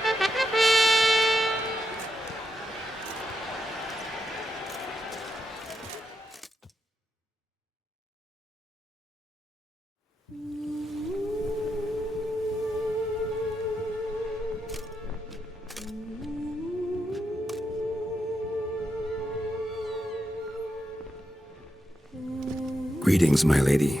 Greetings, my lady.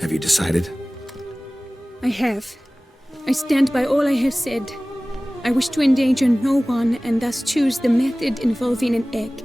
Have you decided? I have. I stand by all I have said. I wish to endanger no one and thus choose the method involving an egg.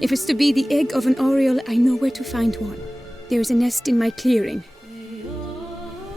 If it's to be the egg of an oriole, I know where to find one. There is a nest in my clearing.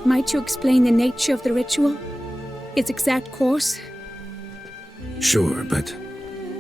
Might you explain the nature of the ritual? Its exact course? Sure, but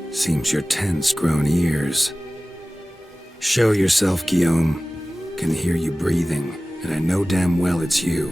seems your tense grown ears. Show yourself, Guillaume. Can hear you breathing, and I know damn well it's you.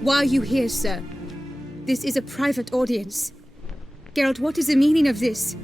Why are you here, sir? This is a private audience. Geralt, what is the meaning of this?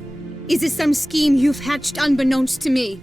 Is this some scheme you've hatched unbeknownst to me?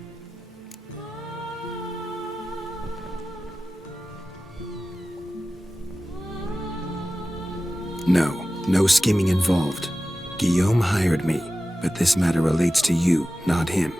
No scheming involved. Guillaume hired me, but this matter relates to you, not him.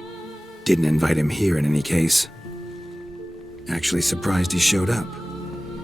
Didn't invite him here in any case. Actually surprised he showed up.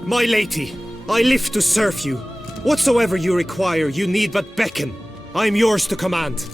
My lady, I live to serve you. Whatsoever you require, you need but beckon. I am yours to command.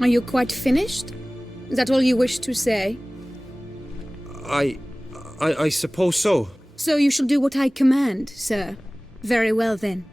Are you quite finished? Is that all you wish to say? I suppose so. So you shall do what I command, sir. Very well, then.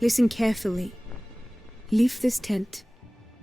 Listen carefully. Leave this tent,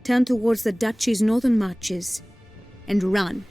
turn towards the duchy's northern marches, and run.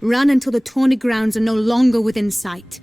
Run until the Tawny grounds are no longer within sight.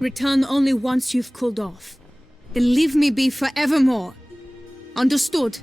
Return only once you've cooled off. Then leave me be forevermore. Understood?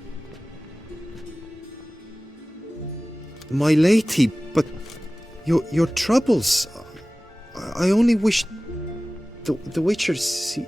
My lady, but your troubles. I only wish the Witcher see.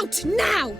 Out now!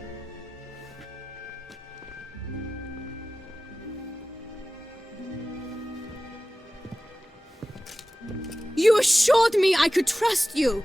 You assured me I could trust you!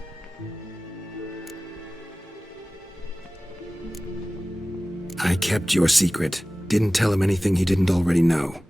I kept your secret. Didn't tell him anything he didn't already know.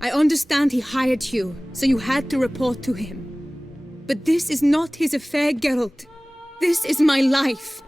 I understand he hired you, so you had to report to him. But this is not his affair, Geralt. This is my life.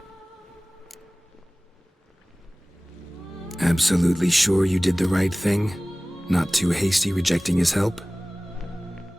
Absolutely sure you did the right thing? Not too hasty rejecting his help?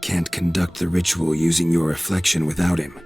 Can't conduct the ritual using your reflection without him.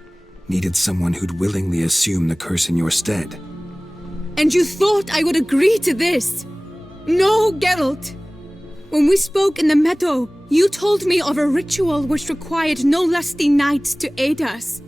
Needed someone who'd willingly assume the curse in your stead. And you thought I would agree to this? No, Geralt! When we spoke in the meadow, you told me of a ritual which required no lusty knights to aid us.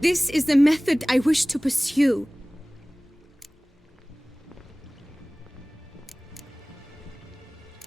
This is the method I wish to pursue.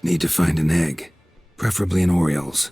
Need to find an egg. Preferably an oriole's.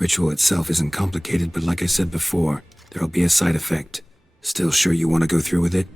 Ritual itself isn't complicated, but like I said before, there'll be a side effect. Still sure you want to go through with it?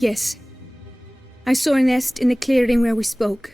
Yes. I saw a nest in the clearing where we spoke.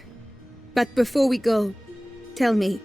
But before we go, tell me,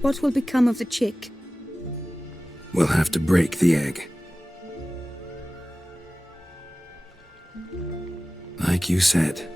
what will become of the chick? We'll have to break the egg. Like you said,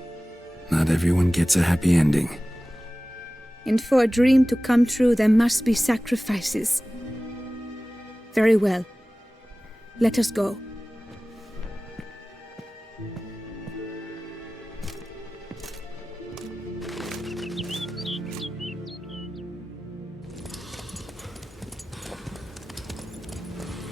not everyone gets a happy ending. And for a dream to come true, there must be sacrifices. Very well. Let us go.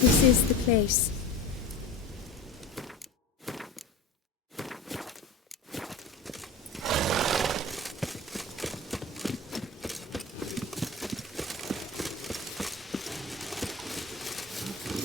This is the place.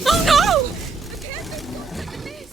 Oh no! I can't be like this!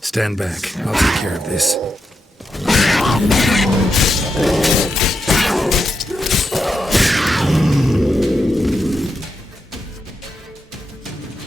Stand back. I'll take care of this.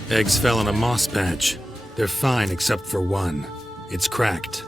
Eggs fell in a moss patch. They're fine except for one. It's cracked.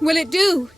Will it do?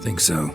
Think so.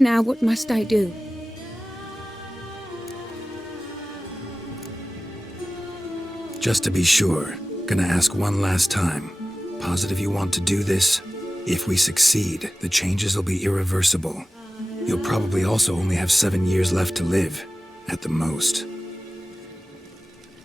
Now what must I do? Just to be sure, gonna ask one last time. Positive you want to do this? If we succeed, the changes will be irreversible. You'll probably also only have 7 years left to live, at the most.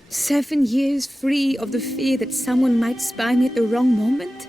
7 years free of the fear that someone might spy me at the wrong moment?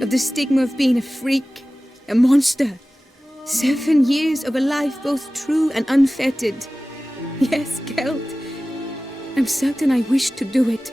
Of the stigma of being a freak, a monster? 7 years of a life both true and unfettered. Yes, Gelt. I'm certain I wish to do it.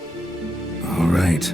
All right.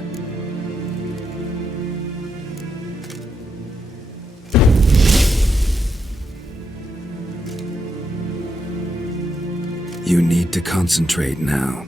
You need to concentrate now.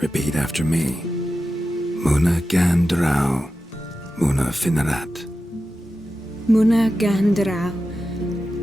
Repeat after me. Muna Gandrau, Muna Finerat. Muna Gandrau,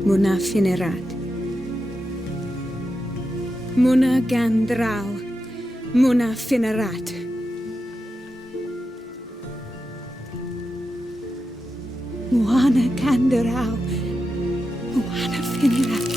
Muna Finerat. Muna Gandrau, Muna Finerat. Muna Gandrau, Muna Finerat.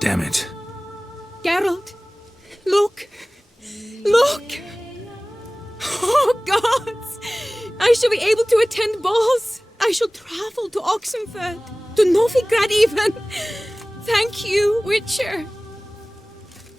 Damn it. Geralt, look! Look! Oh, gods! I shall be able to attend balls. I shall travel to Oxenfurt, to Novigrad even. Thank you, Witcher.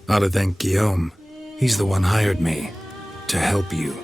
Ought to thank Guillaume. He's the one hired me. To help you.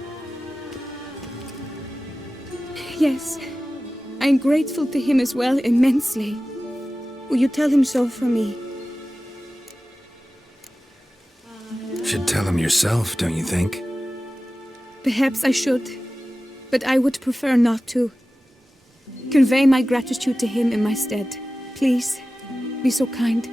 Yes, I'm grateful to him as well, immensely. Will you tell him so for me? Should tell him yourself, don't you think? Perhaps I should, but I would prefer not to. Convey my gratitude to him in my stead. Please, be so kind.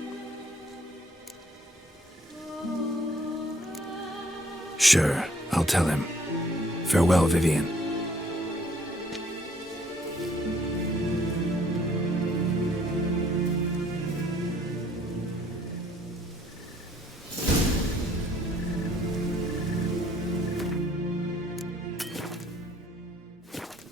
Sure, I'll tell him. Farewell, Vivian.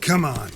Come on.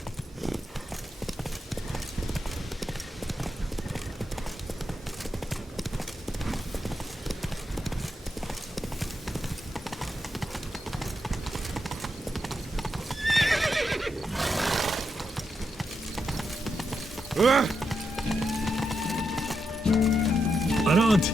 Arant!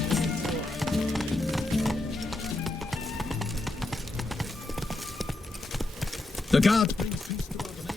The guard brings peace to our domain.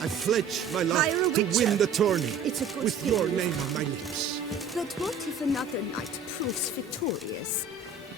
I pledge my life Hire a to witcher. win the tourney. It's a good with thing your you name have. on my lips. But what if another knight proves victorious?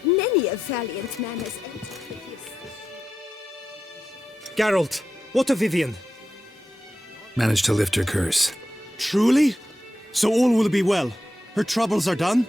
Many a valiant man has entered previously. Geralt, what of Vivian? Managed to lift her curse. Truly? So all will be well. Her troubles are done?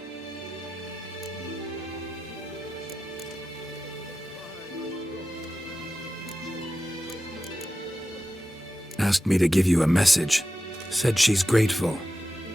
Asked me to give you a message. Said she's grateful.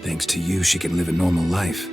Thanks to you, she can live a normal life.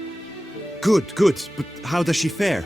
Good, good. But how does she fare?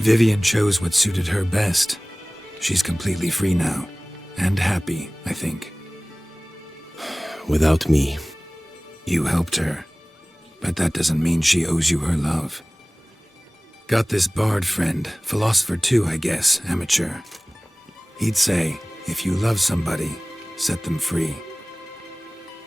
Vivian chose what suited her best. She's completely free now. And happy, I think. Without me. You helped her. But that doesn't mean she owes you her love. Got this bard friend, philosopher too, I guess, amateur. He'd say, if you love somebody, set them free.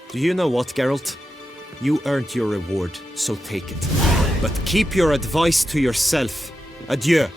Do you know what, Geralt? You earned your reward, so take it. But keep your advice to yourself. Adieu.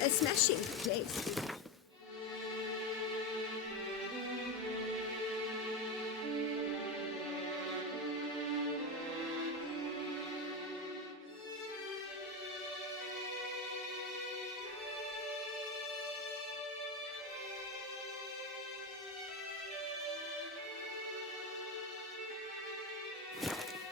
A smashing place.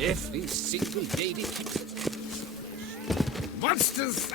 Every single day they keep monsters.